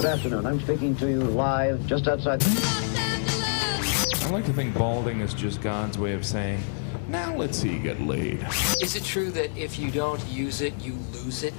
Good afternoon. I'm speaking to you live just outside. I like to think balding is just God's way of saying, now let's see you get laid. Is it true that if you don't use it, you lose it?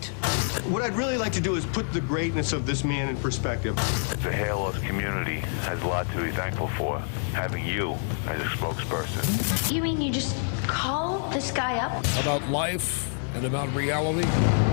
What I'd really like to do is put the greatness of this man in perspective. The hairloss community has a lot to be thankful for, having you as a spokesperson. You mean you just call this guy up? About life and about reality.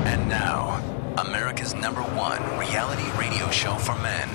And now, America's #1 reality radio show for men.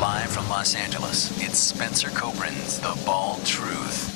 Live from Los Angeles, it's Spencer Kobren's The Bald Truth.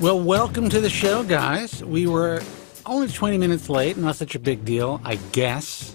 Well, welcome to the show, guys. We were only 20 minutes late, not such a big deal, I guess.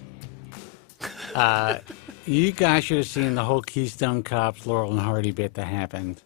You guys should have seen the whole Keystone Cops, Laurel and Hardy bit that happened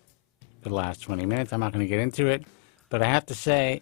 for the last 20 minutes. I'm not going to get into it, but I have to say,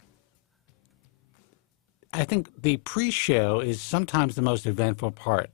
I think the pre-show is sometimes the most eventful part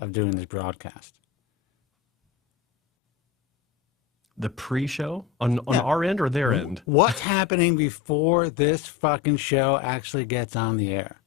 of doing this broadcast. The pre-show? On our end or their end? What's happening before this fucking show actually gets on the air?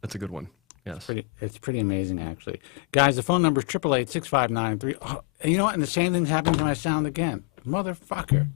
That's a good one. Yes. It's pretty amazing, actually. Guys, the phone number is 888-659-3... Oh, and you know what? And the same thing's happening to my sound again. Motherfucker.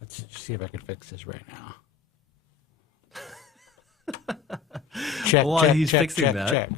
Let's see if I can fix this right now. Check, While check, he's check, fixing check, that.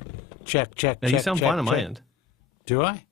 check. Check, Now, you sound fine on my check. end. Do I?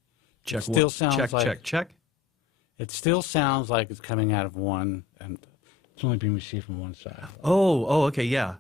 Check. It still sounds check, like... check. It still sounds like it's coming out of one, and it's only being received from one side. Oh, okay, yeah.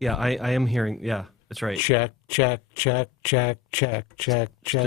Yeah, I am hearing, yeah, that's right. Check. Still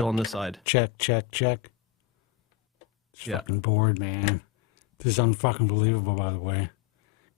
on this side. Check. It's Yeah. fucking bored, man. This is unfucking believable, by the way.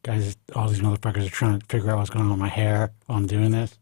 Guys, all these motherfuckers are trying to figure out what's going on with my hair while I'm doing this.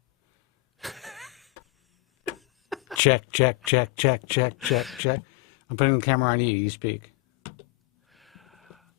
Check. I'm putting the camera on you. You speak.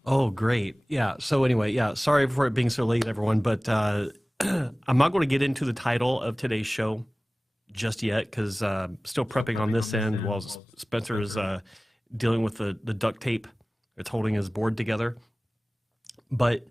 Oh, great. Yeah, so anyway, yeah, sorry for it being so late, everyone, but I'm not going to get into the title of today's show just yet because still prepping on this end while Spencer is dealing with the duct tape that's holding his board together. But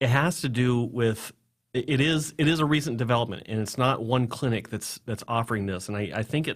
it has to do with it is a recent development, and it's not one clinic that's offering this. And I think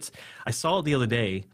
I saw it the other day,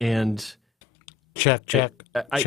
and Check. I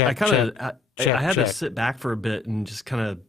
had to sit back for a bit and just kind of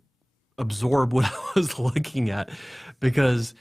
absorb what I was looking at, because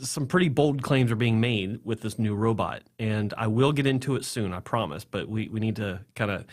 some pretty bold claims are being made with this new robot, and I will get into it soon, I promise. But we need to kind of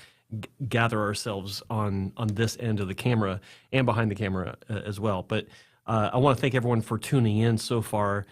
gather ourselves on this end of the camera and behind the camera as well. But I want to thank everyone for tuning in so far.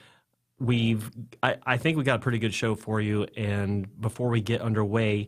I think we got a pretty good show for you. And before we get underway,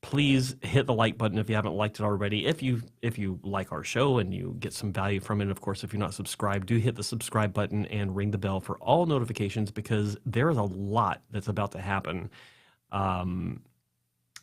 please hit the like button if you haven't liked it already. If you like our show and you get some value from it, and of course, if you're not subscribed, do hit the subscribe button and ring the bell for all notifications, because there is a lot that's about to happen.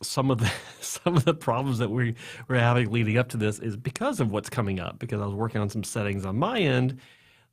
Some of the problems that we're having leading up to this is because of what's coming up, because I was working on some settings on my end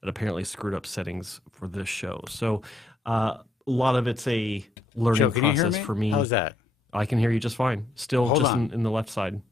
that apparently screwed up settings for this show. So a lot of it's a learning process for me. How's that? I can hear you just fine. Still Hold just on. in the left side.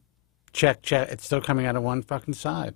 Check. It's still coming out of one fucking side.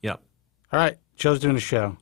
Yeah. All right. Joe's doing a show.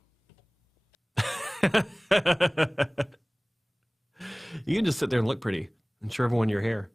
You can just sit there and look pretty and show everyone your hair.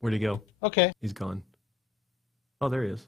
Where'd he go? Okay. He's gone. Oh, there he is.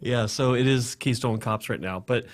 Yeah, so it is Keystone Cops right now. But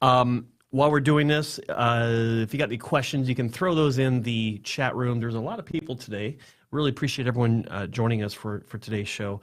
while we're doing this, if you got any questions, you can throw those in the chat room. There's a lot of people today. Really appreciate everyone joining us for today's show.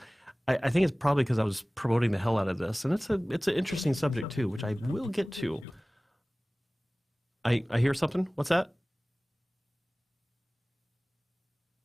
I think it's probably because I was promoting the hell out of this, and it's an interesting subject too, which I will get to. I hear something. What's that?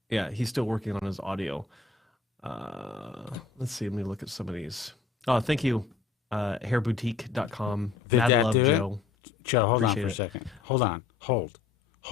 Yeah, he's still working on his audio. Let's see. Let me look at some of these. Oh, thank you, hairboutique.com. Did Mad that love, do Joe. it? Joe, hold on Appreciate for a it. second. Hold on. Hold.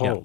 Yeah.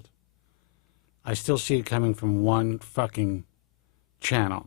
I still see it coming from one fucking channel.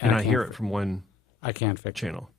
And I can't hear it from one I can't fix channel.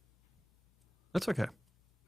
That's okay.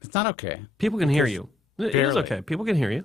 It's not okay. People can hear you. It is barely. okay. People can hear you.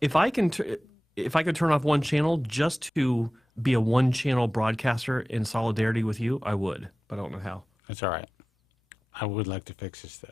If I could turn off one channel just to be a one-channel broadcaster in solidarity with you, I would, but I don't know how. That's all right. I would like to fix this, though.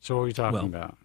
So what are we talking about?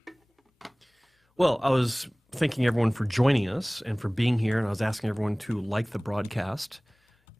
Well, I was thanking everyone for joining us and for being here, and I was asking everyone to like the broadcast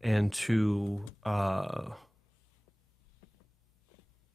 and to, and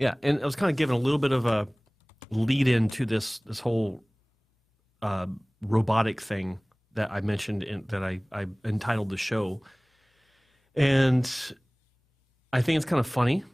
I was kind of giving a little bit of a lead into this whole robotic thing that I mentioned that I entitled the show, and I think it's kind of funny,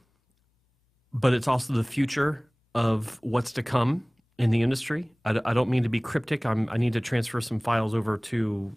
but it's also the future of what's to come in the industry. I don't mean to be cryptic. I need to transfer some files over to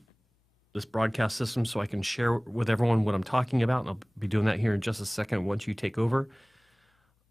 this broadcast system so I can share with everyone what I'm talking about, and I'll be doing that here in just a second once you take over.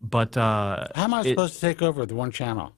But how am I supposed to take over the one channel?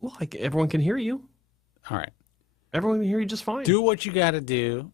Well, everyone can hear you. All right. Everyone can hear you just fine. Do what you got to do.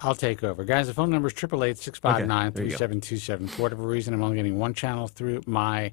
I'll take over. Guys, the phone number is 888-659-3727. For whatever reason, I'm only getting one channel through my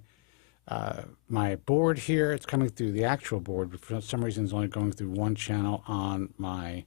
my board here. It's coming through the actual board, but for some reason it's only going through one channel on my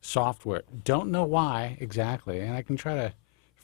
software. Don't know why exactly, and I can try to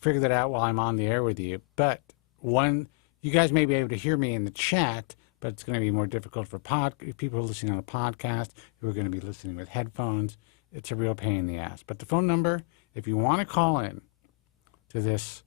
figure that out while I'm on the air with you. But you guys may be able to hear me in the chat, but it's going to be more difficult for people who are listening on a podcast, who are going to be listening with headphones. It's a real pain in the ass. But the phone number, if you want to call in to this,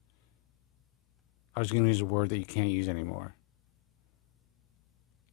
I was going to use a word that you can't use anymore.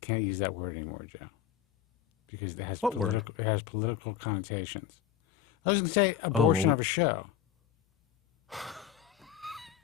Can't use that word anymore, Joe, because it has political connotations. I was going to say abortion of a show,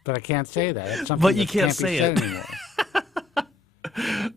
but I can't say that. It's something but you that can't be say said it anymore.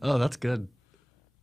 Oh, that's good.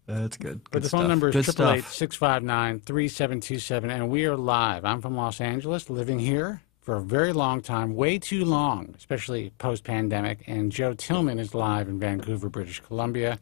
That's good. But the phone number is 888-659-3727, and we are live. I'm from Los Angeles, living here for a very long time, way too long, especially post-pandemic, and Joe Tillman is live in Vancouver, British Columbia.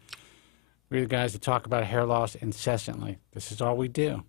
We're the guys that talk about hair loss incessantly. This is all we do.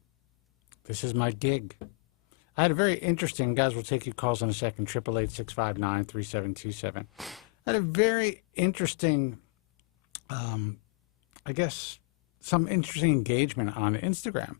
This is my gig. I had a very interesting, guys, we'll take your calls in a second, 888-659-3727. I had a very interesting, I guess, some interesting engagement on Instagram.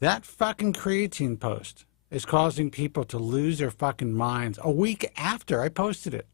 That fucking creatine post is causing people to lose their fucking minds a week after I posted it.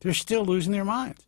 They're still losing their minds.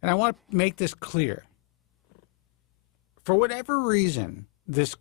And I want to make this clear. For whatever reason, this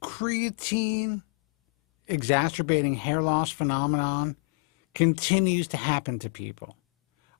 creatine exacerbating hair loss phenomenon continues to happen to people.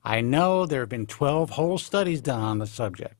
I know there have been 12 whole studies done on the subject.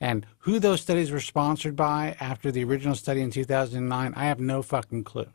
And who those studies were sponsored by after the original study in 2009, I have no fucking clue.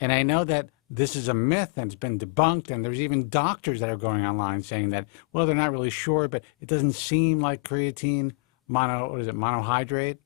And I know that this is a myth and it's been debunked, and there's even doctors that are going online saying that, well, they're not really sure, but it doesn't seem like creatine monohydrate.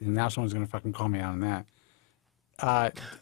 And now someone's going to fucking call me out on that.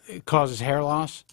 It causes hair loss.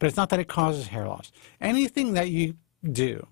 But it's not that it causes hair loss. Anything that you do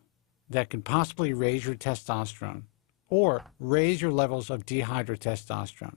that could possibly raise your testosterone or raise your levels of dihydrotestosterone,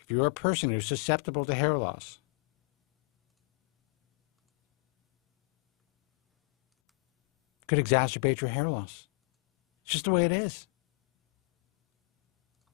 if you're a person who's susceptible to hair loss, could exacerbate your hair loss. It's just the way it is.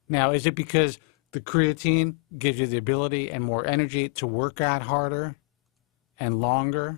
Now, is it because the creatine gives you the ability and more energy to work out harder and longer,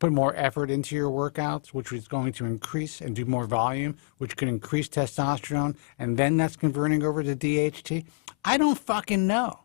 put more effort into your workouts, which is going to increase and do more volume, which could increase testosterone, and then that's converting over to DHT? I don't fucking know.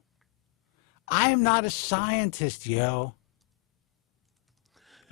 I am not a scientist, yo.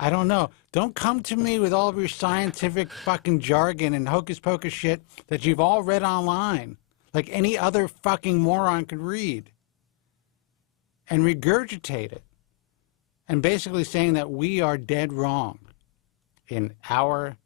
I don't know. Don't come to me with all of your scientific fucking jargon and hocus pocus shit that you've all read online, like any other fucking moron could read, and regurgitate it, and basically saying that we are dead wrong in our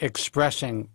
expressing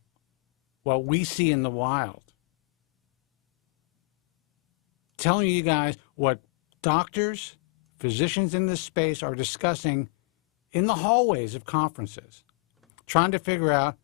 what we see in the wild. Telling you guys what doctors, physicians in this space are discussing in the hallways of conferences, trying to figure out,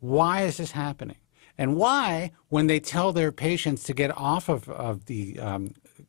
why is this happening? And why, when they tell their patients to get off of the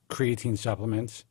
creatine supplements,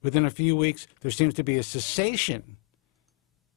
within a few weeks, there seems to be a cessation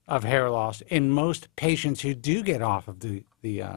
of hair loss in most patients who do get off of the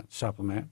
supplement.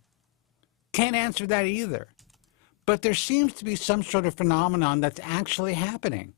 Can't answer that either. But there seems to be some sort of phenomenon that's actually happening.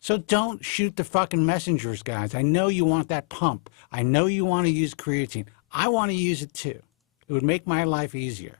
So don't shoot the fucking messengers, guys. I know you want that pump. I know you want to use creatine. I want to use it too. It would make my life easier.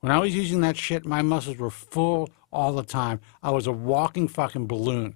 When I was using that shit, my muscles were full all the time. I was a walking fucking balloon.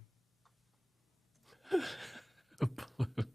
A balloon.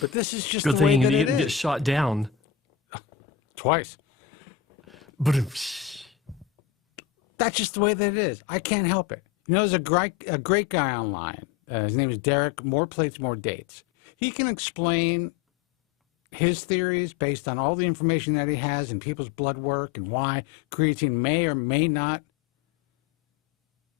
But this is just Good the way thing that you it didn't is. get shot down. Twice. That's just the way that it is. I can't help it. You know, there's a great guy online. His name is Derek. More plates, more dates. He can explain his theories based on all the information that he has and people's blood work and why creatine may or may not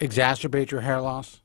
exacerbate your hair loss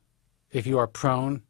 if you are prone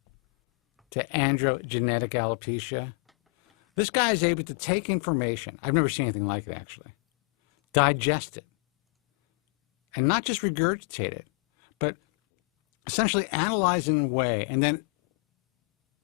to androgenetic alopecia. This guy is able to take information. I've never seen anything like it, actually. Digest it. And not just regurgitate it, but essentially analyze it in a way and then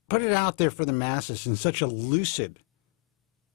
put it out there for the masses in such a lucid,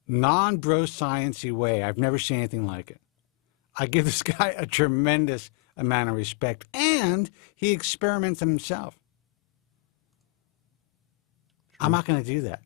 non-bro science-y way. I've never seen anything like it. I give this guy a tremendous amount of respect, and he experiments on himself. I'm not going to do that.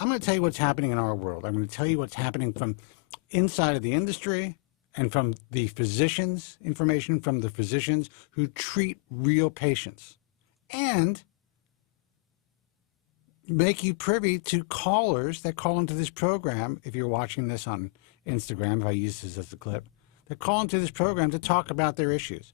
I'm going to tell you what's happening in our world. I'm going to tell you what's happening from inside of the industry and from the physicians, information from the physicians who treat real patients, and make you privy to callers that call into this program. If you're watching this on Instagram, if I use this as a clip, that call into this program to talk about their issues.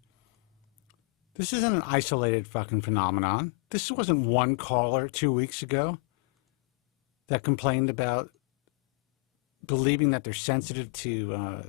This isn't an isolated fucking phenomenon. This wasn't one caller 2 weeks ago that complained about believing that they're sensitive to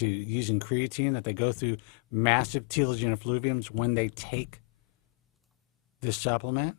using creatine, that they go through massive telogen effluviums when they take this supplement.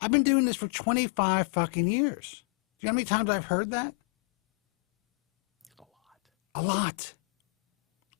I've been doing this for 25 fucking years. Do you know how many times I've heard that? A lot.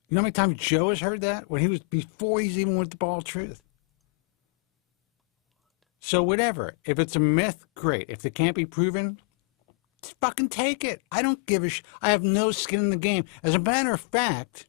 You know how many times Joe has heard that? Before he's even with the Ball of Truth. So whatever. If it's a myth, great. If it can't be proven, just fucking take it. I don't give a I have no skin in the game. As a matter of fact,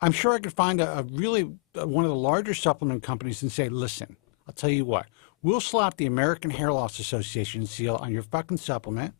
I'm sure I could find one of the larger supplement companies and say, listen, I'll tell you what. We'll slap the American Hair Loss Association seal on your fucking supplement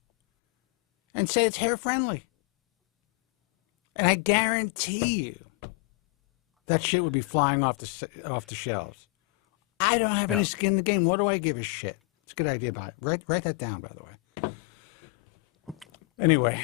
and say it's hair friendly. And I guarantee you that shit would be flying off the shelves. I don't have any skin in the game. What do I give a shit? It's a good idea about it. Write that down, by the way. Anyway.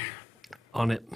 On it.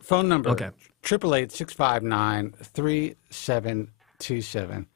Phone number. Okay. 888-659-3727.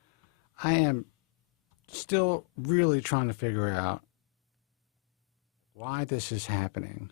I am still really trying to figure out why this is happening.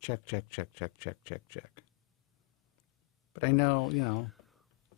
Check. But I know,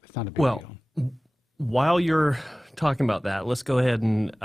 it's not a big deal. While you're talking about that, let's go ahead and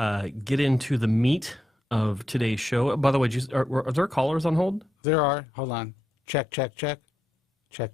get into the meat of today's show. By the way, are there callers on hold? There are. Hold on. Check. Check. Let's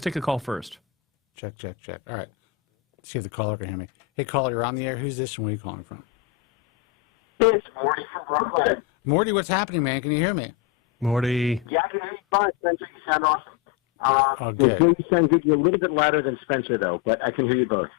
take a call first. Check. All right. Let's see if the caller can hear me. Hey, caller, you're on the air. Who's this and where are you calling from? It's Morty from Brooklyn. Morty, what's happening, man? Can you hear me? Morty. Yeah, I can hear you fine, Spencer. You sound awesome. Good. You sound good. You're a little bit louder than Spencer, though, but I can hear you both.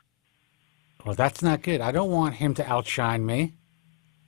Well, that's not good. I don't want him to outshine me.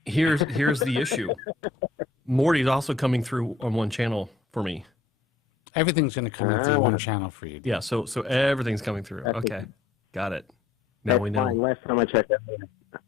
Here's the issue. Morty's also coming through on one channel for me. Everything's going to come in through one channel for you. Dude. Yeah, so everything's coming through. Okay, got it. Now we know. Fine. Last time I checked,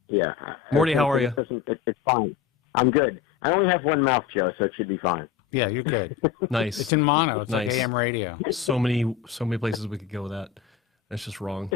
yeah. Morty, how are you? It's fine. I'm good. I only have one mouth, Joe, so it should be fine. Yeah, you're good. Nice. It's in mono. It's nice. like AM radio. So many places we could go with that. That's just wrong.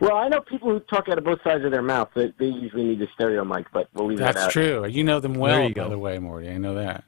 Well, I know people who talk out of both sides of their mouth. They usually need a stereo mic, but we'll leave that out. That's true. You know them well, by the way, Morty. I know that.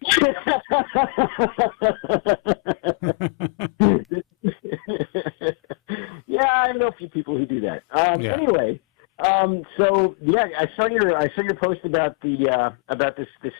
Yeah, I know a few people who do that. Yeah. Anyway, so yeah, I saw your post about this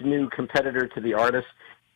new competitor to the ARTAS.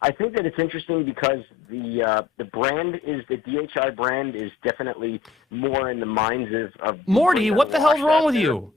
I think that it's interesting because the brand the DHI brand is definitely more in the minds of Morty. What the hell's wrong with you?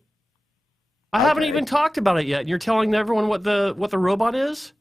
I haven't Okay. even talked about it yet. You're telling everyone what the robot is?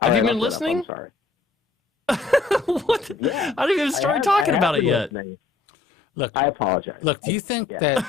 Have you been listening? I'm sorry. What? Yeah, I didn't even start talking about it yet. Listening. Look, I apologize. Look, do you think that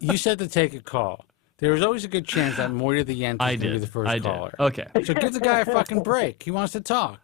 you said to take a call? There was always a good chance that Morty the Yent is going to be the first caller. Okay. So give the guy a fucking break. He wants to talk.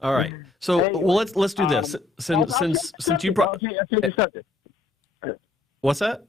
All right. So let's do this. Since you brought. What's that?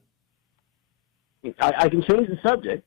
I can change the subject.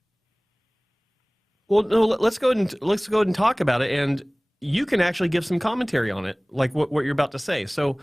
Well, no. Let's go ahead and talk about it, and you can actually give some commentary on it, like what you're about to say. So,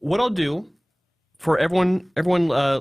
what I'll do for everyone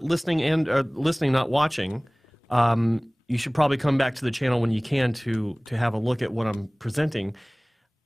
listening and listening, not watching, you should probably come back to the channel when you can to have a look at what I'm presenting.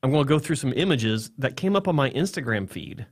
I'm going to go through some images that came up on my Instagram feed,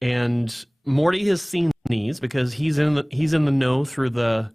and Morty has seen these because he's in the know through the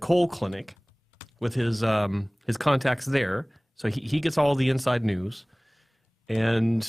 Cole Clinic with his contacts there. So he gets all the inside news. And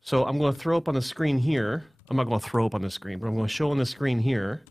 so I'm going to throw up on the screen here. I'm not going to throw up on the screen, but I'm going to show on the screen here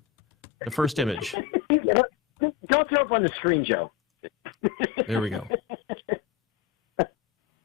the first image. Don't throw up on the screen, Joe. There we go.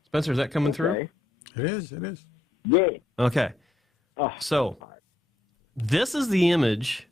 Spencer, is that coming through? It is. It is. Yeah. Okay. So this is the image.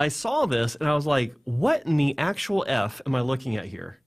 I saw this and I was like, what in the actual F am I looking at here?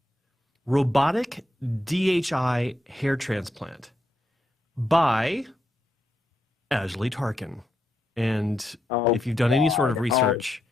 Robotic DHI hair transplant by Ashley Tarkin. And if you've done any sort of research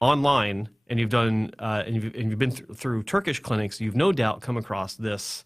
online and you've done and you've been through Turkish clinics, you've no doubt come across this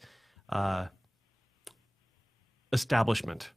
establishment.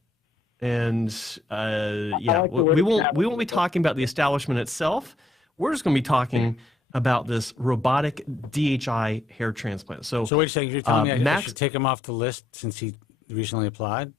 And we won't be talking about the establishment itself. We're just going to be talking about this robotic DHI hair transplant. So wait a second, you're telling me I should take him off the list since he recently applied?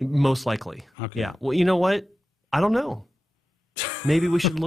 Most likely. Okay. Yeah. Well, you know what? I don't know. Maybe we should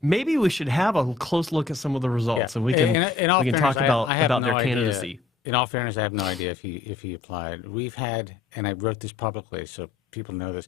maybe we should have a close look at some of the results, and we can talk about their candidacy. In all fairness, I have no idea if he applied. We've had, and I wrote this publicly so people know this,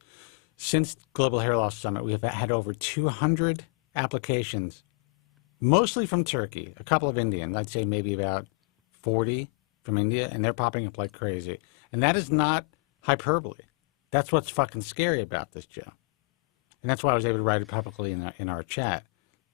since Global Hair Loss Summit, we have had over 200 applications, mostly from Turkey, a couple of Indian. I'd say maybe about 40 from India, and they're popping up like crazy. And that is not hyperbole. That's what's fucking scary about this, Joe. And that's why I was able to write it publicly in our chat.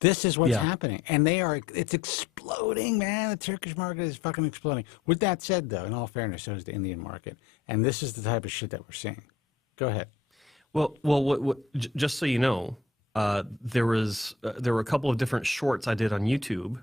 This is what's happening. And it's exploding, man. The Turkish market is fucking exploding. With that said, though, in all fairness, so is the Indian market. And this is the type of shit that we're seeing. Go ahead. Well, just so you know, there were a couple of different shorts I did on YouTube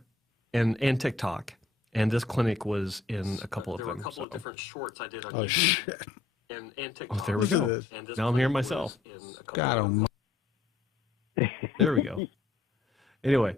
and TikTok, and this clinic was in a couple of them. There were a couple of different shorts I did on YouTube. Shit. And TikTok. Oh, there we go. Now I'm hearing myself. God almighty. There we go. Anyway,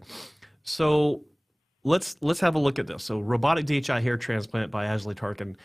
so let's have a look at this. So robotic DHI hair transplant by Ashley Tarkin.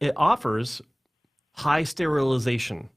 It offers high sterilization.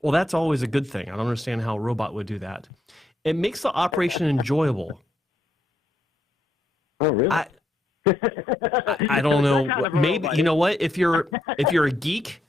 Well, that's always a good thing. I don't understand how a robot would do that. It makes the operation enjoyable. Oh, really? I don't know. Kind of Maybe you know what? If you're a geek,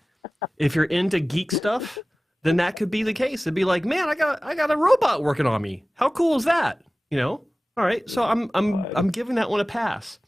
if you're into geek stuff, then that could be the case. It'd be like, man, I got a robot working on me. How cool is that? You know? All right. So I'm giving that one a pass.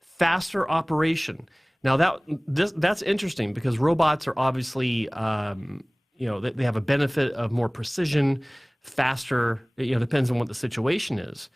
Faster operation. Now that's interesting because robots are obviously they have a benefit of more precision, faster. Depends on what the situation is.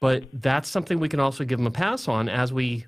But that's something we can also give them a pass on as we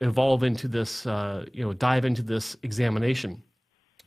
evolve into this, dive into this examination.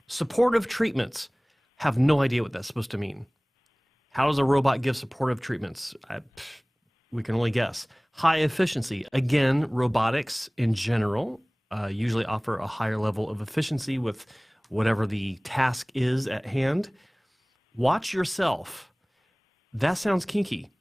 Supportive treatments. Have no idea what that's supposed to mean. How does a robot give supportive treatments? We can only guess. High efficiency. Again, robotics in general usually offer a higher level of efficiency with whatever the task is at hand. Watch yourself. That sounds kinky.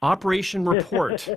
Operation report.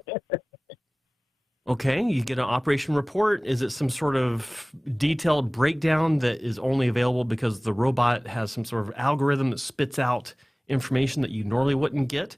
Okay, you get an operation report. Is it some sort of detailed breakdown that is only available because the robot has some sort of algorithm that spits out information that you normally wouldn't get?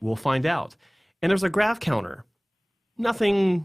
We'll find out. And there's a graft counter. Nothing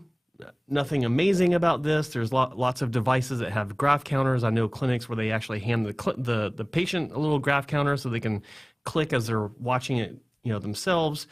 amazing about this. There's lots of devices that have graft counters. I know clinics where they actually hand the patient a little graft counter so they can click as they're watching it, themselves.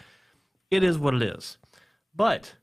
It is what it is. But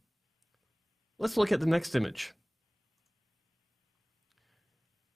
let's look at the next image.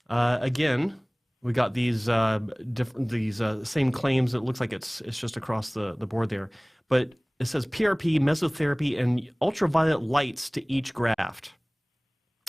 Again, we got these same claims. It looks like it's just across the board there, but it says PRP, mesotherapy, and ultraviolet lights to each graft.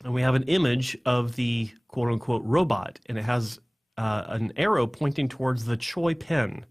And we have an image of the quote-unquote robot, and it has an arrow pointing towards the Choi pen.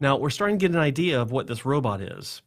Now, we're starting to get an idea of what this robot is.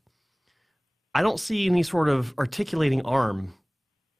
I don't see any sort of articulating arm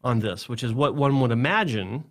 on this, which is what one would imagine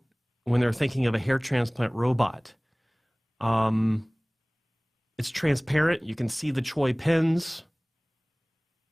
when they're thinking of a hair transplant robot. It's transparent. You can see the Choi pens.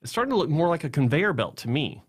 It's starting to look more like a conveyor belt to me.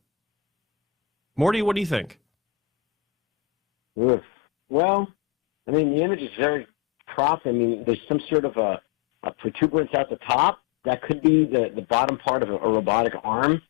Morty, what do you think? Oof. Well, I mean, the image is very cropped. I mean, there's some sort of a protuberance at the top. That could be the bottom part of a robotic arm.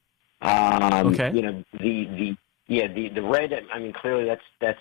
Okay. You know, the red. I mean, clearly that's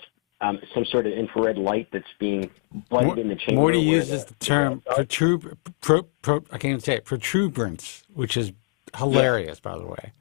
some sort of infrared light that's being flooded in the chamber. Morty uses the term I can't even say it, protuberance, which is hilarious, by the way.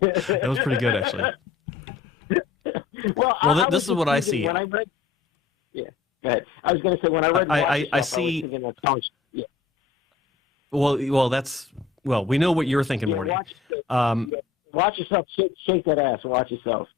That was pretty good, actually. Well, this is what I see. When I read, go ahead. I was going to say when I read, I see. I was thinking Well, we know what you're thinking, Morty. Watch yourself. Shake that ass. Watch yourself.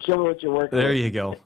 Show me what you're working. There you go.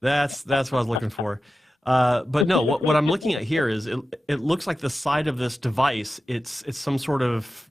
That's what I was looking for. But no, what I'm looking at here is it looks like the side of this device. It's some sort of.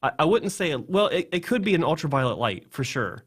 I wouldn't say it could be an ultraviolet light for sure.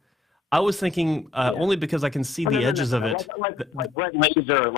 I was thinking only because I can see the edges of it. Like red laser,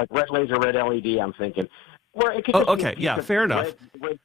red LED. I'm thinking. Or it could okay, yeah, fair enough. Red,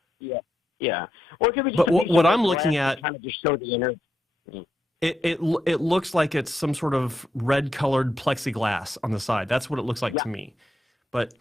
yeah. Or it could be just. But what I'm looking at kind of just show the inner. It looks like it's some sort of red-colored plexiglass on the side. That's what it looks like to me. But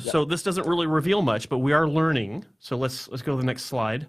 so this doesn't really reveal much, but we are learning. So let's go to the next slide.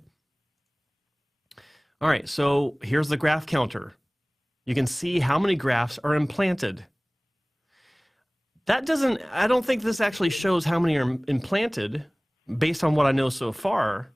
All right, so here's the graft counter. You can see how many grafts are implanted. I don't think this actually shows how many are implanted based on what I know so far.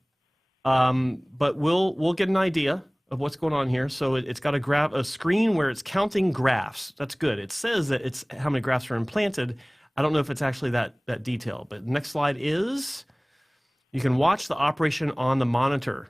But we'll get an idea of what's going on here. So it's got a screen where it's counting grafts. That's good. It says that it's how many grafts are implanted. I don't know if it's actually that detailed. But next slide is, you can watch the operation on the monitor.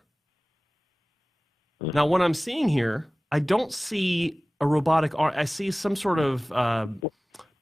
Now, what I'm seeing here, I don't see a robotic arm. I see some sort of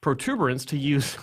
protuberance, to use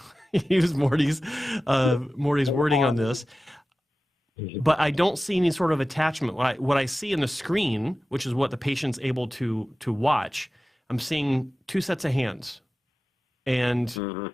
Morty's wording on this. But I don't see any sort of attachment. What I see in the screen, which is what the patient's able to watch, I'm seeing two sets of hands. And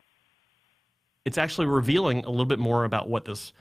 it's actually revealing a little bit more about what this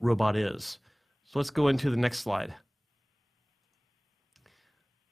robot is. So let's go into the next slide.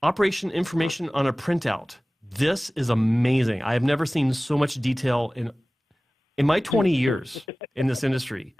Operation information on a printout. This is amazing. I have never seen so much detail in my 20 years in this industry.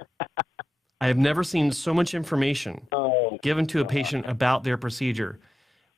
I have never seen so much information given to a patient about their procedure.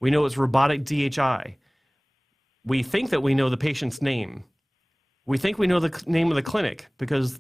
We know it's robotic DHI. We think that we know the patient's name. We think we know the name of the clinic because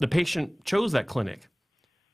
the patient chose that clinic.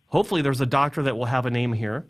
Hopefully there's a doctor that will have a name here.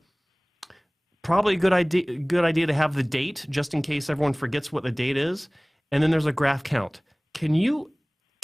Probably a good idea to have the date, just in case everyone forgets what the date is. And then there's a graft count. Can you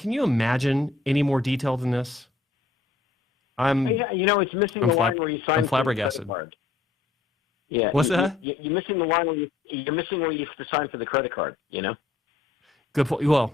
imagine any more detail than this? It's missing the line where you sign. I'm flabbergasted. For the credit card. Yeah. What's that? You're missing the line where you're missing where you have to sign for the credit card. You know. Good point. Well,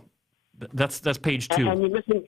that's page 2. And you're missing.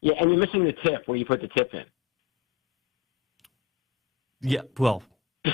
Yeah, and you're missing the tip where you put the tip in. Yeah. Well,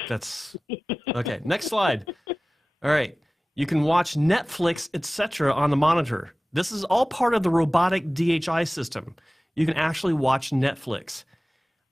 that's okay. Next slide. All right. You can watch Netflix, etc. on the monitor. This is all part of the robotic DHI system. You can actually watch Netflix.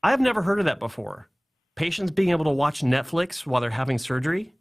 I've never heard of that before. Patients being able to watch Netflix while they're having surgery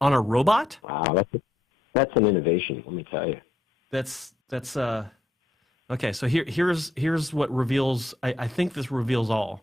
on a robot? Wow, that's an innovation, let me tell you. That's okay, so here's what reveals, I think this reveals all.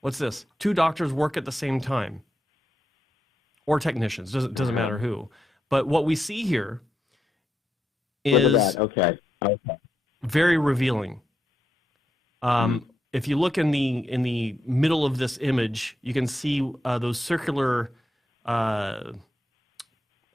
What's this? 2 doctors work at the same time. Or technicians, doesn't matter who. But what we see here is okay. very revealing. If you look in the middle of this image, you can see those circular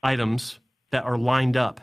items that are lined up.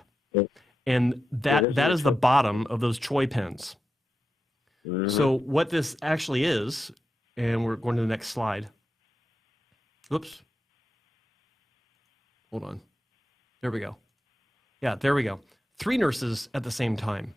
And that is the bottom of those Choi pens. Mm-hmm. So what this actually is, and we're going to the next slide. Oops. Hold on. There we go. Yeah, there we go. 3 nurses at the same time.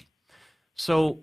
So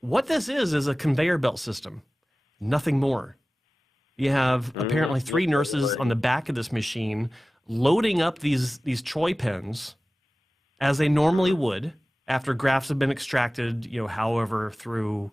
what this is a conveyor belt system, nothing more. You have apparently 3 nurses on the back of this machine loading up these Choi pens as they normally would after grafts have been extracted, however, through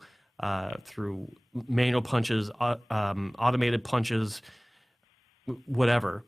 manual punches, automated punches, whatever.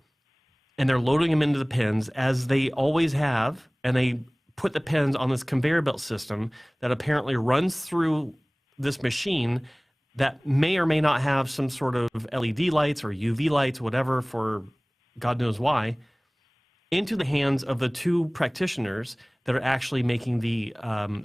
And they're loading them into the pens as they always have, and they put the pens on this conveyor belt system that apparently runs through this machine that may or may not have some sort of LED lights or UV lights, whatever, for God knows why, into the hands of the 2 practitioners that are actually making the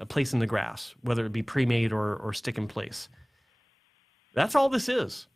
place in the grafts, whether it be pre-made or stick in place. That's all this is.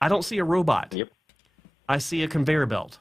I don't see a robot. Yep. I see a conveyor belt.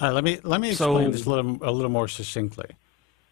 Let me explain this a little more succinctly.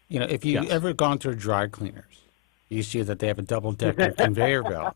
If you ever gone to a dry cleaners, you see that they have a double-decker conveyor belt.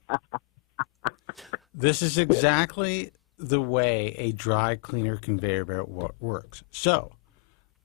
This is exactly the way a dry cleaner conveyor belt works. So,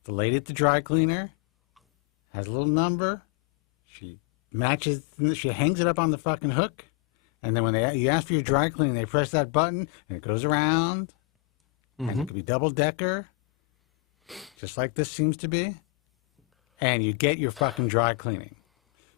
the lady at the dry cleaner has a little number. She hangs it up on the fucking hook, and then when you ask for your dry cleaning, they press that button, and it goes around, and it could be double-decker, just like this seems to be, and you get your fucking dry cleaning.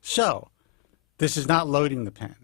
So, this is not loading the pen.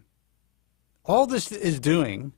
All this is doing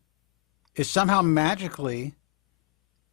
is somehow magically,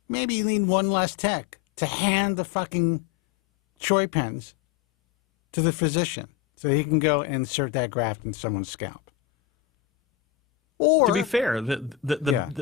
maybe you need one less tech to hand the fucking Choi pens to the physician so he can go and insert that graft in someone's scalp. Or, to be fair,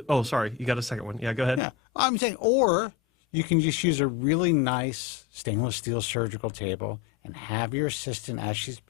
oh, sorry, you got a second one. Yeah, go ahead. Yeah, I'm saying, or you can just use a really nice stainless steel surgical table and have your assistant, as she's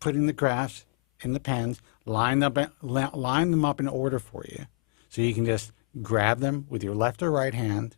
putting the grafts in the pens, line them up in order for you. So you can just grab them with your left or right hand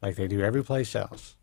like they do every place else.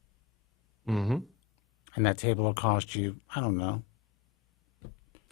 Mm-hmm. And that table will cost you, I don't know,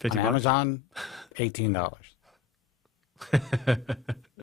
$50 on Amazon, $18.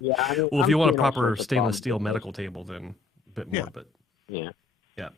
Yeah, well, if you want a proper stainless steel medical table, then a bit more. But yeah.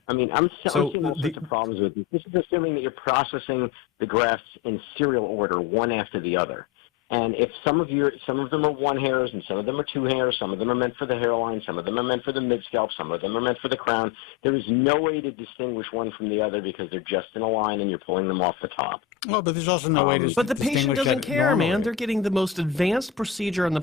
I mean, I'm seeing all sorts of problems with this. This is assuming that you're processing the grafts in serial order, one after the other. And if some of them are 1 hairs and some of them are 2 hairs, some of them are meant for the hairline, some of them are meant for the mid-scalp, some of them are meant for the crown, there is no way to distinguish one from the other because they're just in a line and you're pulling them off the top. Well, but there's also no way to But the patient doesn't care, man. They're getting the most advanced procedure on the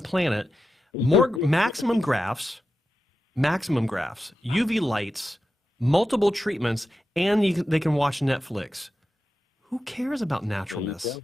planet. More maximum grafts, UV lights, multiple treatments, and they can watch Netflix. Who cares about naturalness?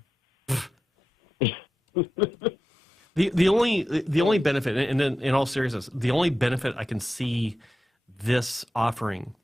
The only benefit, and in all seriousness, the only benefit I can see this offering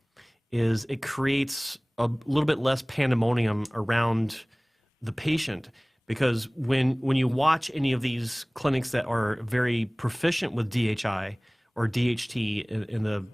is it creates a little bit less pandemonium around the patient, because when you watch any of these clinics that are very proficient with DHI or DHT in the,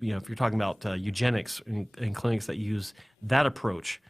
if you're talking about eugenics in clinics that use that approach,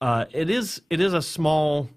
it is a small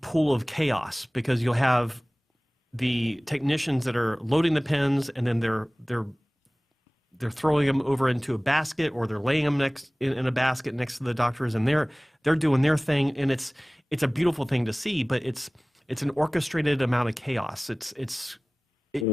pool of chaos, because you'll have the technicians that are loading the pens, and then they're throwing them over into a basket, or they're laying them in a basket next to the doctors, and they're doing their thing, and it's a beautiful thing to see, but it's an orchestrated amount of chaos.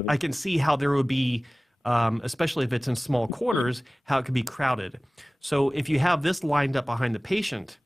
I can see how there would be, especially if it's in small quarters, how it could be crowded. So if you have this lined up behind the patient,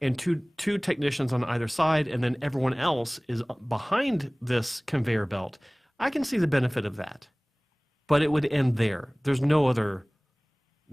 and two technicians on either side, and then everyone else is behind this conveyor belt, I can see the benefit of that. But it would end there. There's no other,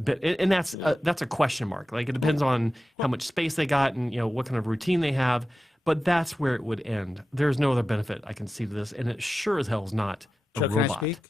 and that's a question mark. Like, it depends on how much space they got and what kind of routine they have. But that's where it would end. There's no other benefit I can see to this, and it sure as hell is not a robot. Can I speak?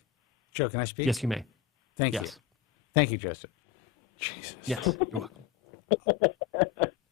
Joe, can I speak? Yes, you may. Thank you. Thank you, Joseph. Jesus. Yes, you're welcome.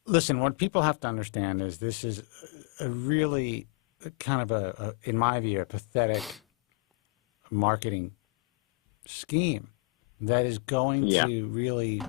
Listen, what people have to understand is this is a really kind of in my view, a pathetic marketing scheme that is going to really,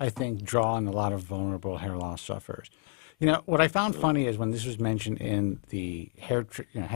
I think, draw in a lot of vulnerable hair loss sufferers. You know, what I found funny is when this was mentioned in the hair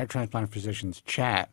transplant physicians chat,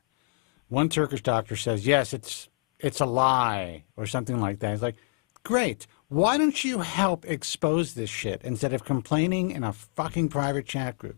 one Turkish doctor says, yes, it's a lie or something like that. It's like, great. Why don't you help expose this shit instead of complaining in a fucking private chat group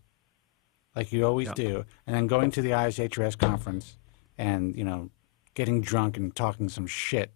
like you always do, and then going to the ISHRS conference and, you know, getting drunk and talking some shit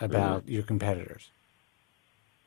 about your competitors?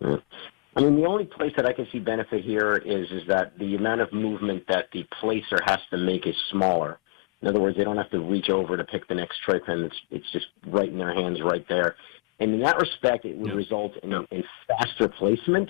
I mean, the only place that I can see benefit here is that the amount of movement that the placer has to make is smaller. In other words, they don't have to reach over to pick the next tray-pin. It's just right in their hands right there. And in that respect, it would result in faster placement.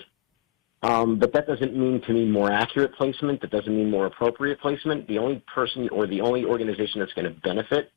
But that doesn't mean, to me, more accurate placement. That doesn't mean more appropriate placement. The only person or the only organization that's going to benefit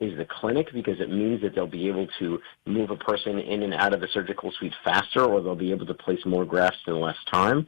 is the clinic, because it means that they'll be able to move a person in and out of the surgical suite faster, or they'll be able to place more grafts in less time.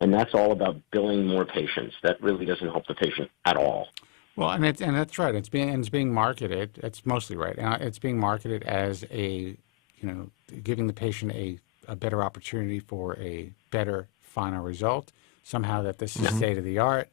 And that's all about billing more patients. That really doesn't help the patient at all. Well, and that's right. It's being marketed. It's mostly right. It's being marketed as a, you know, giving the patient a better opportunity for a better final result. Somehow that this is state of the art.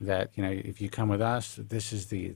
That, you know, if you come with us, this is the,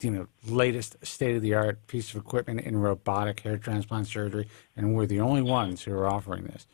you know, latest state of the art piece of equipment in robotic hair transplant surgery, and we're the only ones who are offering this.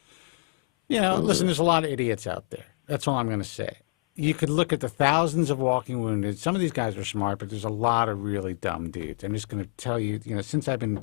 You know, listen, there's a lot of idiots out there. That's all I'm going to say. You could look at the thousands of walking wounded. Some of these guys are smart, but there's a lot of really dumb dudes. I'm just going to tell you, you know, since I've been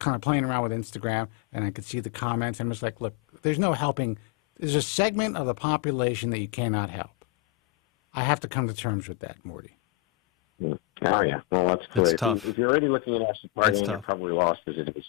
kind of playing around with Instagram and I could see the comments, I'm just like, look, there's no helping. There's a segment of the population that you cannot help. I have to come to terms with that, Morty. Oh, yeah. Well, that's clear. If you're already looking at Ashley Party, you're probably lost as it is.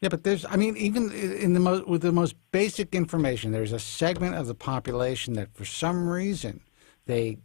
Yeah, but there's, I mean, even in with the most basic information, there's a segment of the population that for some reason they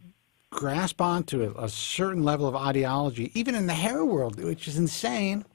grasp onto a certain level of ideology, even in the hair world, which is insane,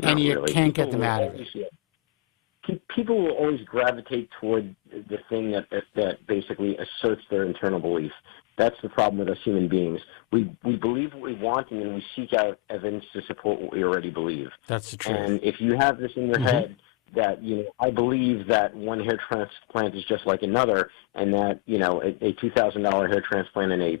and you can't get them out of it. People will always gravitate toward the thing that basically asserts their internal belief. That's the problem with us human beings. We believe what we want, and then we seek out evidence to support what we already believe. That's the truth. And if you have this in your head that, you know, I believe that one hair transplant is just like another, and that, you know, a $2,000 hair transplant and a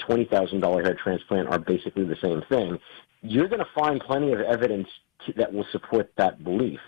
$20,000 hair transplant are basically the same thing, you're going to find plenty of evidence that will support that belief,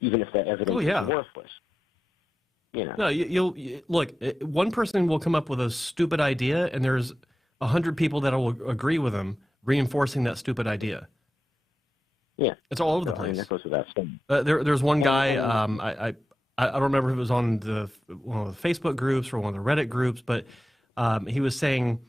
even if that evidence is worthless. You know. No, you'll look. One person will come up with a stupid idea, and there's 100 people that will agree with him, reinforcing that stupid idea. Yeah, it's all over the place. I mean, that goes without saying. There's one guy. I don't remember if it was on one of the Facebook groups or one of the Reddit groups, but he was saying,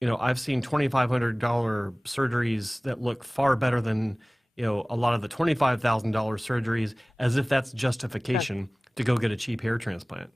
you know, I've seen $2,500 surgeries that look far better than, you know, a lot of the $25,000 surgeries, as if that's justification to go get a cheap hair transplant.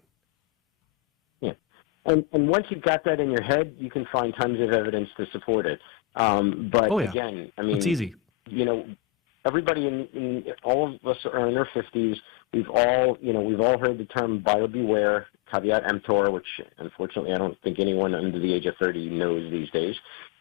Yeah, and once you've got that in your head, you can find tons of evidence to support it. But again, I mean, it's easy. You know, everybody in all of us are in their 50s. We've all heard the term buyer beware, caveat emptor, which unfortunately I don't think anyone under the age of 30 knows these days.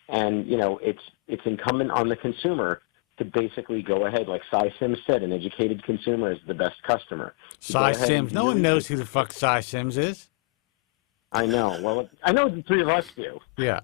And you know, it's incumbent on the consumer to basically go ahead, like Cy Sims said, an educated consumer is the best customer. Cy Sims, no one knows who the fuck Cy Sims is. I know. Well, I know the three of us do. Yeah.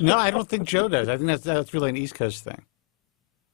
No, I don't think Joe does. I think that's really an East Coast thing.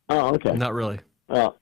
Oh, okay. Not really. Well,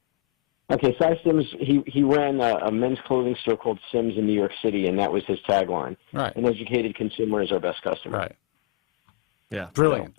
okay. Cy Sims, he ran a men's clothing store called Sims in New York City, and that was his tagline. Right. An educated consumer is our best customer. Right. Yeah. Brilliant.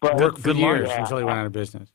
But worked for years until he went out of business.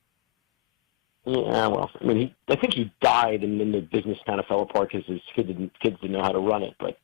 Yeah, well, I mean, I think he died, and then the business kind of fell apart because his kids didn't know how to run it. But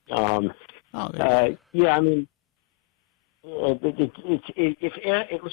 yeah, I mean, let's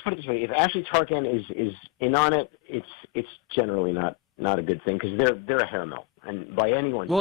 put it this way: if Ashley Tarkan is in on it, it's generally not a good thing, because they're a hair mill, and by anyone's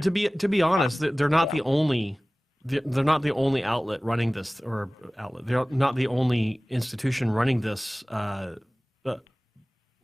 to be honest, they're not the only. They're not the only outlet running this, or outlet. They're not the only institution running this.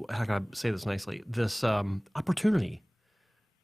How can I say this nicely? This opportunity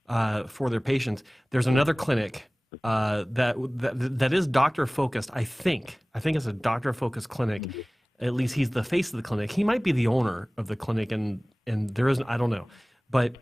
for their patients. There's another clinic that is doctor focused. I think it's a doctor focused clinic. At least he's the face of the clinic. He might be the owner of the clinic, and there isn't. I don't know, but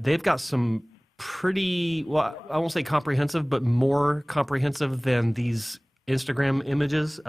they've got some pretty, well, I won't say comprehensive, but more comprehensive than these Instagram images,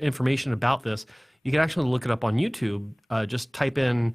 information about this. You can actually look it up on YouTube. Just type in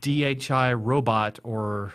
DHI robot or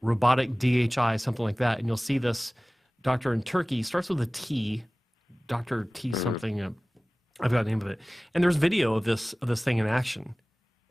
robotic DHI, something like that, and you'll see this doctor in Turkey. Starts with a T, Dr. T something. I've got the name of it. And there's video of this thing in action.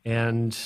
And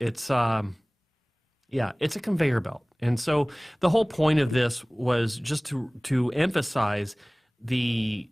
it's it's a conveyor belt. And so the whole point of this was just to emphasize the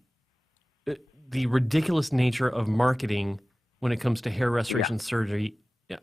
ridiculous nature of marketing when it comes to hair restoration surgery. Yeah,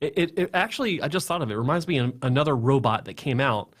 it actually, I just thought of it. It reminds me of another robot that came out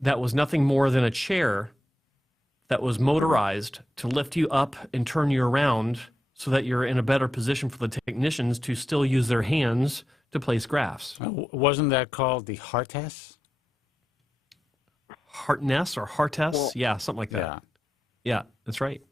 that was nothing more than a chair that was motorized to lift you up and turn you around so that you're in a better position for the technicians to still use their hands to place grafts. Wasn't that called the ARTAS? Hartness or Hartess? Well, yeah, something like that. Yeah, that's right.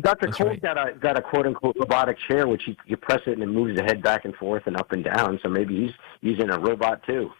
Dr. That's Cole's right. got a quote-unquote robotic chair, which you press it and it moves the head back and forth and up and down, so maybe he's using a robot too.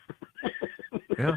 Yeah.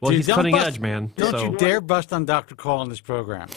Well, Dude, he's cutting edge, man. Don't you dare bust on Dr. Cole on this program.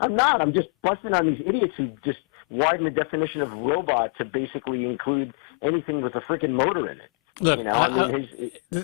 I'm not. I'm just busting on these idiots who just widen the definition of robot to basically include anything with a freaking motor in it. Look, you know,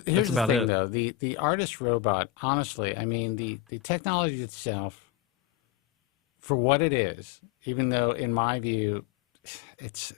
here's the thing, though. The ARTAS robot, honestly, I mean, the technology itself, for what it is, even though, in my view, it's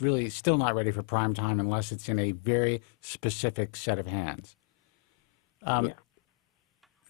really still not ready for prime time unless it's in a very specific set of hands.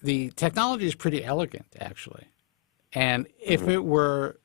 The technology is pretty elegant, actually. And if it were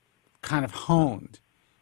kind of honed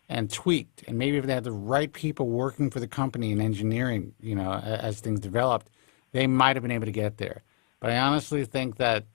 and tweaked, and maybe if they had the right people working for the company in engineering, as things developed, they might have been able to get there. But I honestly think that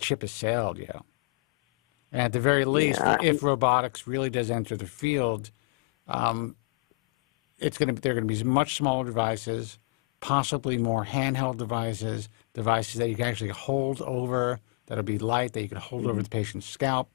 ship has sailed, And at the very least, if robotics really does enter the field, they're going to be much smaller devices, possibly more handheld devices that you can actually hold over, that'll be light, that you can hold over the patient's scalp.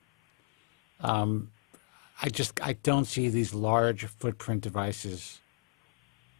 I don't see these large footprint devices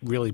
really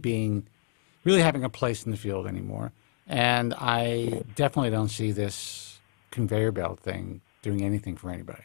having a place in the field anymore. And I definitely don't see this conveyor belt thing doing anything for anybody.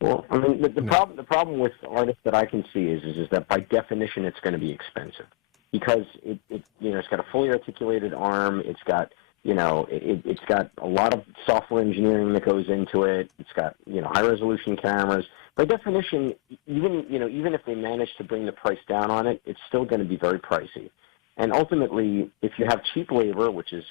Well, I mean, the problem with artists that I can see is that by definition it's going to be expensive because it's got a fully articulated arm. It's got it's got a lot of software engineering that goes into it. It's got high resolution cameras. By definition, even if they manage to bring the price down on it, it's still going to be very pricey. And ultimately, if you have cheap labor, which is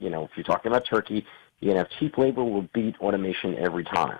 if you're talking about Turkey, cheap labor will beat automation every time.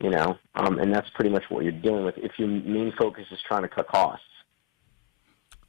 And that's pretty much what you're dealing with if your main focus is trying to cut costs.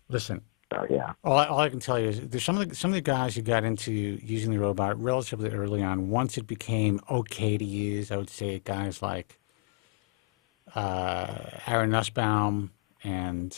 Listen, yeah. All I can tell you is there's some of the guys who got into using the robot relatively early on. Once it became okay to use, I would say guys like Aaron Nussbaum and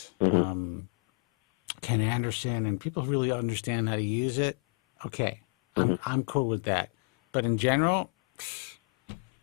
Ken Anderson and people who really understand how to use it. Okay, I'm cool with that. But in general,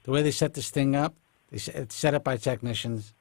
the way they set this thing up, it's set up by technicians.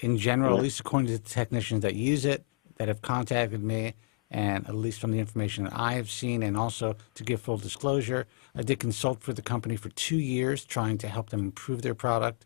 In general, at least according to the technicians that use it, that have contacted me, and at least from the information that I have seen, and also to give full disclosure, I did consult for the company for 2 years trying to help them improve their product.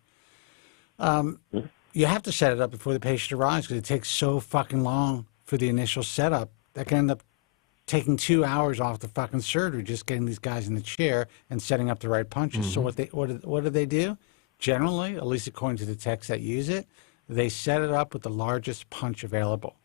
You have to set it up before the patient arrives because it takes so fucking long for the initial setup. That can end up taking 2 hours off the fucking surgery, just getting these guys in the chair and setting up the right punches. So what do they do? Generally, at least according to the techs that use it, they set it up with the largest punch available,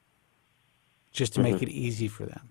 just to make it easy for them.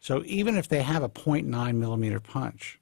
So even if they have a 0.9 millimeter punch,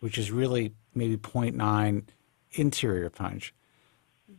which is really maybe 0.9 interior punch,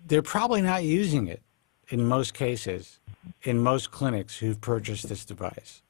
they're probably not using it in most cases, in most clinics who've purchased this device.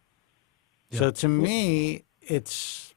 Yeah. So to me, it's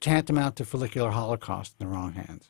tantamount to follicular holocaust in the wrong hands.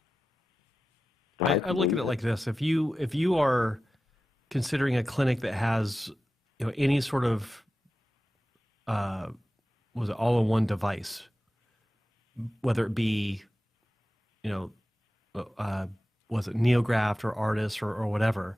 I look at it like this: if you are considering a clinic that has any sort of all-in-one device, whether it be was it NeoGraft or ARTAS or whatever,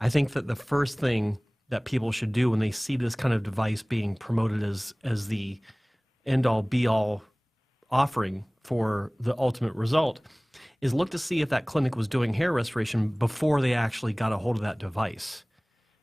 I think that the first thing that people should do when they see this kind of device being promoted as the end-all, be-all offering for the ultimate result, is look to see if that clinic was doing hair restoration before they actually got a hold of that device.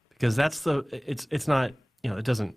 Because it's not, it doesn't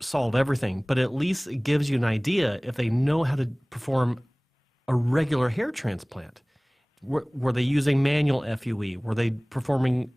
solve everything, but at least it gives you an idea if they know how to perform a regular hair transplant. Were they using manual FUE? Were they performing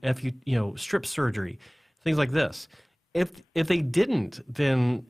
strip surgery? Things like this. If they didn't, then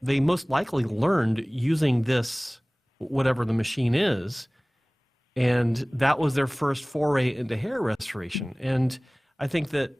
they most likely learned using this, whatever the machine is, and that was their first foray into hair restoration. And I think that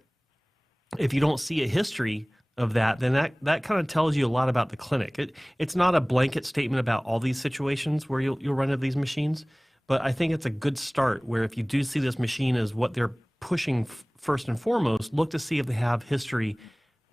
if you don't see a history of that, then that kind of tells you a lot about the clinic. It's not a blanket statement about all these situations where you'll run into these machines, but I think it's a good start where if you do see this machine as what they're pushing first and foremost, look to see if they have history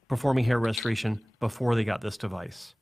performing hair restoration before they got this device.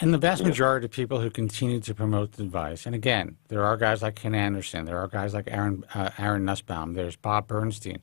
And the vast majority of people who continue to promote the device, and again, there are guys like Ken Anderson, there are guys like Aaron Nussbaum, there's Bob Bernstein.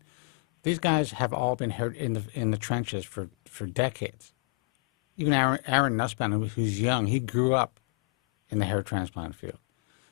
These guys have all been in the trenches for decades. Even Aaron Nussbaum, who's young, he grew up in the hair transplant field.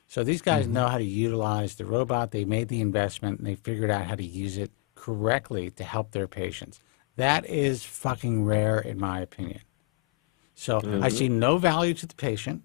So these guys know how to utilize the robot. They made the investment, and they figured out how to use it correctly to help their patients. That is fucking rare, in my opinion. So I see no value to the patient.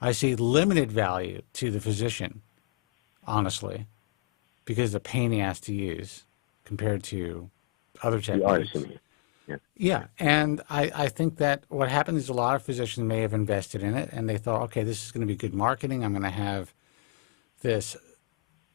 I see limited value to the physician, honestly, because the pain he has to use compared to other techniques. Yeah, and I think that what happened is a lot of physicians may have invested in it, and they thought, okay, this is going to be good marketing. I'm going to have this.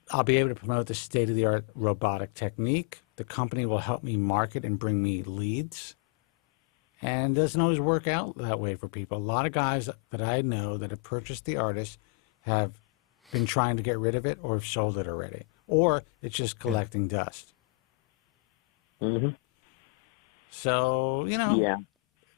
I'll be able to promote the state-of-the-art robotic technique. The company will help me market and bring me leads. And it doesn't always work out that way for people. A lot of guys that I know that have purchased the ARTAS have been trying to get rid of it or have sold it already. Or it's just collecting dust. So,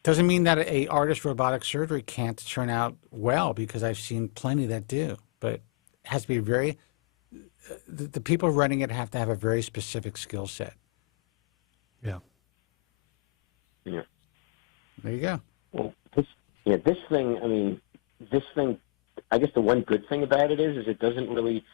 doesn't mean that a ARTAS robotic surgery can't turn out well, because I've seen plenty that do. But it has to be the people running it have to have a very specific skill set. Yeah. There you go. Well, this thing, I guess the one good thing about it is it doesn't really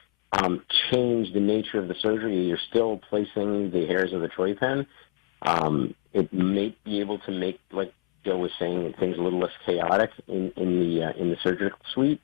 change the nature of the surgery. You're still placing the hairs of the troy pen. It may be able to make, like Joe was saying, things a little less chaotic in the surgical suite.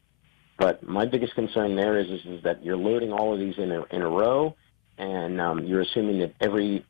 But my biggest concern there is that you're loading all of these in a row, and you're assuming that every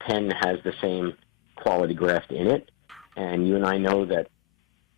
pen has the same quality graft in it. And you and I know that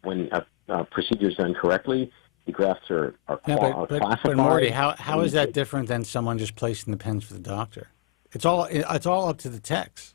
when a procedure is done correctly, the grafts are classified. But Morty, how is that different than someone just placing the pens for the doctor? It's all up to the techs.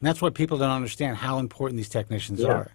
And that's what people don't understand, how important these technicians are.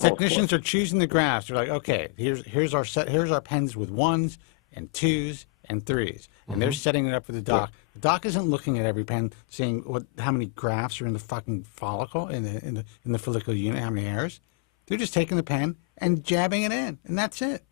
Technicians are choosing the grafts. They're like, okay, here's our pens with 1s and 2s and 3s, and they're setting it up for the doc. The doc isn't looking at every pen, seeing how many grafts are in the fucking follicle in the follicular unit, how many hairs. They're just taking the pen and jabbing it in, and that's it.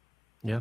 Yeah.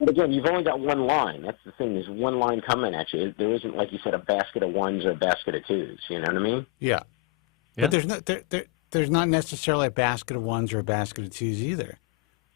But again, you've only got one line. That's the thing. There's one line coming at you. There isn't, like you said, a basket of 1s or a basket of 2s. You know what I mean? Yeah. But there's not necessarily a basket of 1s or a basket of 2s either.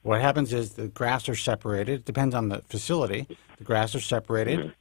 What happens is the grafts are separated. It depends on the facility. The grafts are separated,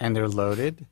and they're loaded,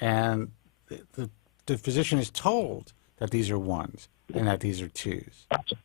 and the physician is told that these are 1s and that these are 2s. Gotcha.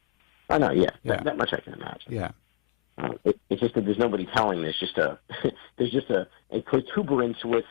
I know, that much I can imagine. Yeah. It's just that there's nobody telling. There's just a protuberance with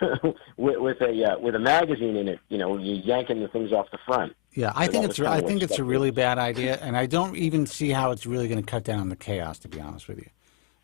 a magazine in it. You're yanking the things off the front. Yeah, I think it's a really bad idea, and I don't even see how it's really going to cut down on the chaos, to be honest with you,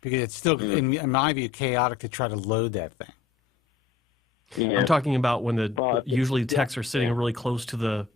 because it's still, in my view, chaotic to try to load that thing. I'm talking about when usually techs are sitting really close to the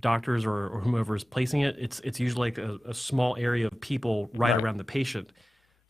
doctors or whomever is placing it. It's usually like a small area of people right around the patient,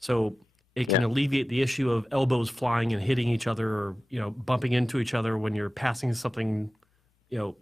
so it can alleviate the issue of elbows flying and hitting each other, or bumping into each other when you're passing something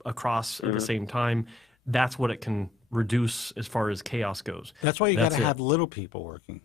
across at the same time. That's what it can reduce as far as chaos goes. That's why you got to have little people working.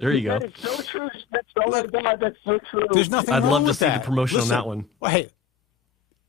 There you go. That's so true. That's so true. There's nothing I'd wrong love to with see that. the promotion Listen, on that one. Well, hey,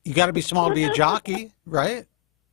You got to be small to be a jockey, right?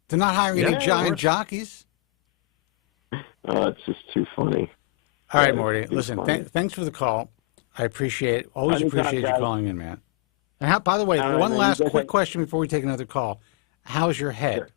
They're not hiring any giant jockeys. Oh, it's just too funny. All right, Morty. Listen, thanks for the call. I appreciate it. Always appreciate you calling in, man. And how, by the way, one last quick question before we take another call. How's your head?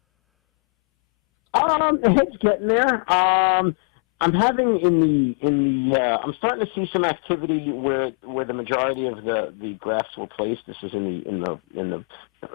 The head's getting there. I'm having I'm starting to see some activity where the majority of the grafts were placed. This is in the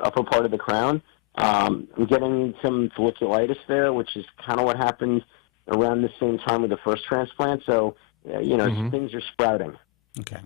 upper part of the crown. I'm getting some folliculitis there, which is kind of what happened around the same time with the first transplant. So, things are sprouting. Okay.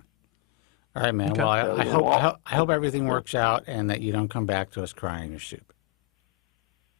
All right, man. Okay. Well, I hope everything works out and that you don't come back to us crying your soup.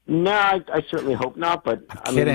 No, I certainly hope not. But I mean,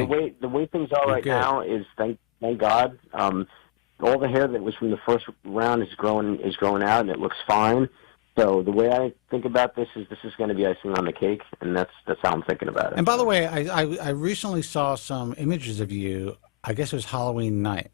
the way things are right now is thank God. All the hair that was from the first round is growing out, and it looks fine. So the way I think about this is going to be icing on the cake, and that's how I'm thinking about it. And by the way, I recently saw some images of you. I guess it was Halloween night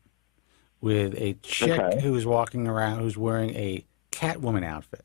with a chick who was walking around who's wearing a Catwoman outfit.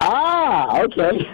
Ah, okay.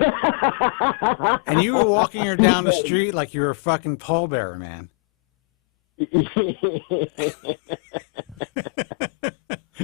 And you were walking her down the street like you were a fucking pallbearer, man. It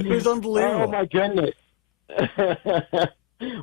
was unbelievable. Oh my goodness.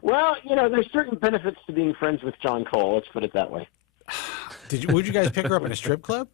Well, there's certain benefits to being friends with John Cole. Let's put it that way. Would you guys pick her up in a strip club?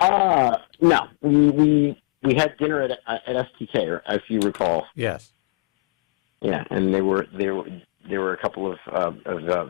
No. We had dinner at STK, if you recall. Yes. Yeah, and there were a couple of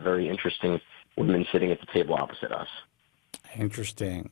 very interesting women sitting at the table opposite us. Interesting.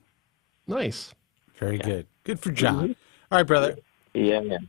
Nice. Very good. Good for John. Mm-hmm. All right, brother. Yeah, man.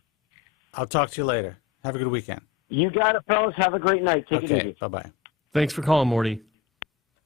I'll talk to you later. Have a good weekend. You got it, fellas. Have a great night. Take it easy. Bye-bye. Thanks for calling, Morty.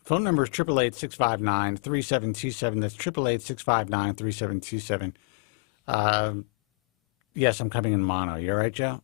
Phone number is 888-659-3727. That's 888-659-3727. Yes, I'm coming in mono. You all right, Joe?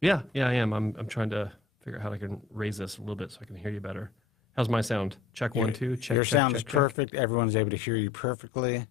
Yeah, I am. I'm trying to figure out how I can raise this a little bit so I can hear you better. How's my sound? Check 1, 2. Check. Your sound is perfect. Everyone's able to hear you perfectly.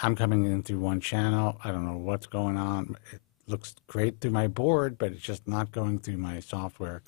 I'm coming in through one channel. I don't know what's going on. It looks great through my board, but it's just not going through my software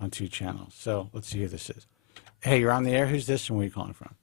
on 2 channels. So let's see who this is. Hey, you're on the air. Who's this and where are you calling from?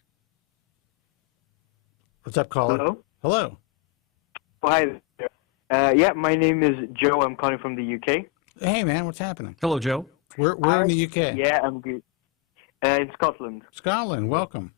What's up, caller? Hello? Hello. Hi there. Yeah, my name is Joe. I'm calling from the UK. Hey, man, what's happening? Hello, Joe. We're in the UK. Yeah, I'm good. In Scotland. Scotland, welcome.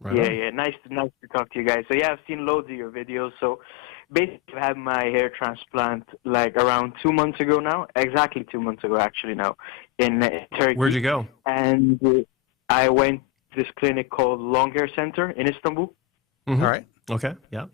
Right yeah. Nice to talk to you guys. So yeah, I've seen loads of your videos. So basically, I had my hair transplant like around 2 months ago now. Exactly 2 months ago, actually now, in Turkey. Where'd you go? And I went to this clinic called Long Hair Center in Istanbul. Mm-hmm. All right. Okay. Yeah.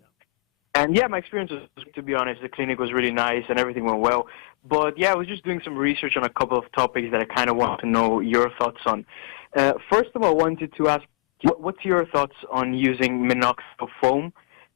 And yeah, my experience was, to be honest, the clinic was really nice and everything went well. But yeah, I was just doing some research on a couple of topics that I kind of want to know your thoughts on. First of all, I wanted to ask, what's your thoughts on using minoxidil foam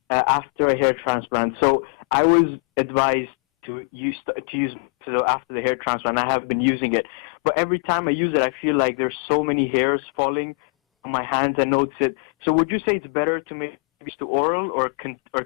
after a hair transplant? So I was advised to use minoxidil after the hair transplant. I have been using it, but every time I use it, I feel like there's so many hairs falling on my hands. I notice it. So would you say it's better to maybe switch to oral or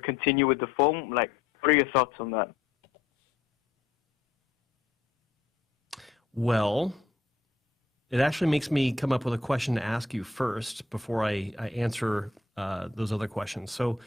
continue with the foam? Like, what are your thoughts on that? Well, it actually makes me come up with a question to ask you first before I answer those other questions. So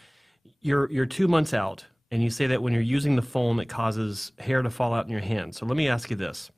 you're 2 months out, and you say that when you're using the foam, it causes hair to fall out in your hand. So let me ask you this.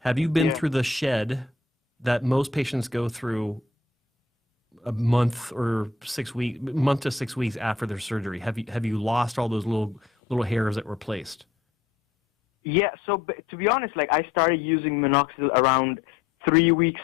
Have you been through the shed that most patients go through a month to 6 weeks after their surgery? Have you lost all those little hairs that were placed? Yeah, so to be honest, like I started using minoxidil around 4 weeks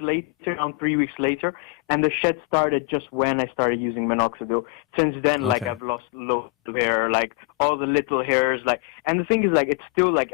later, around 3 weeks later, and the shed started just when I started using minoxidil. Since then, like I've lost loads of hair, like all the little hairs, like, and the thing is, like, it's still like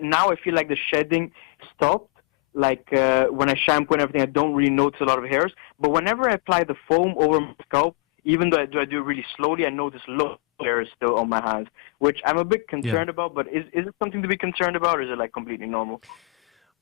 now I feel like the shedding stopped. Like when I shampoo and everything, I don't really notice a lot of hairs. But whenever I apply the foam over my scalp, even though I do it really slowly, I notice loads of hair still on my hands, which I'm a bit concerned about. But is it something to be concerned about, or is it like completely normal?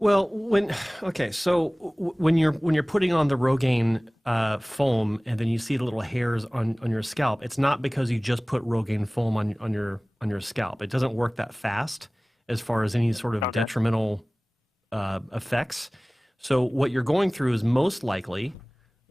Well, when you're putting on the Rogaine foam and then you see the little hairs on your scalp, it's not because you just put Rogaine foam on your scalp. It doesn't work that fast. as far as any sort of detrimental effects. So what you're going through is most likely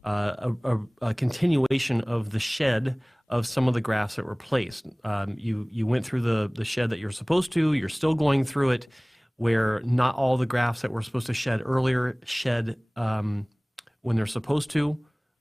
a continuation of the shed of some of the grafts that were placed. You went through the shed that you're supposed to. You're still going through it, where not all the grafts that were supposed to shed earlier shed when they're supposed to.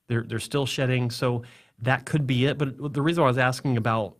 They're still shedding. So that could be it. But the reason I was asking about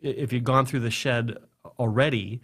if you've gone through the shed already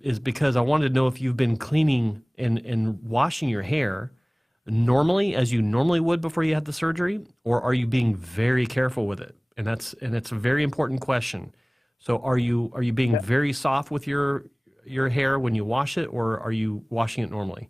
is because I wanted to know if you've been cleaning and washing your hair normally, as you normally would before you had the surgery, or are you being very careful with it? And it's a very important question. So are you being very soft with your hair when you wash it, or are you washing it normally?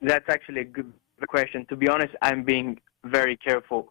That's actually a good question. To be honest, I'm being very careful.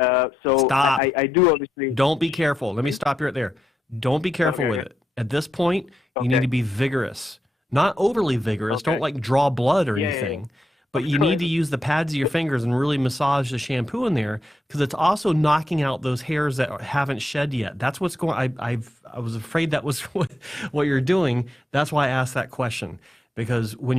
So Stop. I do obviously. Don't be careful. Let me stop you right there. Don't be careful with it. At this point, you need to be vigorous. Not overly vigorous. Don't like draw blood or anything. But you need to use the pads of your fingers and really massage the shampoo in there, because it's also knocking out those hairs that haven't shed yet. That's what's going. I was afraid that was what you're doing. That's why I asked that question, because when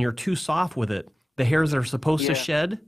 you're too soft with it, the hairs that are supposed to shed,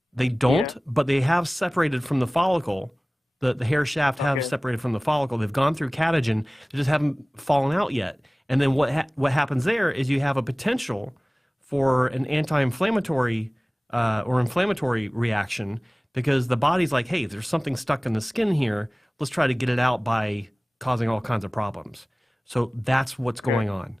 they don't, but they have separated from the follicle. The hair shaft have separated from the follicle. They've gone through catagen. They just haven't fallen out yet. And then what happens there is you have a potential for an anti-inflammatory or inflammatory reaction, because the body's like, hey, there's something stuck in the skin here. Let's try to get it out by causing all kinds of problems. So that's what's going on,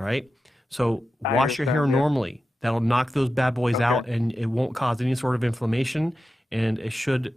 all right? So wash your hair normally. That'll knock those bad boys out, and it won't cause any sort of inflammation, and it should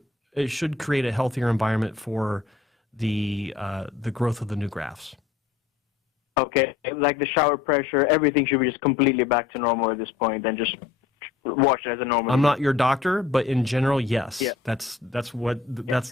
create a healthier environment for the growth of the new grafts. Okay, like the shower pressure, everything should be just completely back to normal at this point, and just wash it as a normal. I'm not your doctor, but in general, yes. Yeah. That's what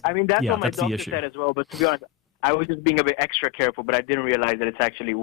I mean, that's what my that's the doctor issue. said as well. But to be honest, I was just being a bit extra careful, but I didn't realize that it's actually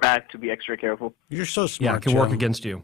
bad to be extra careful. You're so smart. Yeah, it can work against you.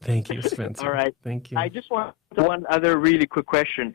Thank you, Spencer. All right. Thank you. I just want one other really quick question.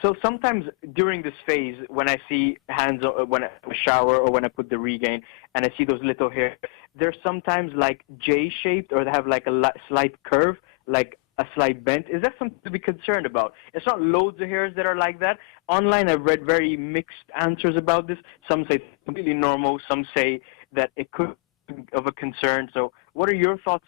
So sometimes during this phase, when I see hands, when I shower or when I put the regain, and I see those little hairs, they're sometimes like J-shaped, or they have like a slight curve, like a slight bend. Is that something to be concerned about? It's not loads of hairs that are like that. Online, I've read very mixed answers about this. Some say it's completely normal. Some say that it could be of a concern. So what are your thoughts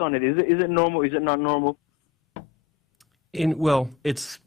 on it? Is it normal? Is it not normal? Well, it's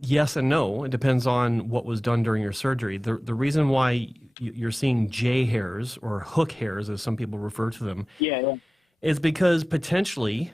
yes and no. It depends on what was done during your surgery. The reason why you're seeing J hairs, or hook hairs, as some people refer to them, is because potentially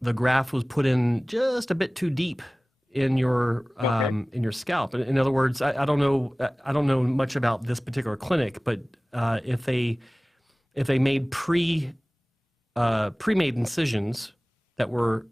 the graft was put in just a bit too deep in your scalp. In other words, I don't know much about this particular clinic, but if they made pre-made incisions that were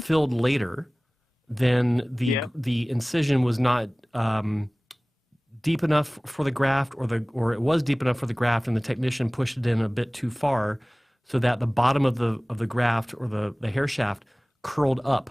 filled later, then the incision was not deep enough for the graft, or it was deep enough for the graft, and the technician pushed it in a bit too far, so that the bottom of the graft, or the hair shaft, curled up.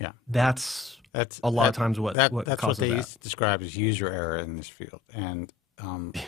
Yeah, that's a lot of times what that's causes what they that. used to describe as user error in this field, and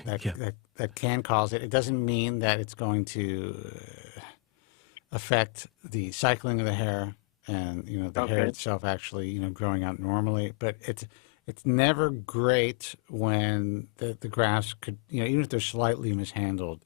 that can cause it. It doesn't mean that it's going to affect the cycling of the hair, and the hair itself actually growing out normally. But it's never great when the grafts could even if they're slightly mishandled,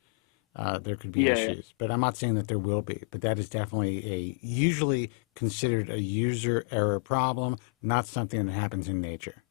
there could be issues. But I'm not saying that there will be. But that is definitely usually considered a user error problem, not something that happens in nature.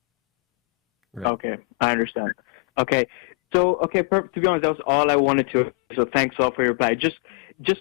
Right. Okay, I understand. Okay, so to be honest, that was all I wanted to. So thanks all for your reply. Just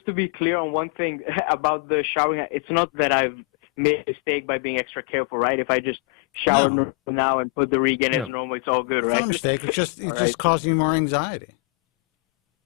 to be clear on one thing about the showering, it's not that I've made a mistake by being extra careful, right? If I just shower now and put the regain as normal, it's all good, right? It's not a mistake. It's just causing you more anxiety.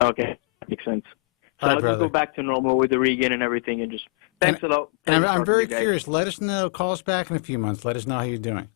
Okay, makes sense. So I'll just go back to normal with the regain and everything, and just thanks a lot. And I'm very curious. Let us know. Call us back in a few months. Let us know how you're doing.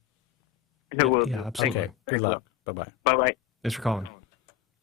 I will. Yeah, absolutely. Okay. Good luck. Bye-bye. Bye-bye. Thanks for calling.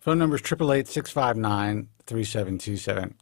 Phone number is 888-659-3727.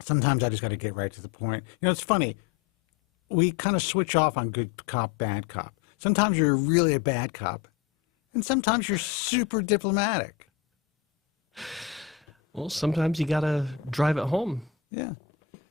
Sometimes I just got to get right to the point. It's funny. We kind of switch off on good cop, bad cop. Sometimes you're really a bad cop, and sometimes you're super diplomatic. Well, sometimes you got to drive it home. Yeah.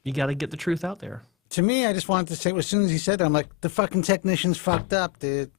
You got to get the truth out there. To me, I just wanted to say, as soon as he said that, I'm like, the fucking technicians fucked up, dude.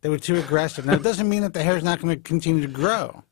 They were too aggressive. Now, it doesn't mean that the hair's not going to continue to grow.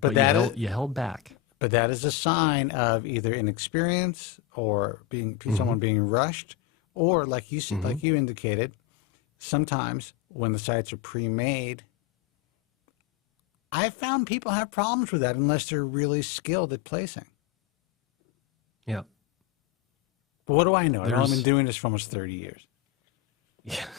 But you held back. But that is a sign of either inexperience or someone being rushed, or like you indicated, sometimes when the sites are pre-made, I found people have problems with that unless they're really skilled at placing. Yeah. But what do I know? I've been doing this for almost 30 years. Yeah.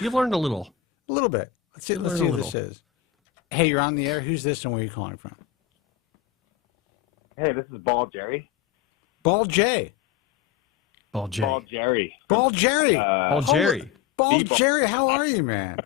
You've learned a little. A little bit. Let's see what this is. Hey, you're on the air. Who's this and where are you calling from? Hey, this is Ball Jerry. Ball J. Ball J. Ball Jerry. Ball Jerry. Ball Jerry. Ball Jerry, how are you, man?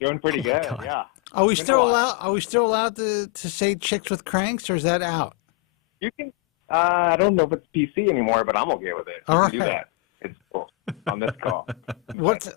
Doing pretty good, yeah. Are we still allowed to say chicks with cranks, or is that out? You can. I don't know if it's PC anymore, but I'm okay with it. All right. Do that. It's cool on this call. What's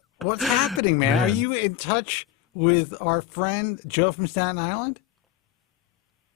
happening, man? Are you in touch with our friend Joe from Staten Island?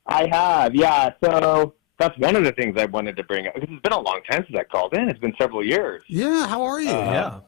I have, yeah. So that's one of the things I wanted to bring up, because it's been a long time since I called in. It's been several years. Yeah, how are you? Yeah.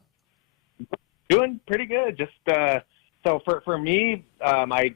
Doing pretty good. Just so for me, I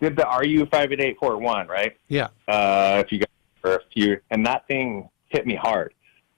did the RU 58841, right? Yeah. If you got for a few, and that thing hit me hard.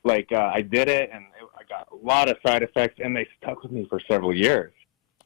Like I did it, and I got a lot of side effects, and they stuck with me for several years.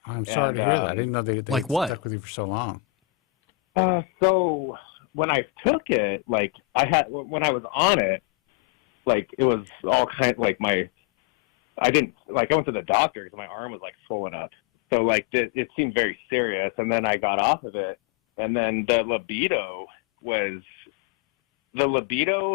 I'm sorry to hear that. I didn't know they like what? stuck with you for so long. So when I took it, like when I was on it, like it was all kind of like I went to the doctor because my arm was like swollen up. So like it seemed very serious, and then I got off of it, and then the libido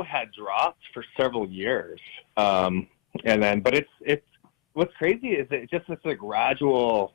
had dropped for several years. But it's what's crazy is it's a gradual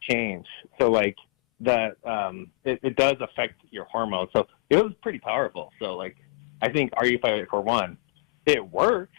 change. So like it does affect your hormones. So it was pretty powerful. So like I think RU5841, it works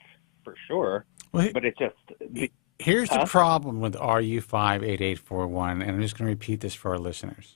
for sure, but it just here's the problem with RU58841, and I'm just going to repeat this for our listeners.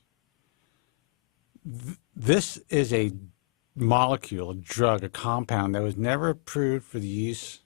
This is a molecule, a drug, a compound that was never approved for the use,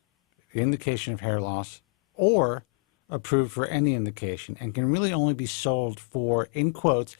the indication of hair loss, or approved for any indication, and can really only be sold for, in quotes,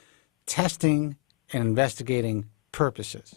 testing and investigating purposes,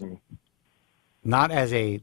not as to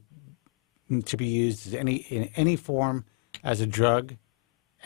be used as in any form as a drug,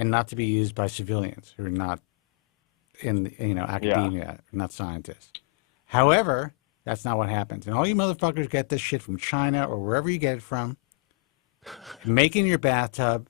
and not to be used by civilians who are not in academia, not scientists. However, that's not what happens. And all you motherfuckers get this shit from China or wherever you get it from, make it in your bathtub,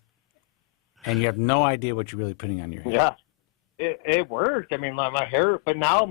and you have no idea what you're really putting on your hair. Yeah, it worked. I mean, my hair, but now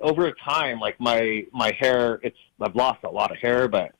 over time, like my hair, I've lost a lot of hair, but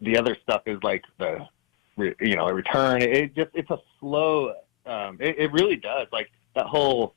the other stuff is like the return. It's a slow. It really does. Like that whole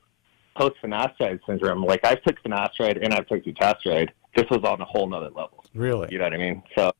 post-finasteride syndrome. Like I took finasteride and I took dutasteride. This was on a whole nother level. Really? You know what I mean? So,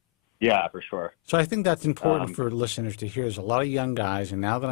yeah, for sure. So I think that's important for listeners to hear. There's a lot of young guys, and now that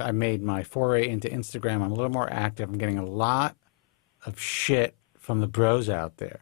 I made my foray into Instagram, I'm a little more active. I'm getting a lot of shit from the bros out there.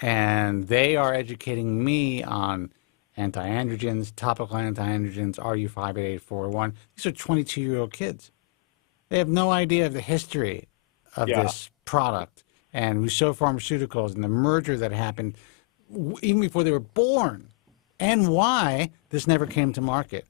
And they are educating me on anti-androgens, topical anti-androgens, RU58841. These are 22-year-old kids. They have no idea of the history of this product and Rousseau Pharmaceuticals and the merger that happened even before they were born, and why this never came to market.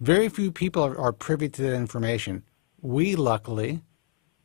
Very few people are privy to that information. We, luckily,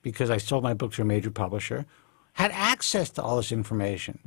because I sold my book to a major publisher, had access to all this information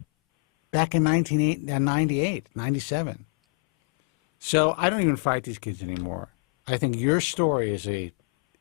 back in 1998, 97. So I don't even fight these kids anymore. I think your story is a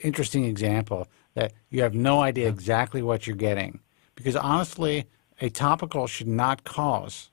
interesting example that you have no idea exactly what you're getting. Because honestly, a topical should not cause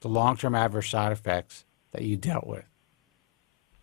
the long-term adverse side effects that you dealt with.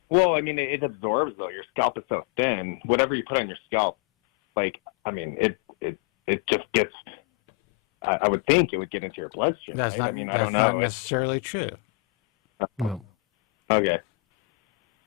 Well, I mean, it absorbs, though. Your scalp is so thin. Whatever you put on your scalp, it just gets, I would think it would get into your bloodstream. That's right? not, I mean, that's I don't know. not necessarily true. Okay.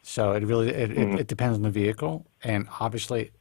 So it really, it depends on the vehicle. And obviously,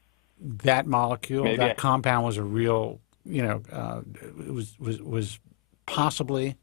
that molecule, that compound was a real, it was possibly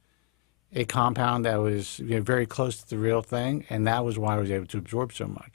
a compound that was very close to the real thing, and that was why I was able to absorb so much.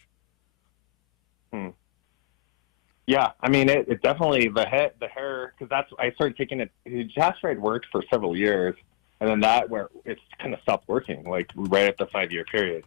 Yeah, I mean, it definitely, the hair, because I started taking it, Jastride worked for several years, and then where it's kind of stopped working, like right at the 5-year period.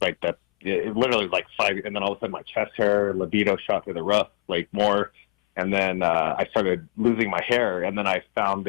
Like that, it literally was like 5, and then all of a sudden my chest hair, libido shot through the roof, like more, and then I started losing my hair, and then I found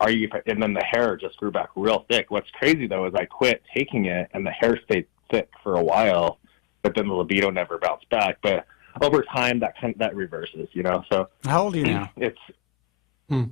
and then the hair just grew back real thick. What's crazy though is I quit taking it, and the hair stayed thick for a while, but then the libido never bounced back. But over time, that reverses, So how old are you now?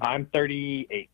I'm 38.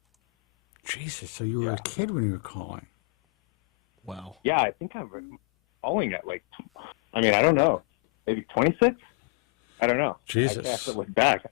Jesus, so you were a kid when you were calling. Wow. Yeah, I think I'm calling at I don't know, maybe 26. I don't know. Jesus, I have to look back.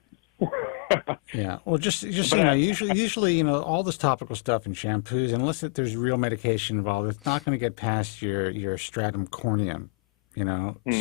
Yeah, well, just usually, all this topical stuff and shampoos, unless there's real medication involved, it's not going to get past your stratum corneum,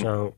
So,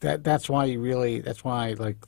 that's why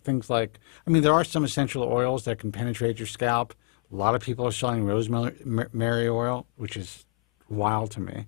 things like, there are some essential oils that can penetrate your scalp. A lot of people are selling rosemary oil, which is wild to me,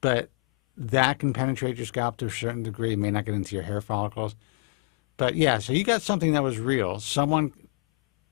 but that can penetrate your scalp to a certain degree. It may not get into your hair follicles. But yeah, so you got something that was real. Someone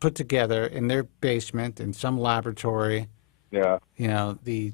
put together in their basement in some laboratory. Yeah. The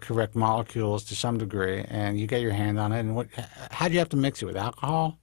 correct molecules to some degree, and you get your hand on it. And how do you have to mix it with alcohol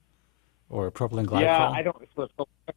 or propylene glycol? Yeah, I don't because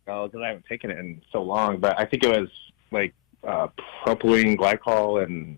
I haven't taken it in so long. But I think it was like propylene glycol and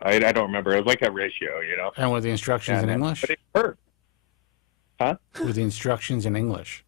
I don't remember. It was like a ratio, And with the instructions in English. But it hurt. Huh? With the instructions in English.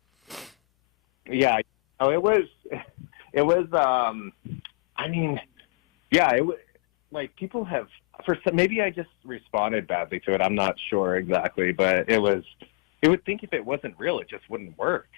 Yeah. Oh, it was. It was. Yeah. It was like people have. Maybe I just responded badly to it. I'm not sure exactly, but it was. It would think if it wasn't real, it just wouldn't work.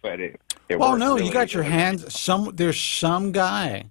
But it well, no, really, you got your hands. There's some guy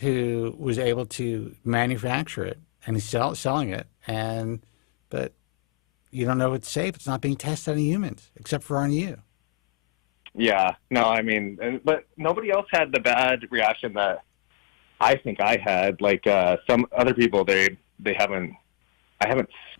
who was able to manufacture it, and he's selling it, but. You don't know if it's safe. It's not being tested on humans, except for on you. Yeah. No, but nobody else had the bad reaction that I think I had. Like some other people, I haven't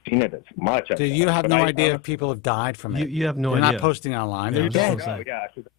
seen it as much. Dude, you have no idea if people have died from it. You have no They're idea. They're not posting online. They're dead. Oh, yeah, because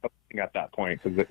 posting at that point, because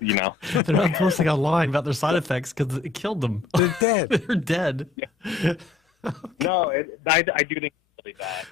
They're not posting online about their side effects because it killed them. They're dead. They're dead. Yeah. No, I do think it's really bad.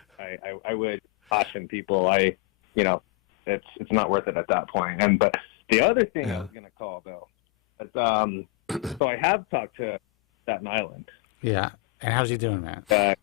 I would caution people. It's not worth it at that point. But the other thing I was going to call though, is, so I have talked to Staten Island. Yeah, and how's he doing, man?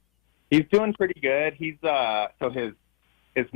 He's doing pretty good. He's so his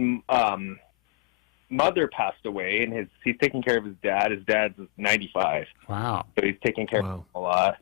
mother passed away, and he's taking care of his dad. His dad's 95. Wow. So he's taking care of him a lot.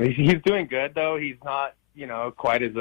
He's doing good though. He's not quite as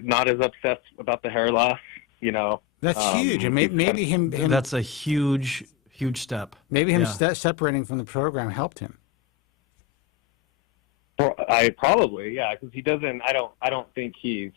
not as obsessed about the hair loss, That's huge. And maybe him. That's a huge step. Maybe him separating from the program helped him. Probably, yeah, because he doesn't. I don't think he's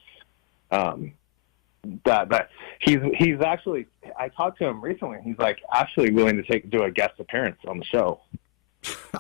that he's actually. I talked to him recently. He's actually willing to do a guest appearance on the show.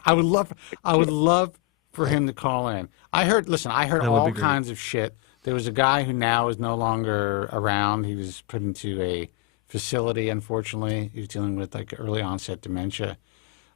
I would love for him to call in. I heard all kinds of shit. There was a guy who now is no longer around. He was put into a facility, unfortunately. He was dealing with early onset dementia.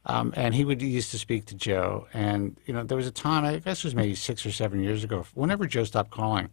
And he used to speak to Joe. And, there was a time, I guess it was maybe 6 or 7 years ago, whenever Joe stopped calling.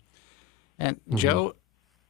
And Joe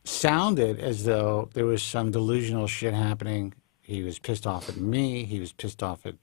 sounded as though there was some delusional shit happening. He was pissed off at me. He was pissed off at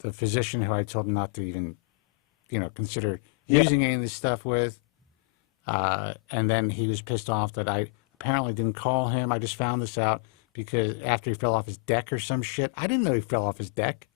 the physician who I told him not to even, consider using any of this stuff with. And then he was pissed off that I apparently didn't call him. I just found this out because after he fell off his deck or some shit. I didn't know he fell off his deck.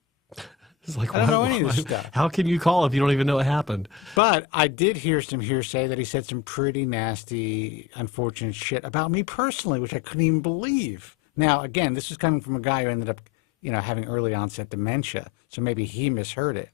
It's like, I don't know any of this stuff. How can you call if you don't even know what happened? But I did hear some hearsay that he said some pretty nasty, unfortunate shit about me personally, which I couldn't even believe. Now, again, this is coming from a guy who ended up, having early onset dementia. So maybe he misheard it.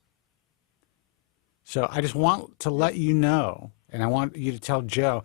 So I just want to let you know, and I want you to tell Joe,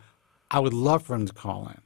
I would love for him to call in.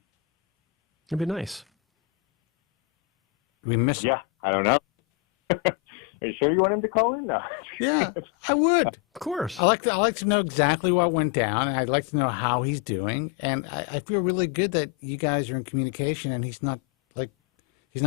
It'd be nice. We miss him. Yeah, I don't know. Are you sure you want him to call in? No. Yeah, I would. Of course. I like to know exactly what went down, and I'd like to know how he's doing. And I feel really good that you guys are in communication, and he's not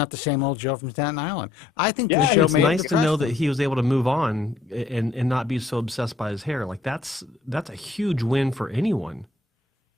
the same old Joe from Staten Island. I think the show it's nice to know that he was able to move on and not be so obsessed by his hair. Like that's a huge win for anyone,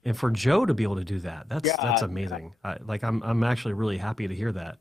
and for Joe to be able to do that, that's amazing. I'm actually really happy to hear that.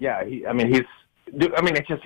Yeah, I think he's just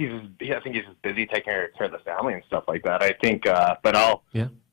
busy taking care of the family and stuff like that. I think, but I'll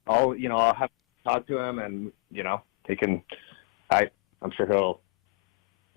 have to talk to him, and I'm sure he'll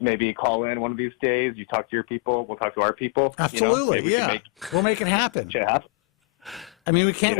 maybe call in one of these days. You talk to your people, we'll talk to our people. Absolutely, we'll make it happen. I mean, we can't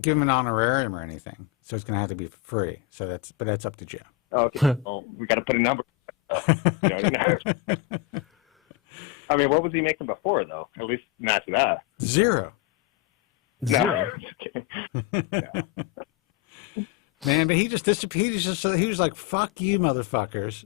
give him an honorarium or anything, so it's going to have to be for free. So that's up to Joe. Okay, well, we got to put a number. I mean, what was he making before, though? At least match that. Zero. No. Man, but he just disappeared. He was like, "Fuck you, motherfuckers,"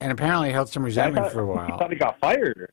and apparently held some resentment for a while. He thought he got fired.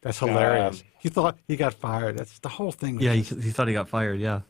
That's hilarious. He thought he got fired. That's the whole thing. Yeah, he thought he got fired. Yeah.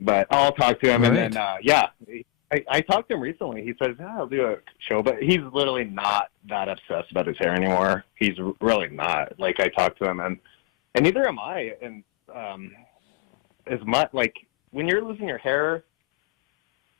But I'll talk to him, and then I talked to him recently. He says, I'll do a show, but he's literally not that obsessed about his hair anymore. He's really not. Like, I talked to him, and neither am I. And as much, like, when you're losing your hair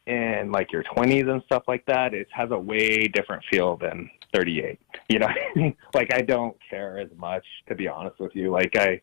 in, like, your 20s and stuff like that, it has a way different feel than 38. You know what I mean? Like, I don't care as much, to be honest with you. Like, I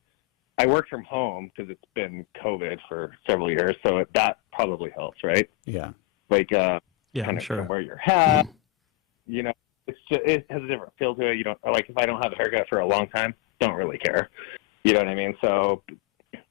work from home because it's been COVID for several years, so that probably helps, right? Yeah. Like, I'm kind of sure. wear your hat, it's just, it has a different feel to it. You don't, like, if I don't have a haircut for a long time, don't really care. You know what I mean? So,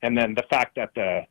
and then the fact that the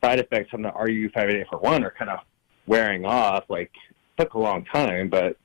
side effects from the RU58841 are kind of wearing off, like, took a long time, but,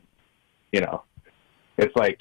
it's like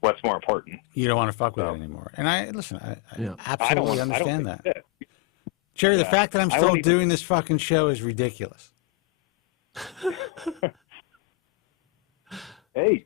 what's more important? You don't want to fuck with it anymore. And I absolutely understand that. Jerry, the fact that I'm still doing this fucking show is ridiculous. Hey.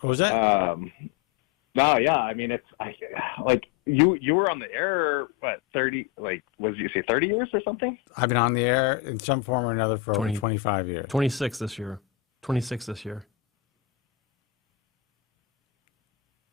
What was that? No, yeah. I mean, you were on the air, what, 30, like, did you say 30 years or something? I've been on the air in some form or another for over 25 years. 26 this year. 26 this year.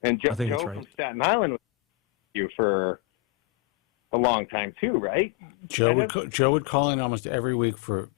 And Joe from Staten Island was with you for a long time too, right? Joe would call in almost every week for,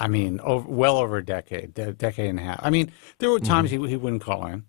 well over a decade and a half. I mean, there were times he wouldn't call in,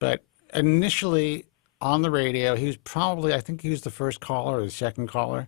but initially on the radio, he was probably, I think he was the first caller or the second caller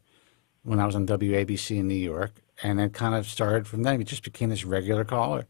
when I was on WABC in New York, and it kind of started from then. He just became this regular caller,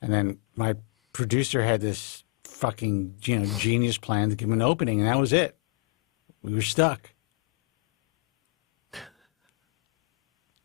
and then my producer had this fucking genius plan to give him an opening, and that was it. We were stuck.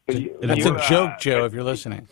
That's a joke, Joe, if you're listening.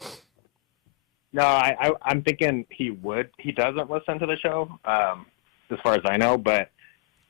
No, I'm thinking he would. He doesn't listen to the show, as far as I know. But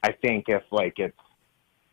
I think if do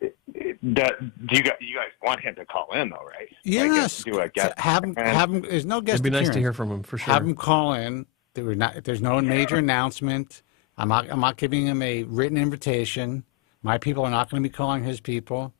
you guys want him to call in though, right? Yes. Do a guest. Have him. There's no guest. It'd be nice appearance. to hear from him for sure. Have him call in. There's no major announcement. I'm not giving him a written invitation. My people are not going to be calling his people.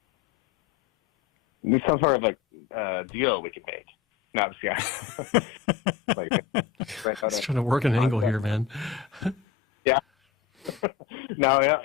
Some sort of a deal we could make. No, I'm just kidding. He's trying to work an angle here, man. Yeah. No, yeah,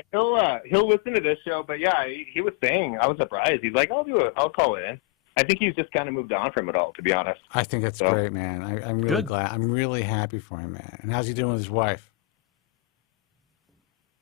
he'll listen to this show, but yeah, he was saying, I was surprised. He's like, I'll call it in. I think he's just kind of moved on from it all, to be honest. I think that's great, man. I'm really glad. I'm really happy for him, man. And how's he doing with his wife?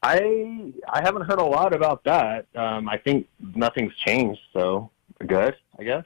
I haven't heard a lot about that. I think nothing's changed, so good, I guess.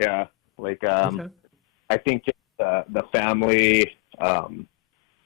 Yeah, I think just the family,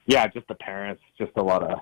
just the parents, just a lot of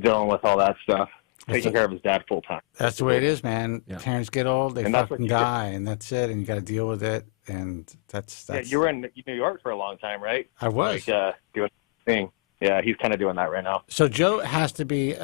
dealing with all that stuff, taking care of his dad full time. That's the way it is, man. Yeah. Parents get old, they fucking die, and that's it, and you got to deal with it, and that's. Yeah, you were in New York for a long time, right? I was. Doing a thing. Yeah, he's kind of doing that right now. So Joe has to be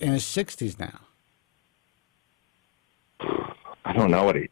in his 60s now. I don't know what you'd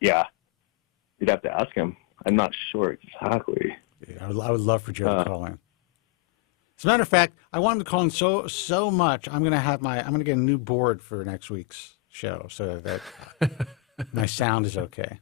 have to ask him. I'm not sure exactly. Yeah, I would love for Joe to call in. As a matter of fact, I want him to call in so much. I'm gonna get a new board for next week's show so that my sound is okay.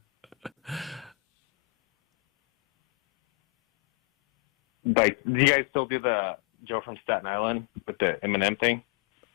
Like, do you guys still do the Joe from Staten Island with the Eminem thing?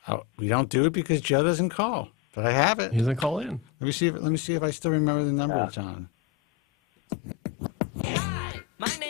Oh, we don't do it because Joe doesn't call, but I have it. He doesn't call in. Let me see if I still remember the number it's on.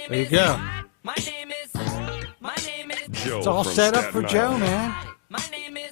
There you go. Joe It's all from set up Staten for Joe, Island. man.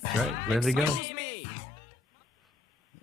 That's right. Ready to go.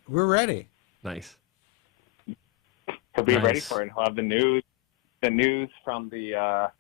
We're ready. Nice. He'll be ready Nice. for it. He'll have the news from the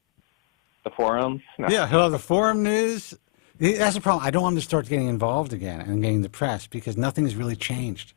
forums. No. Yeah, he'll have the forum news. That's the problem. I don't want him to start getting involved again and getting depressed because nothing's really changed.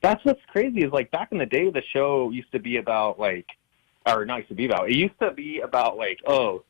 That's what's crazy is, like, back in the day, the show used to be about, like, or not used to be about, it used to be about, like, oh,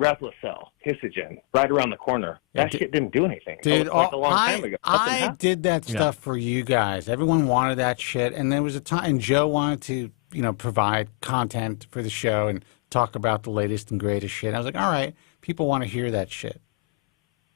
Replicell, Histogen, right around the corner. That shit didn't do anything. Dude, That was, like, a long time ago. Nothing I happened. did that stuff for you guys. Everyone wanted that shit, and there was a time, and Joe wanted to, provide content for the show and talk about the latest and greatest shit. I was like, all right, people want to hear that shit.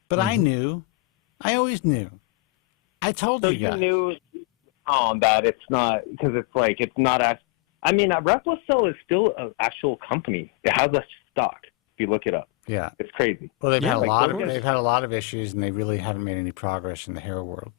But I knew. I always knew. I told you guys. So you knew that it's not, because it's like, it's not as, I mean, Replicell is still an actual company. It has a stock, if you look it up. Yeah. It's crazy. Well, they've had like, a lot of issues, and they really haven't made any progress in the hair world.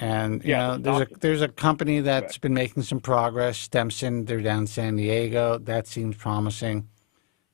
And there's a company that's been making some progress. Stemson, they're down in San Diego. That seems promising.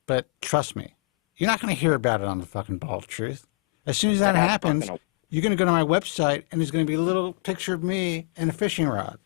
But trust me, you're not going to hear about it on the fucking Bald Truth. As soon as that happens, you're going to go to my website, and there's going to be a little picture of me and a fishing rod,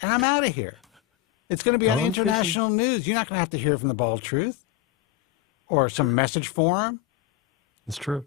and I'm out of here. It's going to be on international news. You're not going to have to hear from the Bald Truth or some message forum. It's true.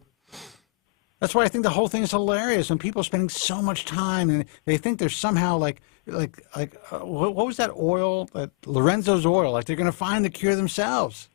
That's why I think the whole thing is hilarious. When people are spending so much time and they think they're somehow what was that oil? Lorenzo's oil. Like they're going to find the cure themselves.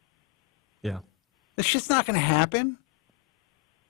Yeah. This shit's not going to happen.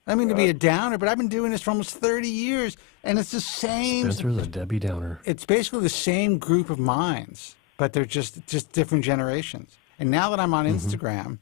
I mean to be a downer, but I've been doing this for almost 30 years, and it's the same. Spencer's a Debbie Downer. It's basically the same group of minds, but they're just different generations. And now that I'm on Instagram,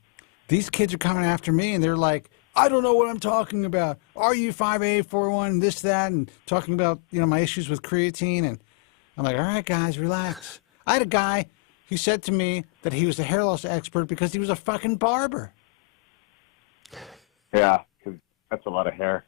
these kids are coming after me, and they're like, I don't know what I'm talking about. RU5A41, this, that, and talking about, my issues with creatine. And I'm like, all right, guys, relax. I had a guy who said to me that he was a hair loss expert because he was a fucking barber. Yeah, because that's a lot of hair.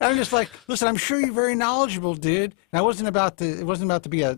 I'm just like, listen, I'm sure you're very knowledgeable, dude. And it wasn't about to be a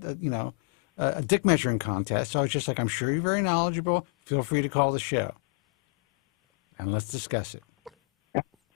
dick measuring contest. So I was just like, I'm sure you're very knowledgeable. Feel free to call the show. And let's discuss it.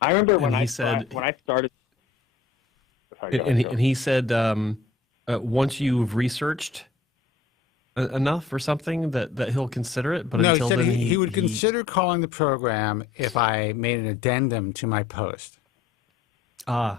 I remember when I started. And he said, once you've researched enough or something, that he'll consider it. But no, until he said then, he would consider calling the program if I made an addendum to my post. And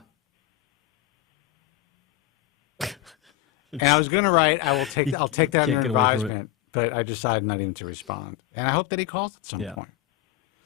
I was going to write, I'll take that under advisement, but I decided not even to respond. And I hope that he calls at some point.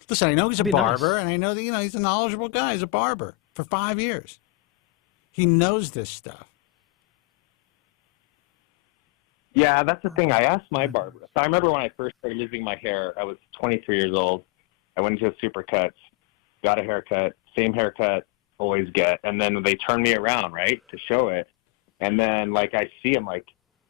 Listen, I know he's a barber, and I know that he's a knowledgeable guy. He's a barber for 5 years. He knows this stuff. Yeah, that's the thing. I asked my barber. So I remember when I first started losing my hair, I was 23 years old. I went into a Supercuts, got a haircut, same haircut, always get, and then they turned me around, right, to show it. And then, I see him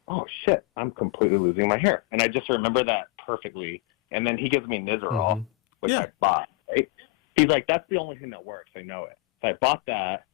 oh, shit, I'm completely losing my hair. And I just remember that perfectly. And then he gives me Nizoral, which I bought, right? He's like, that's the only thing that works. I know it. So I bought that,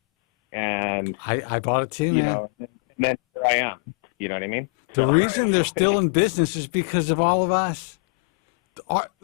and I bought it too, man. And then here I am. You know what I mean? The reason they're still in business is because of all of us.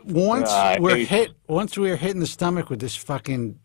Once we're hit in the stomach with this fucking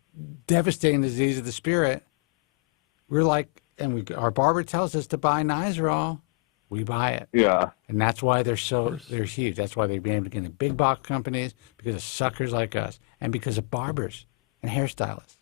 devastating disease of the spirit, we're like, our barber tells us to buy Nizoral. We buy it. Yeah. And that's why they're huge. That's why they've been able to get into big box companies, because of suckers like us, and because of barbers and hairstylists.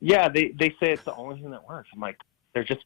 Yeah, they say it's the only thing that works. I'm like, they're just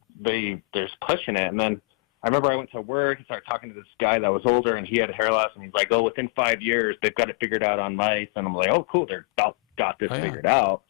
pushing it. And then I remember I went to work and started talking to this guy that was older, and he had hair loss, and he's like, oh, within 5 years, they've got it figured out on mice. And I'm like, oh, cool, they're got this figured out,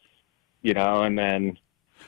and then...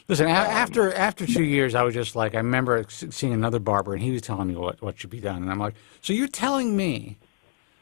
Listen, after 2 years, I was just like, I remember seeing another barber, and he was telling me what should be done. And I'm like, so you're telling me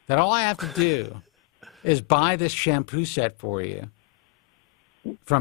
that all I have to do is buy this shampoo set from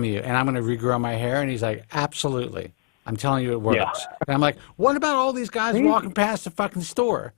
you, and I'm going to regrow my hair. And he's like, absolutely. I'm telling you it works. Yeah. And I'm like, what about all these guys walking past the fucking store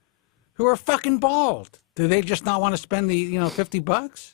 who are fucking bald? Do they just not want to spend the, $50?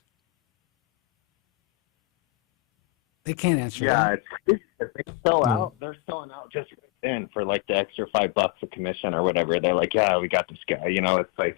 They can't answer that. Yeah, they sell out. They're selling out just then for like the extra $5 a commission or whatever. They're like, yeah, we got this guy. It's like,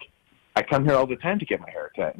I come here all the time to get my hair cut.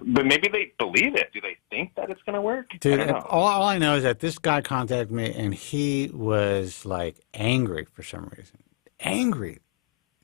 But maybe they believe it. Do they think that it's going to work? Dude, I don't know. all I know is that this guy contacted me, and he was, like, angry for some reason. Angry.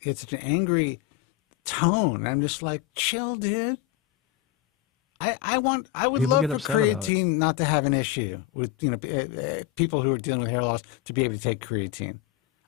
It's such an angry tone. I'm just like, chill, dude. I would People love get for upset about creatine not to have an issue with, people who are dealing with hair loss to be able to take creatine.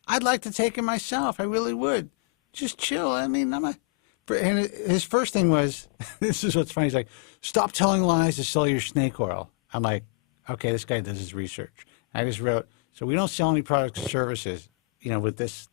I'd like to take it myself. I really would. Just chill. I mean, and his first thing was, this is what's funny. He's like, stop telling lies to sell your snake oil. I'm like, okay, this guy does his research. I just wrote, so we don't sell any products or services, with this,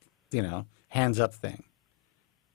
hands up thing.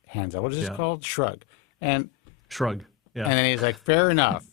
Hands up. What is this called? Shrug. And Shrug. Yeah. And then he's like, fair enough.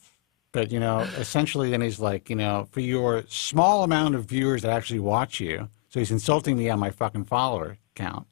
But, essentially then he's like, for your small amount of viewers that actually watch you, so he's insulting me on my fucking follower count,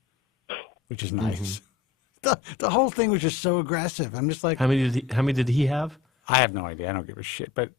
which is nice. The whole thing was just so aggressive. I'm just like, how many did he have? I have no idea. I don't give a shit. But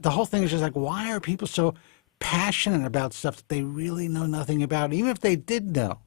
the whole thing is just like, why are people so passionate about stuff that they really know nothing about? Even if they did know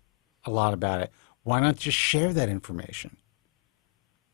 a lot about it, why not just share that information?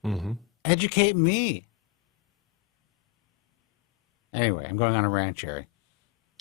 Mm-hmm. Educate me. Anyway, I'm going on a rant, Jerry.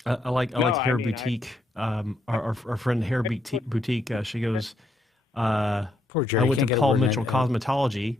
I like Hair Boutique. Our friend Hair Boutique. She goes. Poor Jerry. I went to Paul Mitchell Cosmetology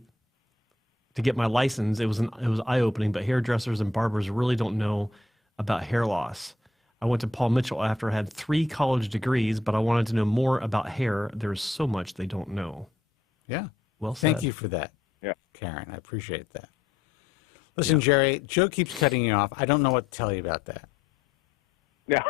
to get my license. It was eye-opening, but hairdressers and barbers really don't know about hair loss. I went to Paul Mitchell after I had 3 college degrees, but I wanted to know more about hair. There's so much they don't know. Yeah. Well said. Thank you for that, yeah, Karen. I appreciate that. Listen, Jerry, Joe keeps cutting you off. I don't know what to tell you about that. Yeah.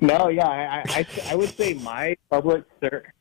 No, yeah, I would say my public service.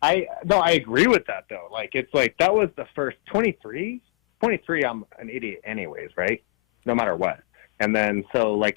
I agree with that though. Like, it's like that was the first 23. I'm an idiot anyways, right? No matter what. And then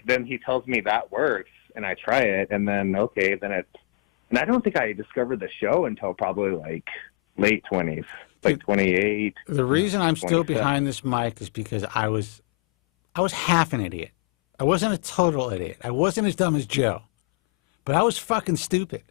then he tells me that works, and I try it, and then and I don't think I discovered the show until probably like late 20s, like 28. The reason I'm still behind this mic is because I was half an idiot. I wasn't a total idiot. I wasn't as dumb as Joe, but I was fucking stupid.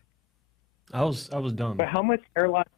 I was dumb. But how much hair loss do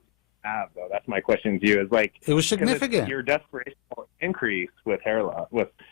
you have, though? That's my question to you. Is like, it was significant. Your desperation will increase with hair loss.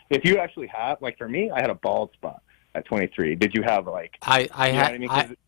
If you actually have, like for me, I had a bald spot at 23. Did you have like? By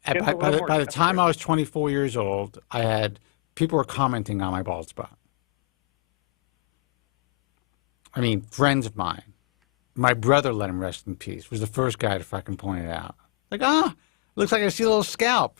the time I was 24 years old, people were commenting on my bald spot. I mean, friends of mine. My brother, let him rest in peace, was the first guy to fucking point it out. Like, looks like I see a little scalp.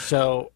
So,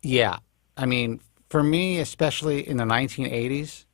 yeah. I mean, for me, especially in the 1980s,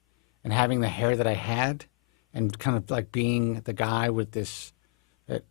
and having the hair that I had, and kind of like being the guy with this,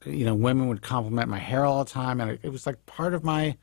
women would compliment my hair all the time, and it was like part of my,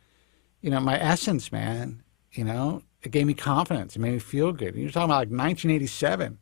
my essence, man. It gave me confidence. It made me feel good. You're talking about like 1987.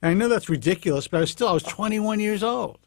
And I know that's ridiculous, but I was 21 years old.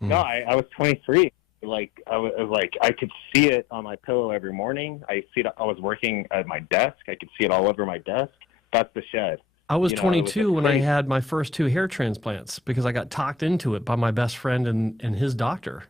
No, I was 23. Like I was like, I could see it on my pillow every morning. I see it. I was working at my desk. I could see it all over my desk. That's the shed. I was 22 when I had my first 2 hair transplants because I got talked into it by my best friend and his doctor.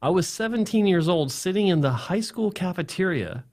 I was 17 years old, sitting in the high school cafeteria,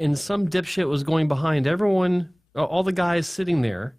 and some dipshit was going behind everyone, all the guys sitting there,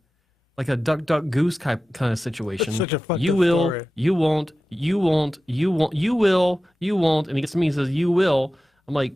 like a duck, duck, goose kind of situation. That's such a fucked you up will, story. you won't, you won't, you won't, you will, you won't. And he gets to me and says, you will. I'm like,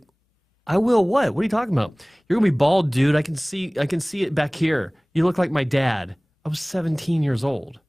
I will what? What are you talking about? You're going to be bald, dude. I can see it back here. You look like my dad. I was 17 years old.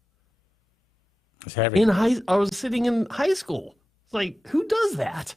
It's heavy. I was sitting in high school. It's like, who does that?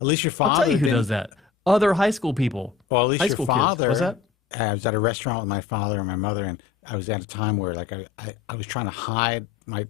At least your father. I'll tell you who does that. Other high school people. Well, at least your father. What's that? I was at a restaurant with my father and my mother, and I was at a time where like I was trying to hide my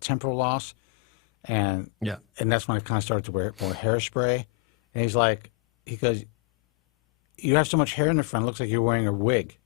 temporal loss, and that's when I kind of started to wear more hairspray. And he's like, he goes, you have so much hair in the front, it looks like you're wearing a wig.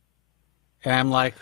And I'm like,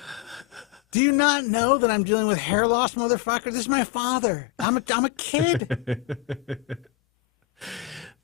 do you not know that I'm dealing with hair loss, motherfucker? This is my father. I'm a kid.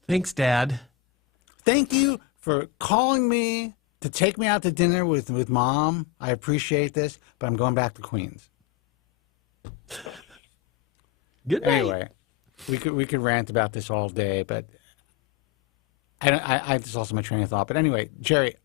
Thanks, Dad. Thank you for calling me to take me out to dinner with Mom. I appreciate this, but I'm going back to Queens. Good night. Anyway, we could rant about this all day, but I just lost my train of thought. But anyway, Jerry,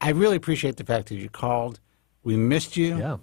I really appreciate the fact that you called. We missed you. Yeah.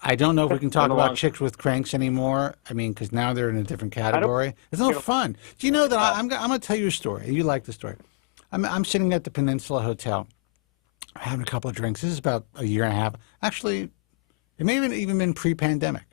I don't know if we can talk about chicks with cranks anymore. I mean, because now they're in a different category. It's no fun. Do you know that I'm going to tell you a story? You like the story. I'm sitting at the Peninsula Hotel, having a couple of drinks. This is about a year and a half. Actually, it may have even been pre-pandemic.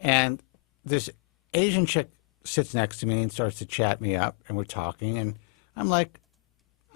And this Asian chick sits next to me and starts to chat me up, and we're talking. And I'm like,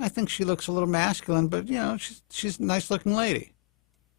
I think she looks a little masculine, but, you know, she's a nice-looking lady,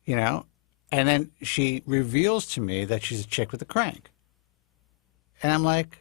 you know. And then she reveals to me that she's a chick with a crank. And I'm like,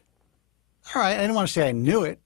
all right. I didn't want to say I knew it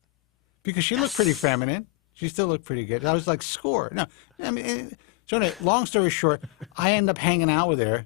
because she looked pretty feminine. She still looked pretty good. I was like, score. No, I mean, so anyway, long story short, I end up hanging out with her.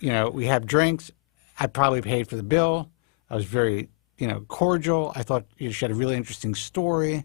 You know, we have drinks. I probably paid for the bill. I was very, you know, cordial. I thought she had a really interesting story.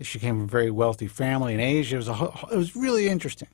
She came from a very wealthy family in Asia. It was really interesting.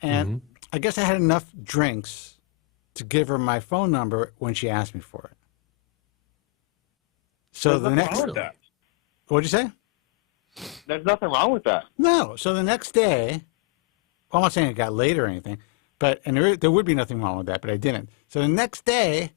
And I guess I had enough drinks to give her my phone number when she asked me for it. So the next, what'd you say? There's nothing wrong with that. No. So the next day, well, I'm not saying it got late or anything, but and there would be nothing wrong with that, but I didn't. So the next day,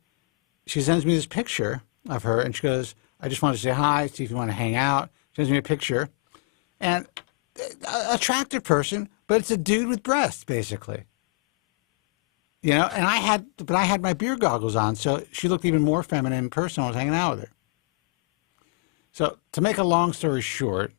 she sends me this picture of her, and she goes, "I just wanted to say hi, see if you want to hang out." She sends me a picture, and attractive person, but it's a dude with breasts, basically. You know, and I had my beer goggles on, so she looked even more feminine in person. I was hanging out with her. So to make a long story short,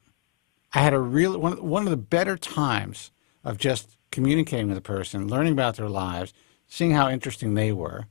I had one of the better times of just communicating with a person, learning about their lives, seeing how interesting they were,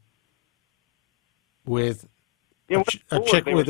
with a chick with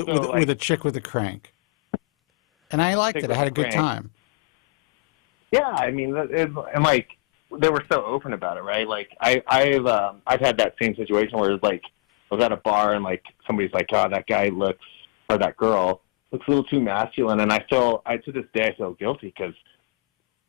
a chick with a crank. And I liked it. I had a good time. Yeah, I mean, and like they were so open about it, right? Like I've had that same situation where it's like I was at a bar and like somebody's like, "Oh, that guy looks, or that girl looks a little too masculine," and to this day I feel guilty because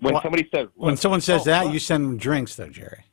when somebody says, when someone says that, you send them drinks, though, Jerry.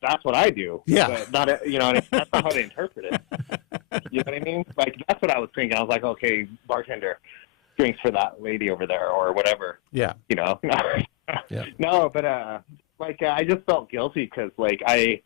That's what I do. Yeah, but not, you know, that's not how they interpret it. You know what I mean? Like that's what I was thinking. I was like, okay, bartender, drinks for that lady over there or whatever. Yeah. You know. Yeah. No, but like I just felt guilty because like I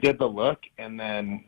did the look, and then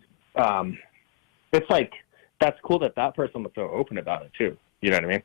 it's like that's cool that person was so open about it too. You know what I mean?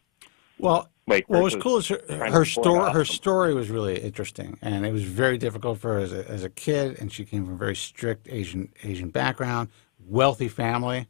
Well, like what was cool is her story. Her story was really interesting, and it was very difficult for her as a kid. And she came from a very strict Asian background, wealthy family.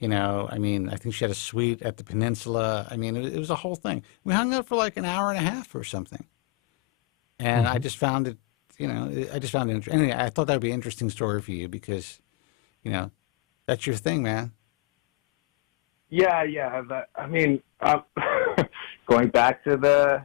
You know, I mean, I think she had a suite at the Peninsula. I mean, it was a whole thing. We hung out for like an hour and a half or something. And I just found it, you know, interesting. Anyway, I thought that would be an interesting story for you because, you know, that's your thing, man. Yeah. But, I mean, going back to the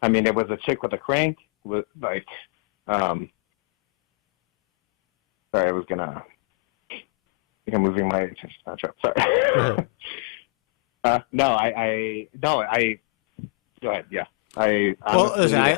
I mean, it was a chick with a crank. With like, sorry, I was gonna. I think I'm moving my attention. Sorry. No, I. Go ahead. Yeah. Listen, I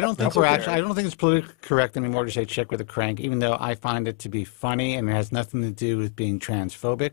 don't think I don't think it's politically correct anymore to say chick with a crank, even though I find it to be funny and it has nothing to do with being transphobic.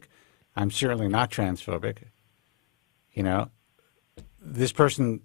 I'm certainly not transphobic. You know, this person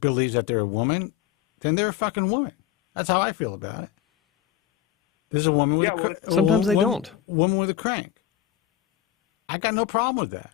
believes that they're a woman, then they're a fucking woman. That's how I feel about it. There's a woman with a crank. Sometimes they don't. Woman with a crank. I got no problem with that.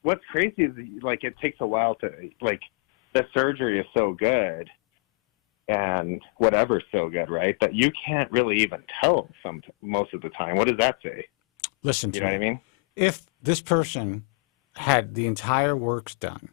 What's crazy is like it takes a while to like. The surgery is so good and whatever's so good, right, that you can't really even tell most of the time. What does that say? Listen to me. You know what I mean? If this person had the entire works done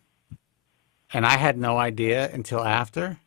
and I had no idea until after,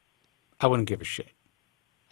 I wouldn't give a shit.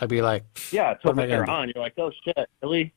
I'd be like, yeah, so when you're on, you're like, oh, shit, really?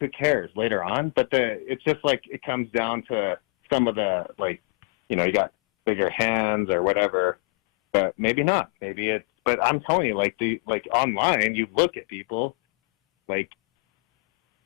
who cares later on? But it's just like it comes down to some of the, like, you know, you got bigger hands or whatever, but maybe not. Maybe it's. But I'm telling you, like online, you look at people, like,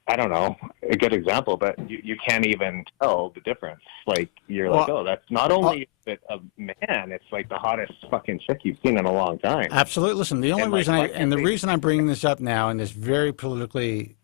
I don't know, a good example, but you can't even tell the difference. Like, you're like, oh, that's not only a man, it's like the hottest fucking chick you've seen in a long time. Absolutely. Listen, the only reason I'm bringing this up now in this very politically,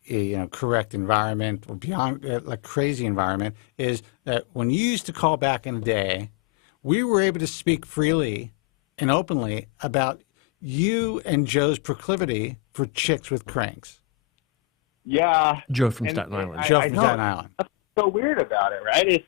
correct environment, or beyond like crazy environment, is that when you used to call back in the day, we were able to speak freely and openly about you and Joe's proclivity for chicks with cranks. Yeah. Joe from Staten Island. Joe from Staten Island. That's so weird about it, right?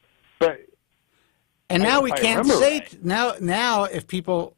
And now we can't say now if people,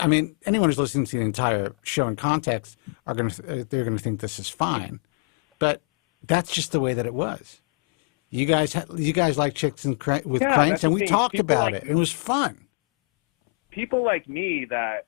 I mean, anyone who's listening to the entire show in context they're gonna think this is fine, but that's just the way that it was. You guys like chicks with cranks, and we talked about it. It was fun. People like me that,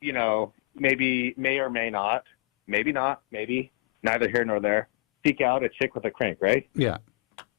you know, maybe may or may not, maybe not, maybe neither here nor there, seek out a chick with a crank, right? Yeah.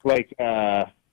Like,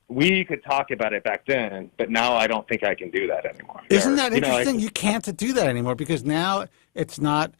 we could talk about it back then, but now I don't think I can do that anymore. Isn't that interesting? You can't do that anymore because now it's not.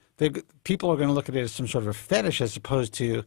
People are going to look at it as some sort of a fetish as opposed to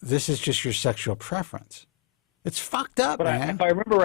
this is just your sexual preference. It's fucked up, man. If I remember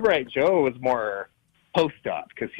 right, Joe was more post-op because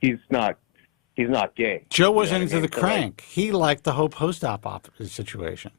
he's not gay. Joe wasn't into the crank. He liked the whole post-op situation.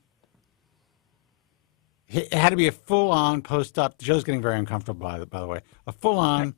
It had to be a full-on post-op. Joe's getting very uncomfortable, by the way. A full-on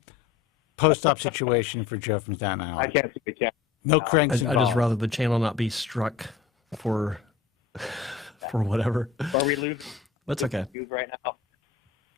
post-op situation for Joe from Staten Island. I can't see the camera. No cranks involved. I just rather the channel not be struck for whatever. Are we losing? That's okay. Right now?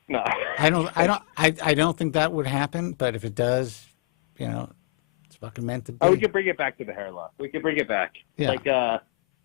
No. I don't think that would happen. But if it does, you know, it's fucking meant to be. Oh, we could bring it back to the hair loss. We could bring it back. Yeah. Like, no,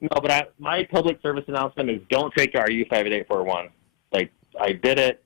but my public service announcement is don't take our U58841. Like, I did it.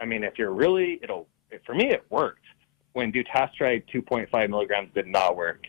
I mean, if you're really, for me, it worked. When dutasteride 2.5 milligrams did not work.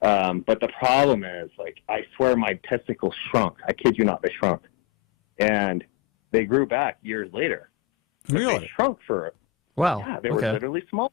But the problem is, like, I swear my testicles shrunk. I kid you not, they shrunk. And they grew back years later. But really? They shrunk for, wow. Yeah, they were literally small.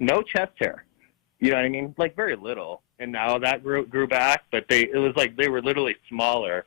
No chest hair. You know what I mean? Like, very little. And now that grew back, but it was like they were literally smaller.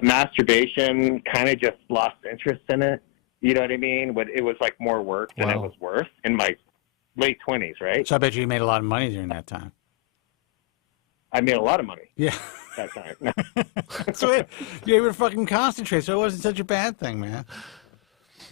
Masturbation kind of just lost interest in it. You know what I mean? But it was like more work than it was worth in my late 20s, right? So I bet you made a lot of money during that time. I made a lot of money. Yeah. That time. So you were able to fucking concentrate, so it wasn't such a bad thing, man.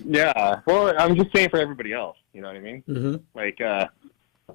Yeah. Well, I'm just saying for everybody else. You know what I mean? Mm-hmm. Like,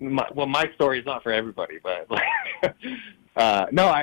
my story is not for everybody, but like, no,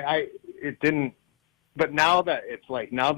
it didn't. But now that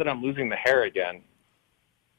I'm losing the hair again,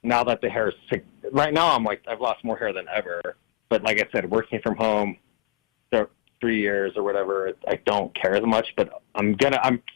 now that the hair is right now, I'm like, I've lost more hair than ever. But like I said, working from home, 3 years or whatever, I don't care as much. But I'm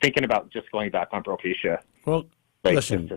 thinking about just going back on Propecia. Well, like, listen,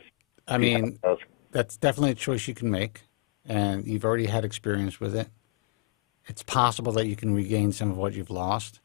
I mean, that's definitely a choice you can make, and you've already had experience with it. It's possible that you can regain some of what you've lost,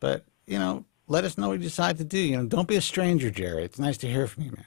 but you know, let us know what you decide to do. You know, don't be a stranger, Jerry. It's nice to hear from you, man.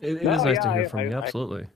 It is nice to hear from you. Absolutely.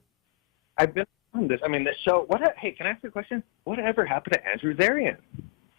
I've been on this. I mean, this show. Hey, can I ask you a question? Whatever happened to Andrew Zarian?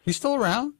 He's still around.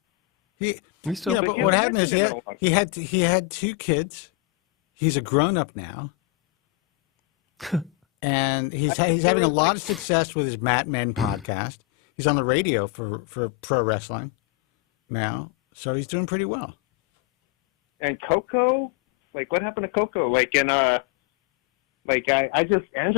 He's still. You know, but what happened is he had 2 kids. He's a grown up now, and he's having a lot of success with his Matt Men podcast. He's on the radio for pro wrestling now, so he's doing pretty well. And Coco, like, what happened to Coco? Like, Andrew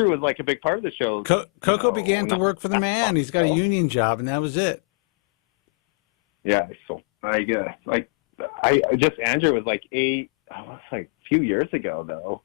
was like a big part of the show. Coco began to work for the man. He's got a union job, and that was it. Yeah, so Andrew was like a few years ago though,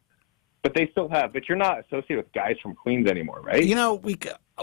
but they still have. But you're not associated with guys from Queens anymore, right? You know,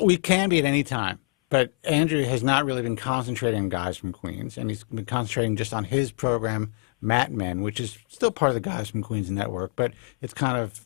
we can be at any time, but Andrew has not really been concentrating on guys from Queens, and he's been concentrating just on his program, Matt Men, which is still part of the Guys from Queens network, but it's kind of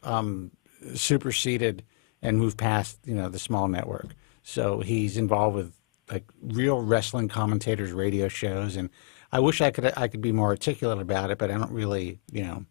superseded and moved past, you know, the small network. So he's involved with like real wrestling commentators, radio shows, and I wish I could be more articulate about it, but I don't really, you know,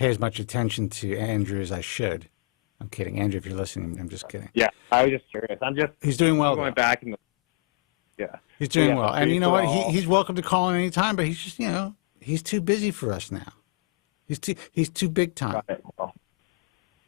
pay as much attention to Andrew as I should. I'm kidding, Andrew. If you're listening, I'm just kidding. Yeah, I was just curious. He's doing well. Going back in the. Yeah. He's doing well, and you know what? He's welcome to call in any time, but he's just he's too busy for us now. He's too big time. Right.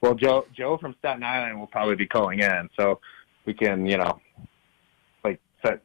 Well, Joe from Staten Island will probably be calling in, so we can like set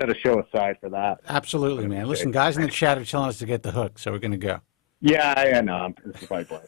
a show aside for that. Absolutely, man. Listen, guys in the chat are telling us to get the hook, so we're going to go. Yeah, I know. It's quite All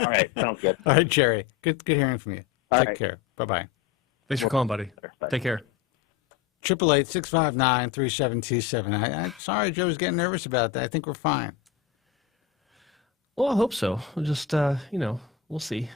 right, sounds good. All right, Jerry. Good hearing from you. Take care. Bye-bye. Thanks for calling, buddy. Bye. Take care. 888-659-3727. I'm sorry Joe's getting nervous about that. I think we're fine. Well, I hope so. We'll just, we'll see.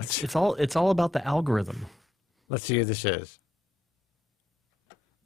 It's all about the algorithm. Let's see who this is.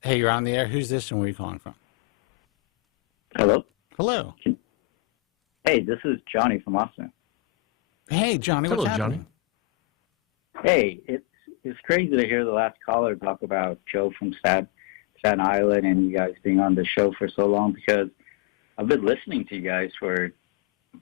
Hey, you're on the air. Who's this and where are you calling from? Hello. Hello. Hey, this is Johnny from Austin. Hey, Johnny. What's happening? Hey, it's crazy to hear the last caller talk about Joe from Staten Island and you guys being on the show for so long, because I've been listening to you guys for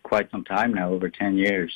quite some time now, over 10 years.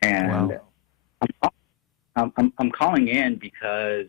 And I'm calling in because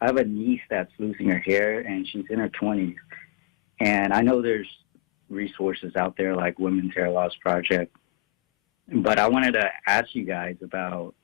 I have a niece that's losing her hair, and she's in her 20s. And I know there's resources out there like Women's Hair Loss Project, but I wanted to ask you guys about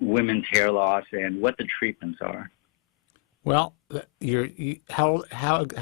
women's hair loss and what the treatments are. Well, how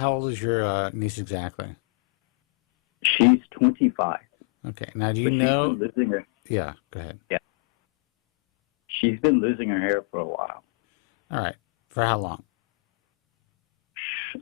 old is your niece exactly? She's 25. Okay. Now, do you know? She's been losing her. Yeah. Go ahead. Yeah. She's been losing her hair for a while. All right. For how long?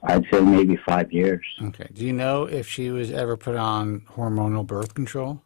I'd say maybe 5 years. Okay. Do you know if she was ever put on hormonal birth control?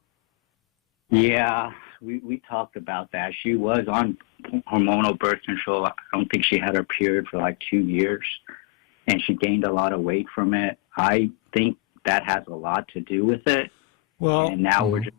Yeah, we talked about that. She was on hormonal birth control. I don't think she had her period for like 2 years, and she gained a lot of weight from it. I think that has a lot to do with it. Well, and now we're just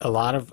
a lot of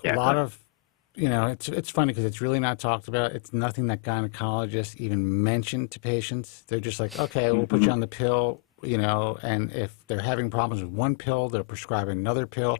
it's funny because it's really not talked about. It's nothing that gynecologists even mention to patients. They're just like, okay, we'll put you on the pill, and if they're having problems with one pill, they'll prescribe another pill.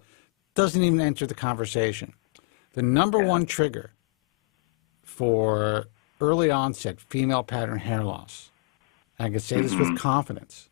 Doesn't even enter the conversation. The number one trigger for early onset female pattern hair loss, and I can say this with confidence,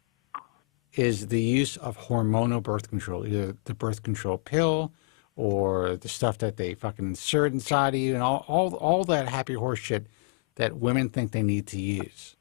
is the use of hormonal birth control, either the birth control pill or the stuff that they fucking insert inside of you, and all that happy horse shit that women think they need to use.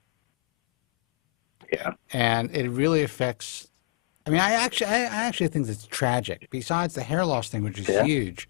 Yeah. And it really affects. I mean, I actually think it's tragic. Besides the hair loss thing, which is huge,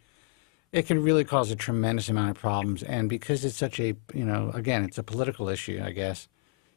it can really cause a tremendous amount of problems. And because it's such a, again, it's a political issue, I guess,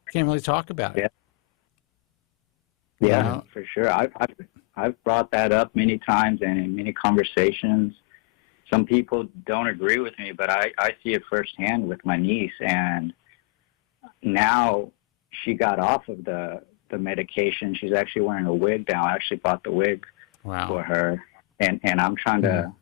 you can't really talk about it. Yeah, for sure. I've brought that up many times and in many conversations. Some people don't agree with me, but I see it firsthand with my niece. And now she got off of the medication. She's actually wearing a wig now. I actually bought the wig for her. And I'm trying to,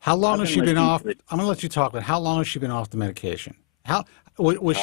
how long has she been off? I'm going to let you talk, but how long has she been off the medication? How was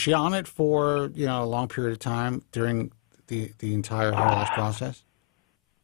she on it for, a long period of time during the entire hair loss process?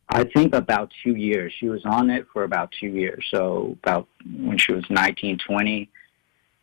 I think about 2 years. She was on it for about 2 years. So about when she was 19, 20,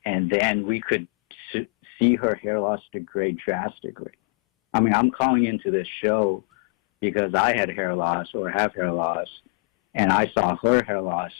and then we could see her hair loss degrade drastically. I mean, I'm calling into this show because I had hair loss or have hair loss, and I saw her hair loss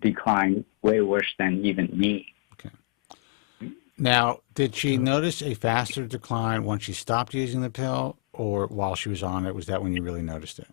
decline way worse than even me. Now, did she notice a faster decline when she stopped using the pill, or while she was on it? Was that when you really noticed it?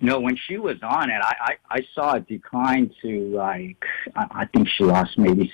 No, when she was on it, I saw a decline to like, I think she lost maybe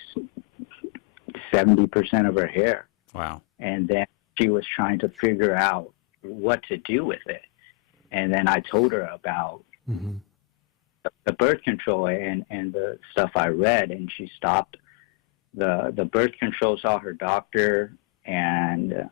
70% of her hair. Wow. And then she was trying to figure out what to do with it. And then I told her about the birth control and the stuff I read, and she stopped the birth control, saw her doctor, and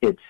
it's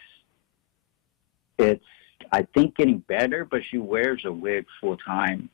I think getting better, but she wears a wig full time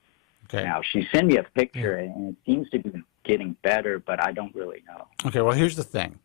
now. She sent me a picture, and it seems to be getting better, but I don't really know. Okay, well, here's the thing.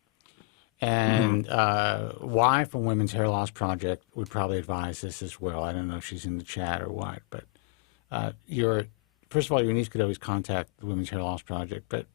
And Y from Women's Hair Loss Project would probably advise this as well. I don't know if she's in the chat or what, but first of all, your niece could always contact the Women's Hair Loss Project. But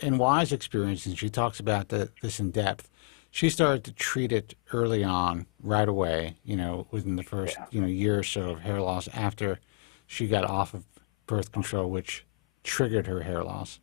in Y's experience, and she talks about this in depth, she started to treat it early on, right away, within the first year or so of hair loss after she got off of birth control, which triggered her hair loss.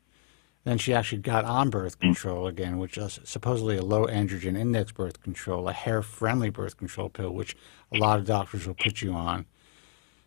Then she actually got on birth control again, which is supposedly a low androgen index birth control, a hair-friendly birth control pill, which a lot of doctors will put you on.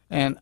And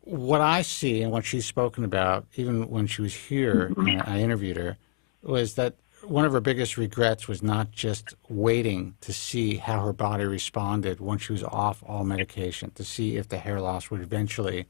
what I see and what she's spoken about, even when she was here and I interviewed her, was that one of her biggest regrets was not just waiting to see how her body responded once she was off all medication, to see if the hair loss would eventually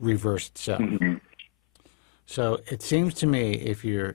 reverse itself. So it seems to me if your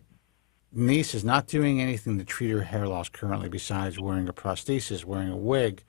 niece is not doing anything to treat her hair loss currently besides wearing a prosthesis, wearing a wig,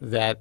that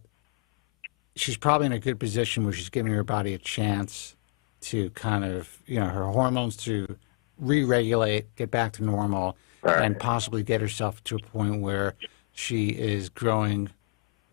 she's probably in a good position where she's giving her body a chance to kind of, her hormones to re-regulate, get back to normal, and possibly get herself to a point where she is growing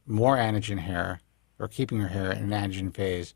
more anagen hair or keeping her hair in an anagen phase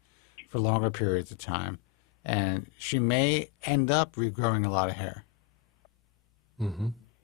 for longer periods of time. And she may end up regrowing a lot of hair.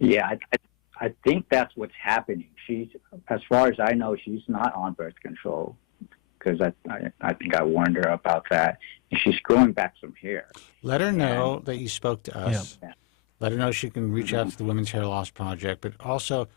Yeah, I think that's what's happening. She's, as far as I know, she's not on birth control because I think I warned her about that. And she's growing back some hair. Let her know that you spoke to us. Yeah. Let her know she can reach out to the Women's Hair Loss Project. But also,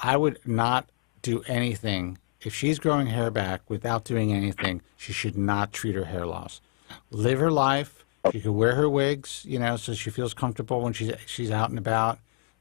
I would not do anything. If she's growing hair back without doing anything, she should not treat her hair loss. Live her life. She could wear her wigs, so she feels comfortable when she's out and about.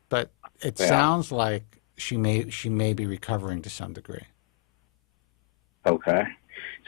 But it sounds like she may be recovering to some degree. Okay.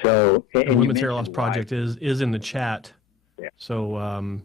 So the Women's Hair Loss Project is in the chat. Yeah. So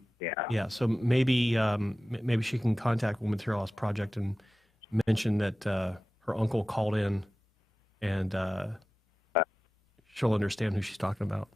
so maybe she can contact Women's Hair Loss Project and mention that her uncle called in, and she'll understand who she's talking about.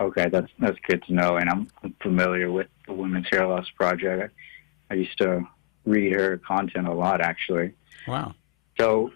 Okay, that's good to know, and I'm familiar with the Women's Hair Loss Project. I used to read her content a lot, actually. Wow. So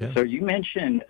you mentioned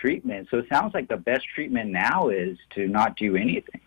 treatment. So it sounds like the best treatment now is to not do anything.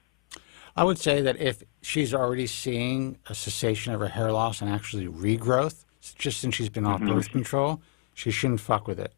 I would say that if she's already seeing a cessation of her hair loss and actually regrowth, just since she's been off birth control, she shouldn't fuck with it.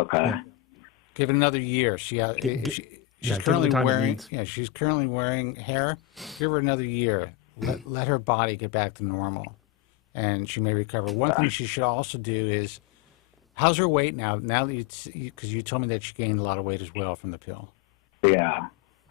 Okay. Give it another year. She's currently wearing she's currently wearing hair. Give her another year. Let her body get back to normal, and she may recover. One thing she should also do is, how's her weight now? Now that because you told me that she gained a lot of weight as well from the pill. Yeah,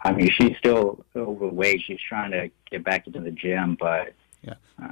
I mean she's still overweight. She's trying to get back into the gym, but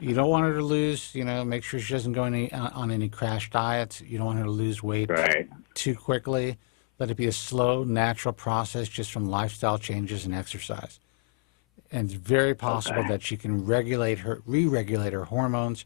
you don't want her to lose. Make sure she doesn't go on any crash diets. You don't want her to lose weight too quickly. Let it be a slow, natural process just from lifestyle changes and exercise. And it's very possible that she can re-regulate her hormones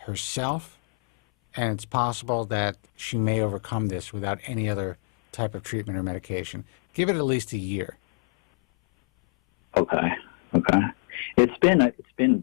herself, and it's possible that she may overcome this without any other type of treatment or medication. Give it at least a year. Okay. It's been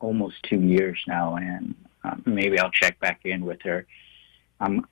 almost 2 years now, and maybe I'll check back in with her. I'm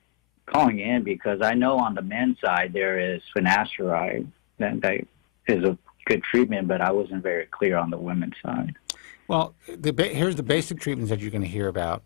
calling in because I know on the men's side there is finasteride that is a good treatment, but I wasn't very clear on the women's side. Well, here's the basic treatments that you're going to hear about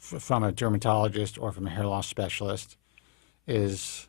from a dermatologist or from a hair loss specialist is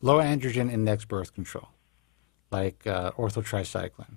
low androgen index birth control, like orthotricycline.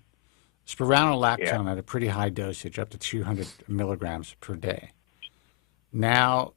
Spironolactone at a pretty high dosage, up to 200 milligrams per day. Now,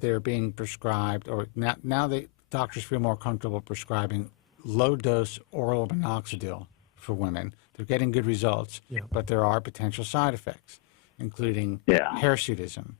they're being prescribed, or now the doctors feel more comfortable prescribing low-dose oral minoxidil for women. They're getting good results, but there are potential side effects, including hirsutism,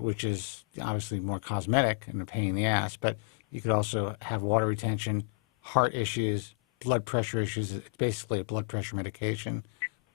which is obviously more cosmetic and a pain in the ass, but you could also have water retention, heart issues, blood pressure issues. It's basically a blood pressure medication,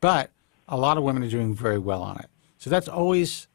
but a lot of women are doing very well on it. So that's always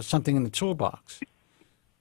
something in the toolbox.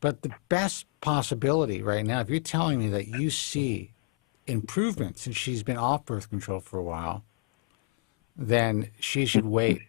But the best possibility right now, if you're telling me that you see improvement since she's been off birth control for a while, then she should wait.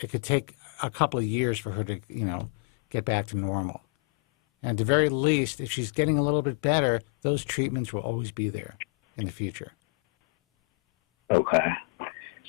It could take a couple of years for her to, get back to normal. And at the very least, if she's getting a little bit better, those treatments will always be there in the future. Okay.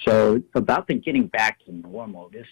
So about the getting back to normal, this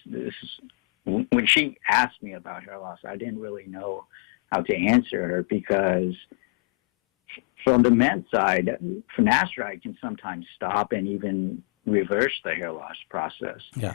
when she asked me about hair loss, I didn't really know how to answer her because from the men's side, finasteride can sometimes stop and even reverse the hair loss process. Yeah.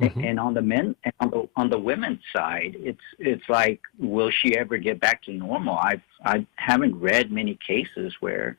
Mm-hmm. And on the men, on the women's side, it's like, will she ever get back to normal? I haven't read many cases where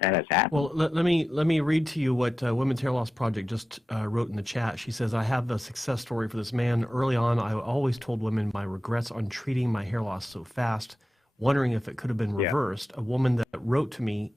that has happened. Well, let me read to you what Women's Hair Loss Project just wrote in the chat. She says, I have a success story for this man. Early on, I always told women my regrets on treating my hair loss so fast, wondering if it could have been reversed. A woman that wrote to me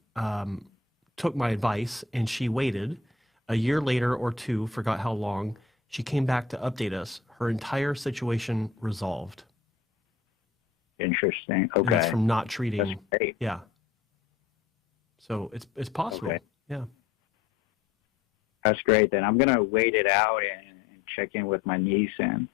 took my advice, and she waited. A year later or two, forgot how long, she came back to update us. Her entire situation resolved. Interesting. Okay. And that's from not treating. That's great. Yeah. So it's possible. Okay. Yeah. That's great. Then I'm going to wait it out and check in with my niece and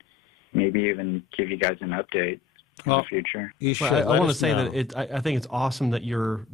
maybe even give you guys an update in the future. You should. Well, I want to say that I think it's awesome that you're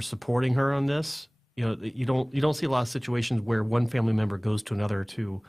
supporting her on this. You don't see a lot of situations where one family member goes to another to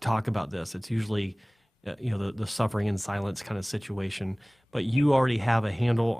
talk about this. It's usually the suffering in silence kind of situation. But you already have a handle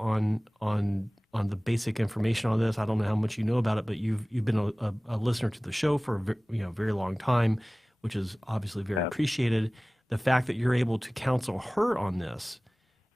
on the basic information on this. I don't know how much you know about it, but you've been a listener to the show for a very long time, which is obviously very appreciated. The fact that you're able to counsel her on this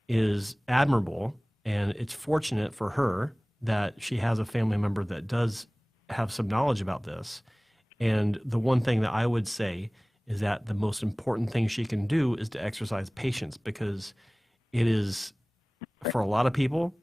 is admirable, and it's fortunate for her that she has a family member that does have some knowledge about this. And the one thing that I would say is that the most important thing she can do is to exercise patience, because it is, for a lot of people,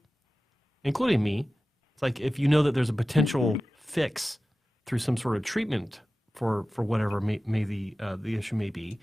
including me, it's like if you know that there's a potential fix through some sort of treatment for whatever the issue may be,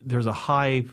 there's a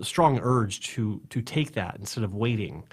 strong urge to take that instead of waiting.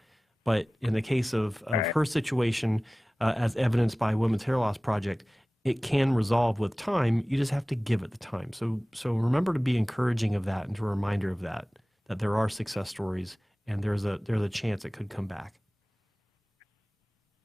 But in the case of her situation, as evidenced by Women's Hair Loss Project, it can resolve with time. You just have to give it the time. So remember to be encouraging of that and to a reminder of that there are success stories and there's a chance it could come back.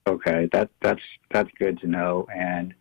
Okay, that's good to know. And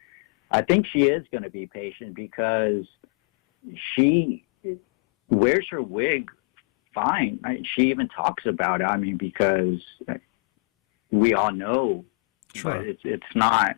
I think she is going to be patient because she wears her wig fine. She even talks about it. I mean, because we all know, sure. But it's not.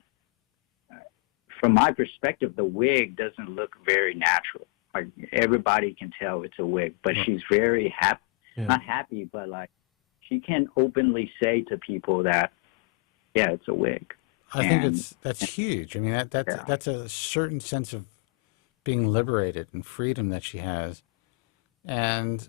From my perspective, the wig doesn't look very natural. Like everybody can tell it's a wig, but she's very happy. Yeah. Not happy, but like she can openly say to people that, yeah, it's a wig. I think that's huge. I mean, that's a certain sense of being liberated and freedom that she has. And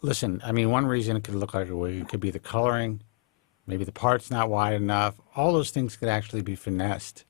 listen, I mean, one reason it could look like a wig could be the coloring, maybe the part's not wide enough. All those things could actually be finessed.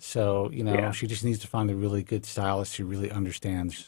So, she just needs to find a really good stylist who really understands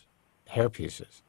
hair pieces.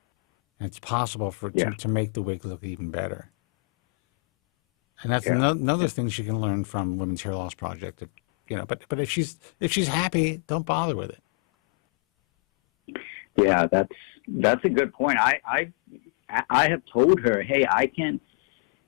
And it's possible to make the wig look even better. And that's another thing she can learn from Women's Hair Loss Project. But if she's happy, don't bother with it. Yeah, that's a good point. I have told her, hey, I can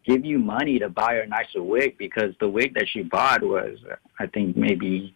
give you money to buy her a nicer wig, because the wig that she bought was, I think, maybe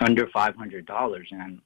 under $500, and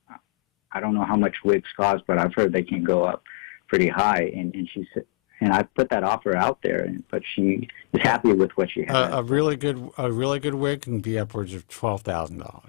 I don't know how much wigs cost, but I've heard they can go up pretty high. And she said, and I put that offer out there, but she is happy with what she has. A really good wig can be upwards of $12,000.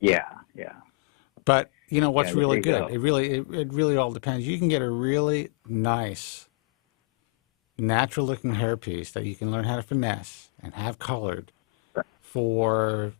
Yeah. But what's really good? It really all depends. You can get a really nice, natural-looking hairpiece that you can learn how to finesse and have colored for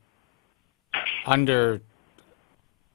under.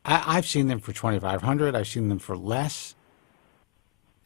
I've seen them for $2,500. I've seen them for less.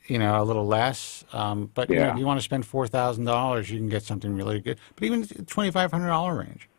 A little less. But if you want to spend $4,000, you can get something really good. But even $2,500 range.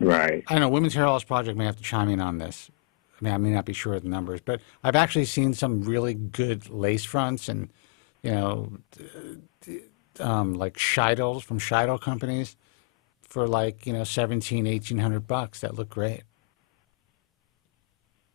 Right. I know Women's Hair Loss Project may have to chime in on this. I mean, I may not be sure of the numbers, but I've actually seen some really good lace fronts and, like Scheidels from Scheidel companies for like, $1,700, $1,800 that look great.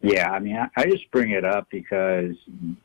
Yeah, I mean, I just bring it up because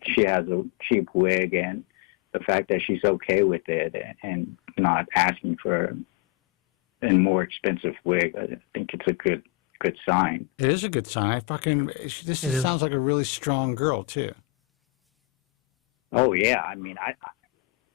she has a cheap wig, and the fact that she's okay with it and not asking for a more expensive wig, I think it's a good sign. It is a good sign. Sounds like a really strong girl too. Oh yeah, I mean,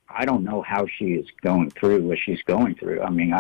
I don't know how she is going through what she's going through. I mean,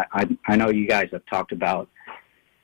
I know you guys have talked about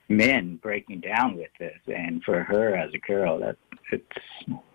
men breaking down with this, and for her as a girl, that it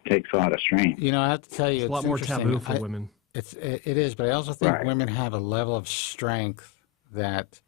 takes a lot of strength. You know, I have to tell you, it's a lot more taboo for women. It is, but I also think Right. women have a level of strength that,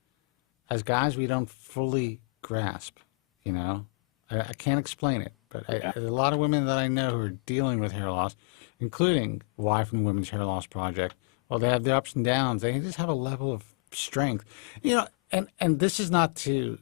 as guys, we don't fully grasp. You know, I can't explain it, but a lot of women that I know who are dealing with hair loss, including Wife and Women's Hair Loss Project, well, they have their ups and downs. They just have a level of strength. You know, and this is not to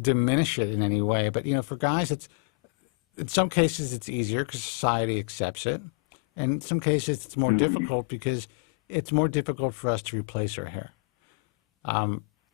diminish it in any way, but you know, for guys, in some cases it's easier because society accepts it, and in some cases it's more difficult because it's more difficult for us to replace our hair.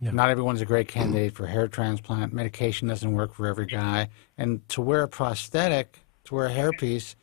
Not everyone's a great candidate for hair transplant. Medication doesn't work for every guy, and to wear a prosthetic, to wear a hairpiece,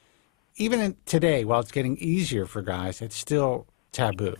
even today, while it's getting easier for guys, it's still taboo.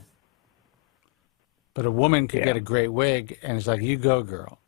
But a woman could get a great wig, and it's like, you go, girl.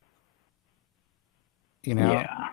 You know? Yeah.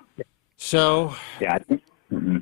So, yeah.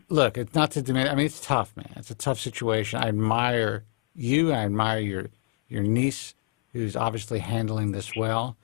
Look, it's not to diminish. I mean, it's tough, man. It's a tough situation. I admire you. I admire your niece, who's obviously handling this well.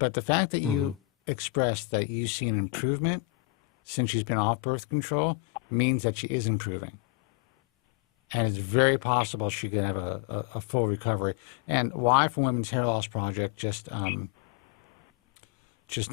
But the fact that you expressed that you see an improvement since she's been off birth control means that she is improving. And it's very possible she could have a full recovery. And Wife and Women's Hair Loss Project just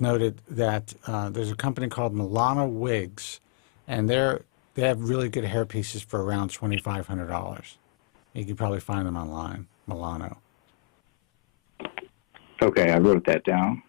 noted that there's a company called Milano Wigs, and they have really good hair pieces for around $2,500. You can probably find them online, Milano. Okay, I wrote that down.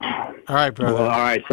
All right, brother. Well, all right.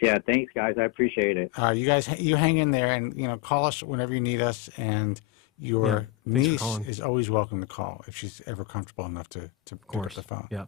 Yeah, thanks, guys. I appreciate it. You guys, you hang in there, and you know, call us whenever you need us. And your niece is always welcome to call if she's ever comfortable enough to pick up the phone. Yeah.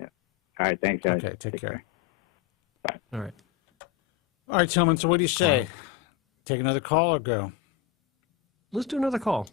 Yeah. All right. Thanks, guys. Okay. Take care. Bye. All right. All right, Tillman. So, what do you say? Take another call or go? Let's do another call.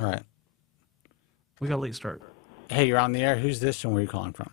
All right. We got a late start. Hey, you're on the air. Who's this, and where are you calling from?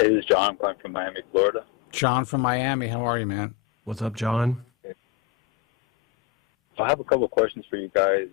Hey, this is John. I'm calling from Miami, Florida. John from Miami. How are you, man? What's up, John? So I have a couple of questions for you guys.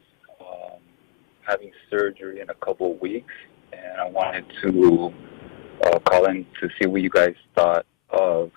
Having surgery in a couple of weeks, and I wanted to call in to see what you guys thought of.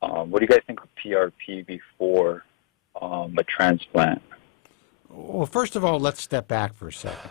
What do you guys think of PRP before a transplant? Well, first of all, let's step back for a second.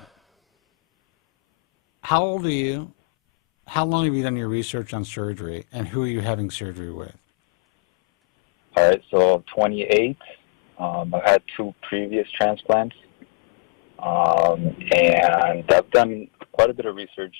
How old are you? How long have you done your research on surgery, and who are you having surgery with? All right, so I'm 28. I've had 2 previous transplants, and I've done quite a bit of research.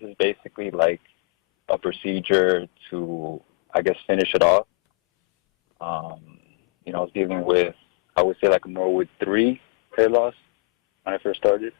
This is basically like a procedure to, I guess, finish it off. You know, I was dealing with, I would say, like a Norwood 3 hair loss when I first started.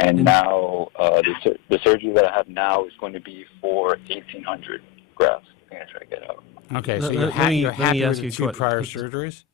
And now the surgery that I have now is going to be for 1,800 grafts. I'm going to try to get out. Okay, so you're happy with the 2 prior surgeries?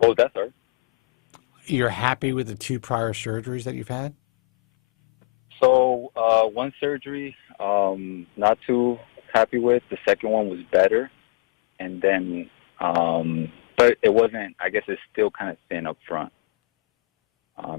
Oh, that's all right. You're happy with the 2 prior surgeries that you've had? So one surgery, not too happy with. The second one was better. And then, but it wasn't, I guess it's still kind of thin up front.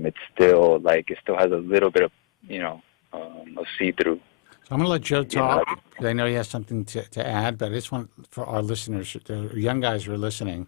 It's still like, it still has a little bit of, you know, of see-through. So I'm going to let Joe talk, because I know he has something to add, but I just want for our listeners, the young guys who are listening,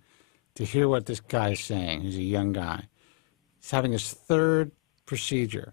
to hear what this guy is saying. He's a young guy. He's having his 3rd procedure.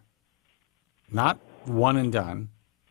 Not 1 and done,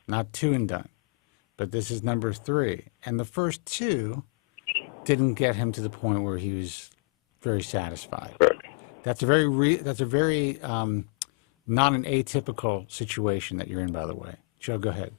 not 2 and done, but this is number 3. And the first 2 didn't get him to the point where he was very satisfied. That's a very not an atypical situation that you're in, by the way. Joe, go ahead.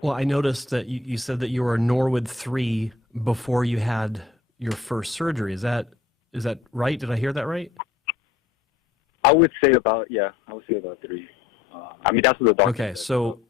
Well, I noticed that you said that you were a Norwood 3 before you had your first surgery. Is that right? Did I hear that right? I would say about 3. I mean, that's what the doctor said. Okay, so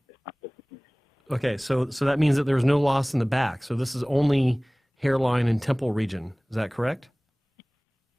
Okay, so that means that there's no loss in the back. So this is only hairline and temple region. Is that correct?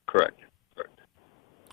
Correct.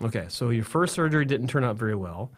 Okay, so your first surgery didn't turn out very well.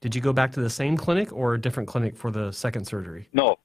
Did you go back to the same clinic or a different clinic for the second surgery? No,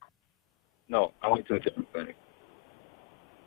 I went to a different clinic.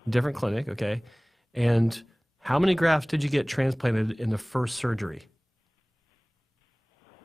Different clinic, okay. And how many grafts did you get transplanted in the first surgery?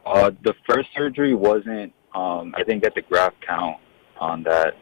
The first surgery wasn't, I didn't get the graft count on that.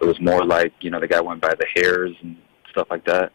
It was more like, the guy went by the hairs and stuff like that.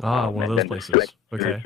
One of those places. Okay.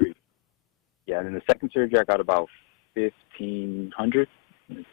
Yeah, and then the second surgery, I got about 1,500,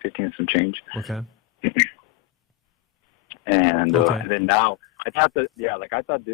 15 and some change. Okay. And then now, I thought this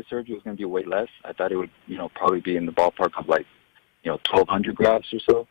surgery was going to be way less. I thought it would, probably be in the ballpark of 1,200 grafts or so.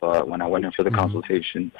But when I went in for the consultation,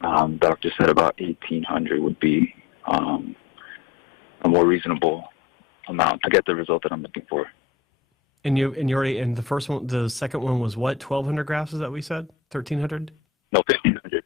doctor said about 1,800 would be a more reasonable amount to get the result that I'm looking for. And you already, and the second one was what? 1,200 grafts? Is that what we said? 1,300? No, 1,500.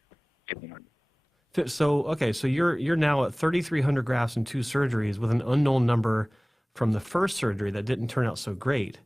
1,500. So you're now at 3,300 grafts in 2 surgeries with an unknown number from the first surgery that didn't turn out so great.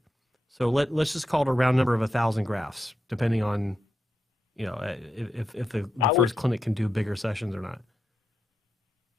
So let's just call it a round number of 1,000 grafts, depending on, if the first clinic can do bigger sessions or not.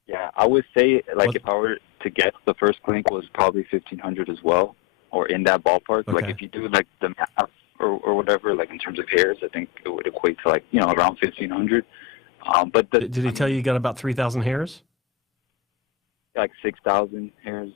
Yeah, I would say if I were to guess, the first clinic was probably 1,500 as well, or in that ballpark. Okay. If you do the math or whatever, in terms of hairs, I think it would equate to around 1,500. But did he tell you got about 3,000 hairs? 6,000 hairs.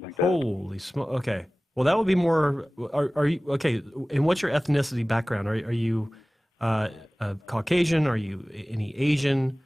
Like that. Holy smoke! Okay, well that would be more. Are you okay? And what's your ethnicity background? Are you Caucasian? Are you any Asian?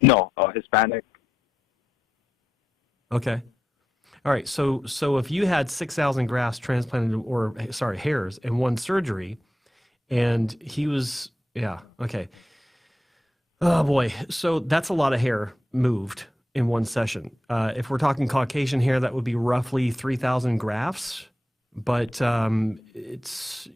No, Hispanic. Okay. All right. So if you had 6,000 grafts transplanted, hairs in one surgery, and he was, okay. Oh boy. So that's a lot of hair moved in one session. If we're talking Caucasian hair, that would be roughly 3,000 grafts. But it's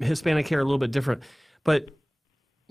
Hispanic hair a little bit different. But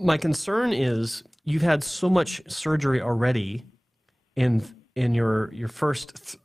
my concern is you've had so much surgery already in your first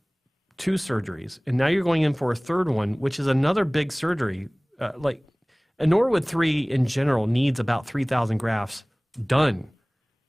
2 surgeries, and now you're going in for a third one, which is another big surgery. A Norwood 3 in general needs about 3,000 grafts done,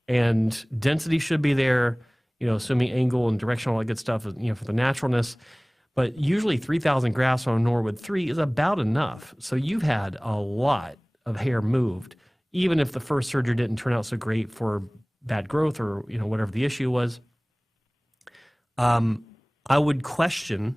and density should be there, assuming angle and direction, all that good stuff, for the naturalness. But usually 3,000 grafts on a Norwood 3 is about enough. So you've had a lot of hair moved, even if the first surgery didn't turn out so great for bad growth or whatever the issue was. I would question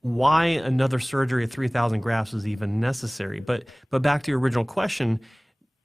why another surgery of 3,000 grafts is even necessary. But back to your original question,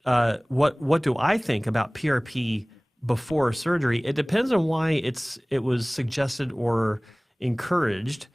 what do I think about PRP before surgery? It depends on why it was suggested or encouraged.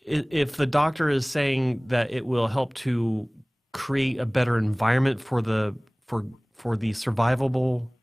If the doctor is saying that it will help to create a better environment for the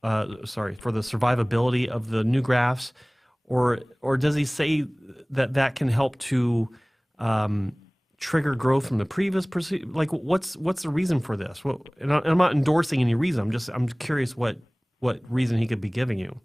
survivability of the new grafts, or does he say that can help to trigger growth from the previous procedure? What's the reason for this? And I'm not endorsing any reason. I'm curious what reason he could be giving you.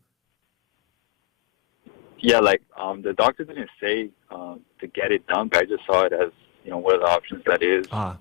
Yeah, the doctor didn't say to get it done, but I just saw it as what are the options that is. On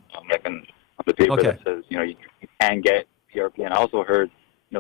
the paper that says you can get PRP, and I also heard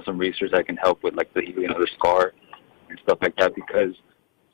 some research that can help with the healing of the scar and stuff like that. Because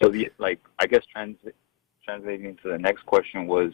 I guess translating into the next question was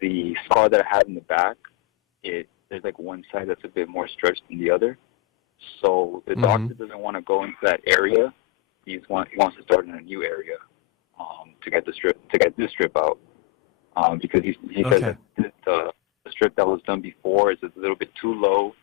the scar that I had in the back. There's one side that's a bit more stretched than the other, so the doctor doesn't want to go into that area. He wants to start in a new area to get this strip out because he says that the strip that was done before is a little bit too low,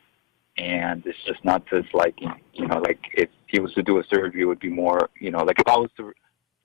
and it's just not to his liking. If he was to do a surgery, it would be more, if I was to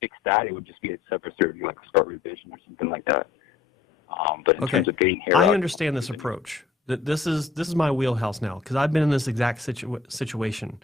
fix that, it would just be a separate surgery, like a scar revision or something like that. But in terms of getting hair I out, understand this approach. This is my wheelhouse now, because I've been in this exact situation.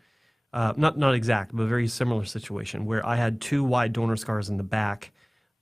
Not exact, but a very similar situation where I had 2 wide donor scars in the back,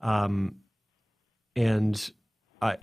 and I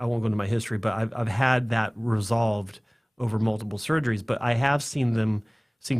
won't go into my history, but I've had that resolved over multiple surgeries, but I have seen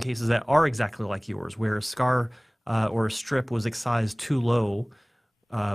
cases that are exactly like yours, where a scar or a strip was excised too low,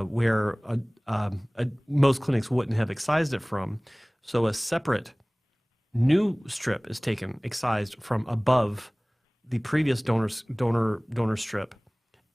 where most clinics wouldn't have excised it from. So a separate new strip is taken, excised from above the previous donor strip,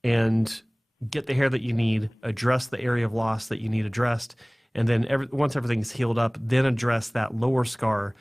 and get the hair that you need, address the area of loss that you need addressed, and then once everything's healed up, then address that lower scar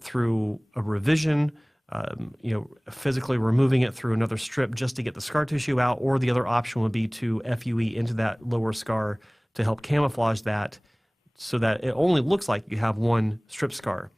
through a revision, physically removing it through another strip just to get the scar tissue out, or the other option would be to FUE into that lower scar to help camouflage that so that it only looks like you have one strip scar.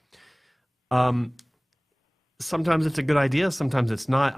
Sometimes it's a good idea, sometimes it's not.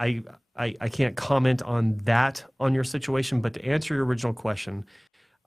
I can't comment on that on your situation, but to answer your original question,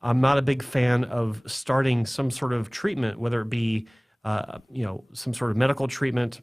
I'm not a big fan of starting some sort of treatment, whether it be some sort of medical treatment,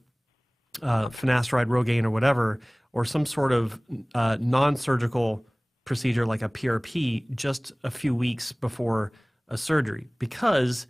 finasteride, Rogaine, or whatever, or some sort of non-surgical procedure like a PRP just a few weeks before a surgery, because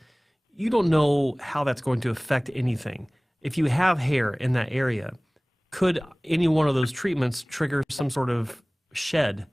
you don't know how that's going to affect anything. If you have hair in that area, could any one of those treatments trigger some sort of shed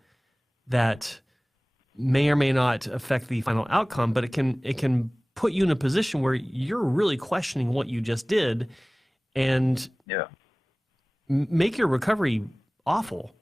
that may or may not affect the final outcome, but it can put you in a position where you're really questioning what you just did and make your recovery awful.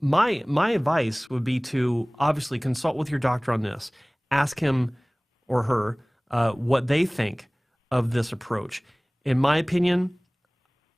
My advice would be to obviously consult with your doctor on this. Ask him or her what they think of this approach. In my opinion,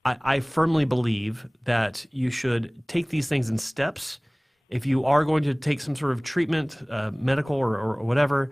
I firmly believe that you should take these things in steps. If you are going to take some sort of treatment, medical or whatever,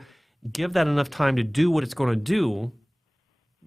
give that enough time to do what it's going to do,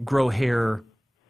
grow hair,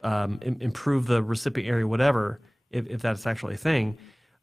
improve the recipient area, whatever, if that's actually a thing.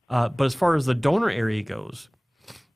But as far as the donor area goes,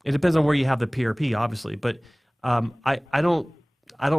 it depends on where you have the PRP, obviously. But I don't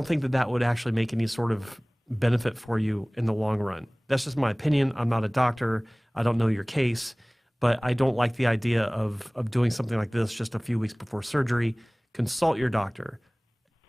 think that would actually make any sort of benefit for you in the long run. That's just my opinion. I'm not a doctor. I don't know your case, but I don't like the idea of doing something like this just a few weeks before surgery. Consult your doctor.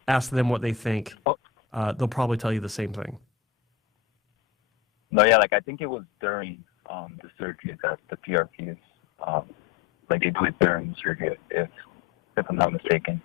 Ask them what they think. They'll probably tell you the same thing. No, yeah, I think it was during the surgery that the PRPs, they do it during surgery, if I'm not mistaken.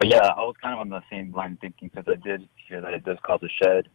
But yeah, I was kind of on the same line thinking, because I did hear that it does cause a shed,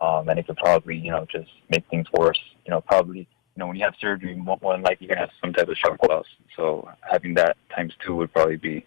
and it could probably, just make things worse. Probably, when you have surgery, more than likely you're going to have some type of shock loss. So having that times 2 would probably be,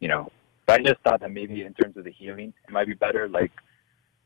but I just thought that maybe in terms of the healing, it might be better, to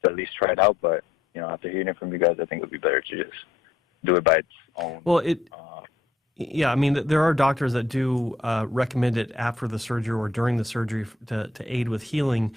at least try it out. But, after hearing it from you guys, I think it would be better to just do it by its own. Well, yeah, I mean, there are doctors that do recommend it after the surgery or during the surgery to aid with healing.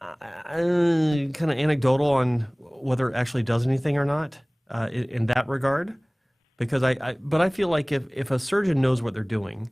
Kind of anecdotal on whether it actually does anything or not in that regard, because but I feel like if a surgeon knows what they're doing,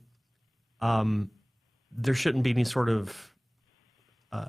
there shouldn't be any sort of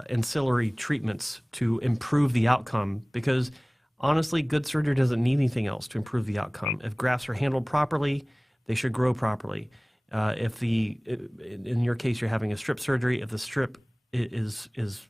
ancillary treatments to improve the outcome, because honestly, good surgery doesn't need anything else to improve the outcome. If grafts are handled properly, they should grow properly. In your case, you're having a strip surgery. If the strip is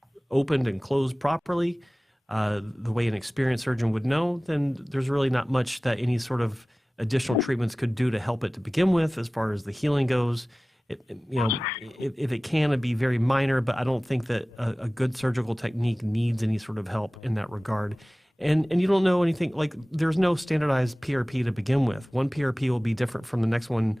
opened and closed properly, the way an experienced surgeon would know, then there's really not much that any sort of additional treatments could do to help it to begin with, as far as the healing goes. If it can, it'd be very minor, but I don't think that a good surgical technique needs any sort of help in that regard. And you don't know anything, there's no standardized PRP to begin with. One PRP will be different from the next one,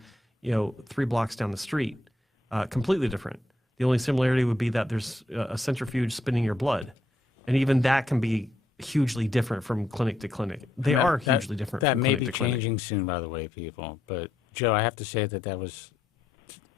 3 blocks down the street, completely different. The only similarity would be that there's a centrifuge spinning your blood. And even that can be hugely different from clinic to clinic. They are hugely different from clinic to clinic. That may be changing soon, by the way, people. But, Joe, I have to say that was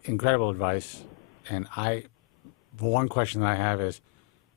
incredible advice. And the one question that I have is,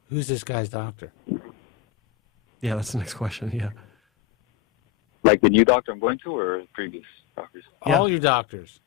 who's this guy's doctor? Yeah, that's the next question, yeah. Like the new doctor I'm going to, or previous doctors? All your doctors.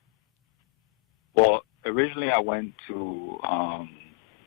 Well, originally I went to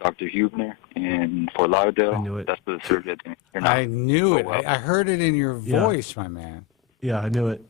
Dr. Hubner in Fort Lauderdale. I knew it. That's the surgery I knew it. I heard it in your voice, my man. Yeah, I knew it.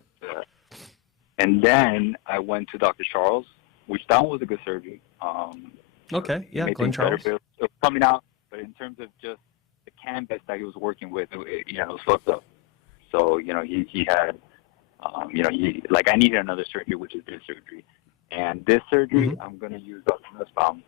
And then I went to Dr. Charles, which that was a good surgery. Okay, yeah, Glenn Charles. It was coming out, but in terms of just the canvas that he was working with, you know, was fucked up. So, you know, he had, you know, I needed another surgery, which is this surgery. And this surgery, I'm going to use the Transplant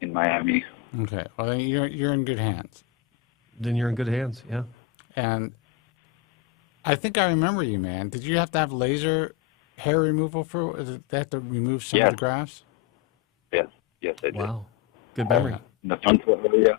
in Miami. Okay. Well, then you're in good hands. Then you're in good hands, yeah. And I think I remember you, man. Did you have to have laser hair removal for? They have to remove some of the grafts? Yes, I did. Wow. Good memory. In the frontal area,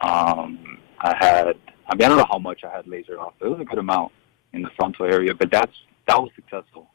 I don't know how much I had lasered off. It was a good amount in the frontal area, but that was successful.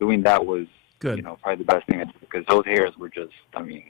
Doing that was good. You know, probably the best thing I did, because those hairs were just, I mean,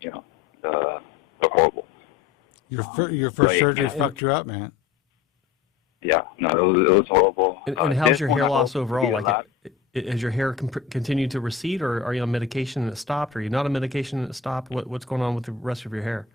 you know, they're horrible. Your first surgery fucked you up, man. Yeah, no, it was horrible. And how's your hair loss overall? Like, has your hair continued to recede, or are you on medication and it stopped? Or are you not on medication and it stopped? What's going on with the rest of your hair?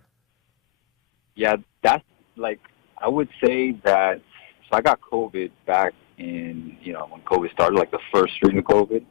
Yeah, that's like, I would say that, so I got COVID back in, you know, when COVID started, like the first strain of COVID.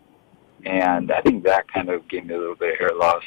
And I think that kind of gave me a little bit of hair loss.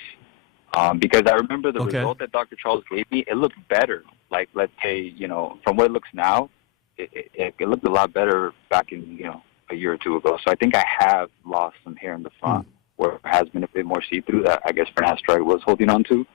Because I remember the result that Dr. Charles gave me, it looked better. Like, let's say, you know, from what it looks now, it looked a lot better back in, you know, a year or two ago. So I think I have lost some hair in the front where it has been a bit more see-through that I guess finasteride was holding on to.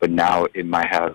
But now it might have,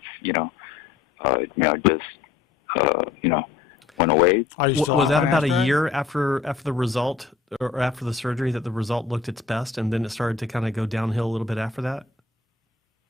went away. Was that about a year after the result, or after the surgery, that the result looked its best, and then it started to kind of go downhill a little bit after that?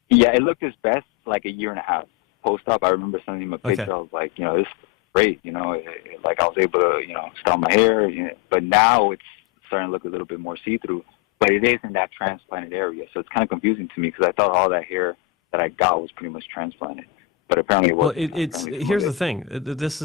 Yeah, it looked its best like a year and a half post-op. I remember sending him a picture. I was like, you know, this is great. You know, like I was able to, you know, style my hair. You know, but now it's starting to look a little bit more see-through. But it is in that transplanted area, so it's kind of confusing to me, because I thought all that hair that I got was pretty much transplanted, but apparently it wasn't. Well, here's the thing. This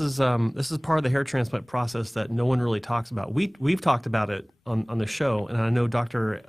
is part of the hair transplant process that no one really talks about. We've talked about it on the show, and I know Dr.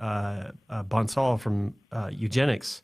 Bonsall from Eugenics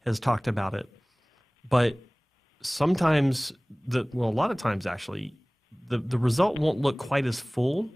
has talked about it. But sometimes, a lot of times actually, the result won't look quite as full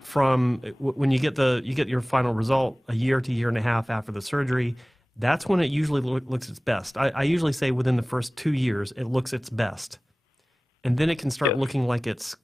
from when you get your final result a year to year and a half after the surgery. That's when it usually looks its best. I usually say within the first 2 years, it looks its best. And then it can start looking like it's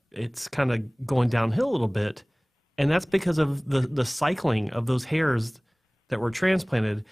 kind of going downhill a little bit. And that's because of the cycling of those hairs that were transplanted.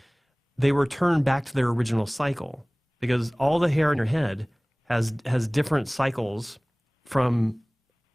They return back to their original cycle, because all the hair on your head has different cycles from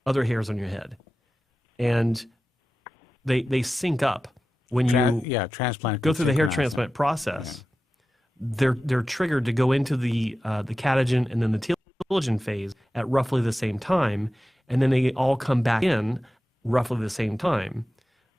other hairs on your head. And they sync up. When you transplant go through the hair transplant process, they're triggered to go into the catagen and then the telogen phase at roughly the same time, and then they all come back in roughly the same time.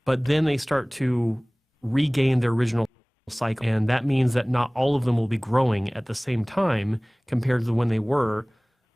But then they start to regain their original cycle, and that means that not all of them will be growing at the same time compared to when they were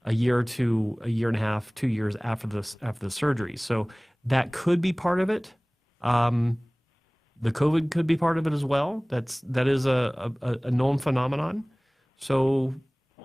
a year to a year and a half, 2 years after the surgery. So that could be part of it. The COVID could be part of it as well. That is a known phenomenon. So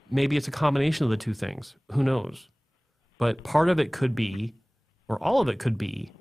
maybe it's a combination of the two things. Who knows? But part of it could be, or all of it could be,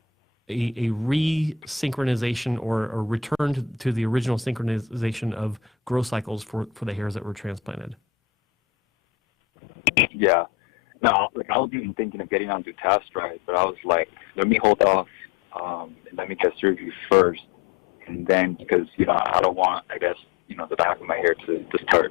a re-synchronization or a return to the original synchronization of growth cycles for the hairs that were transplanted. Yeah. No, like I was even thinking of getting onto finasteride, but I was like, let me hold off and let me get surgery first. And then, because, you know, I don't want, I guess, you know, the back of my hair to start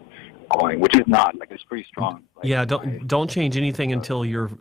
going, which is not, like, it's pretty strong. Like, yeah, don't change anything until you're,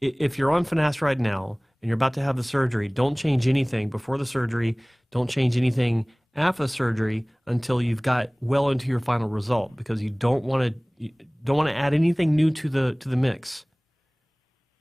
if you're on finasteride now and you're about to have the surgery, don't change anything before the surgery. Don't change anything after the surgery until you've got well into your final result, because you don't want to add anything new to the mix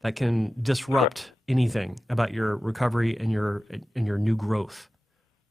that can disrupt anything about your recovery and your new growth.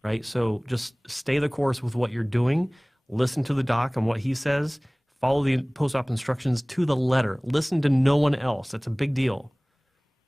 Right? So just stay the course with what you're doing. Listen to the doc on what he says. Follow the post-op instructions to the letter. Listen to no one else. That's a big deal.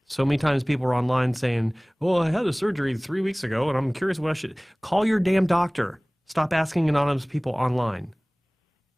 So many times people are online saying, "Oh, I had a surgery 3 weeks ago, and I'm curious what I should..." Call your damn doctor. Stop asking anonymous people online.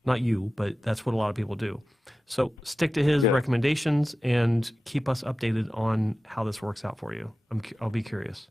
Not you, but that's what a lot of people do. So stick to his recommendations and keep us updated on how this works out for you. I'll be curious.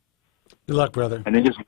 Good luck, brother. And then just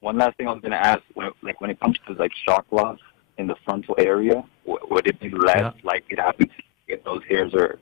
one last thing I was going to ask, when it comes to like shock loss, in the frontal area, would it be less like it happens if those hairs are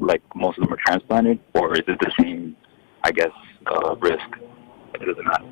like most of them are transplanted, or is it the same, I guess, risk? It doesn't matter.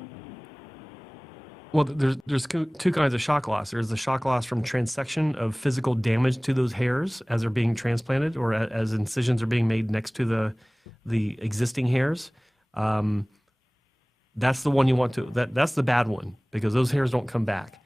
Well, there's two kinds of shock loss. There's the shock loss from transection of physical damage to those hairs as they're being transplanted or as incisions are being made next to the existing hairs. That's the one you want to. That's the bad one because those hairs don't come back.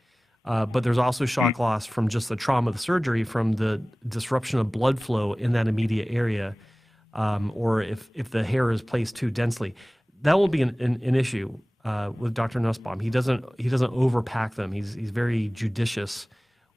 But there's also shock loss from just the trauma of the surgery, from the disruption of blood flow in that immediate area, or if the hair is placed too densely. That will be an issue with Dr. Nussbaum. He doesn't overpack them. He's very judicious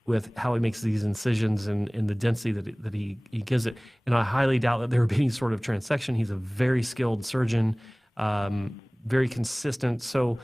with how he makes these incisions and the density that he gives it. And I highly doubt that there would be any sort of transection. He's a very skilled surgeon, very consistent. So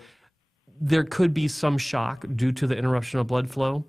there could be some shock due to the interruption of blood flow.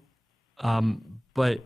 But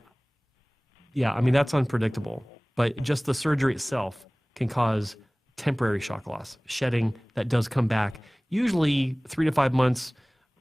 yeah, I mean, that's unpredictable. But just the surgery itself can cause temporary shock loss, shedding that does come back. Usually 3 to 5 months,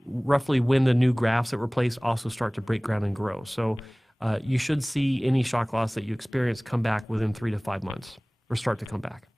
roughly when the new grafts that were placed also start to break ground and grow. So you should see any shock loss that you experience come back within 3 to 5 months or start to come back.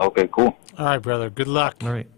Okay, cool. All right, brother. Good luck. All right.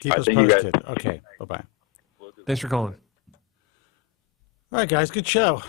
Keep us posted. Okay, bye-bye. Thanks for calling. All right, guys. Good show.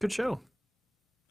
Good show.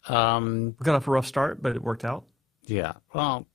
We got off a rough start, but it worked out. Yeah. Well,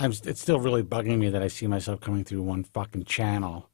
it's still really bugging me that I see myself coming through one fucking channel.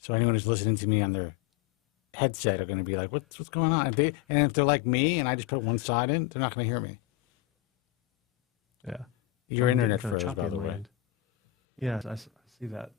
So anyone who's listening to me on their headset are going to be like, what's going on? And if they're like me and I just put one side in, they're not going to hear me. Yeah. Your internet froze, by the way. Yeah, I see that.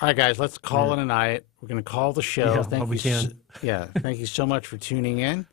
All right, guys, let's call it a night. We're going to call the show. Yeah, thank we can. Thank you so much for tuning in.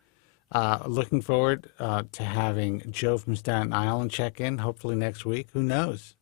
Looking forward to having Joe from Staten Island check in, hopefully next week. Who knows?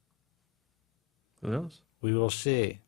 Who knows? We will see.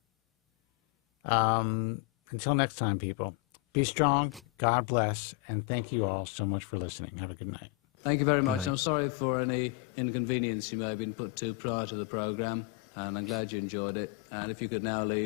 Until next time, people, be strong, God bless, and thank you all so much for listening. Have a good night. Thank you very much. I'm sorry for any inconvenience you may have been put to prior to the program, and I'm glad you enjoyed it. And if you could now leave.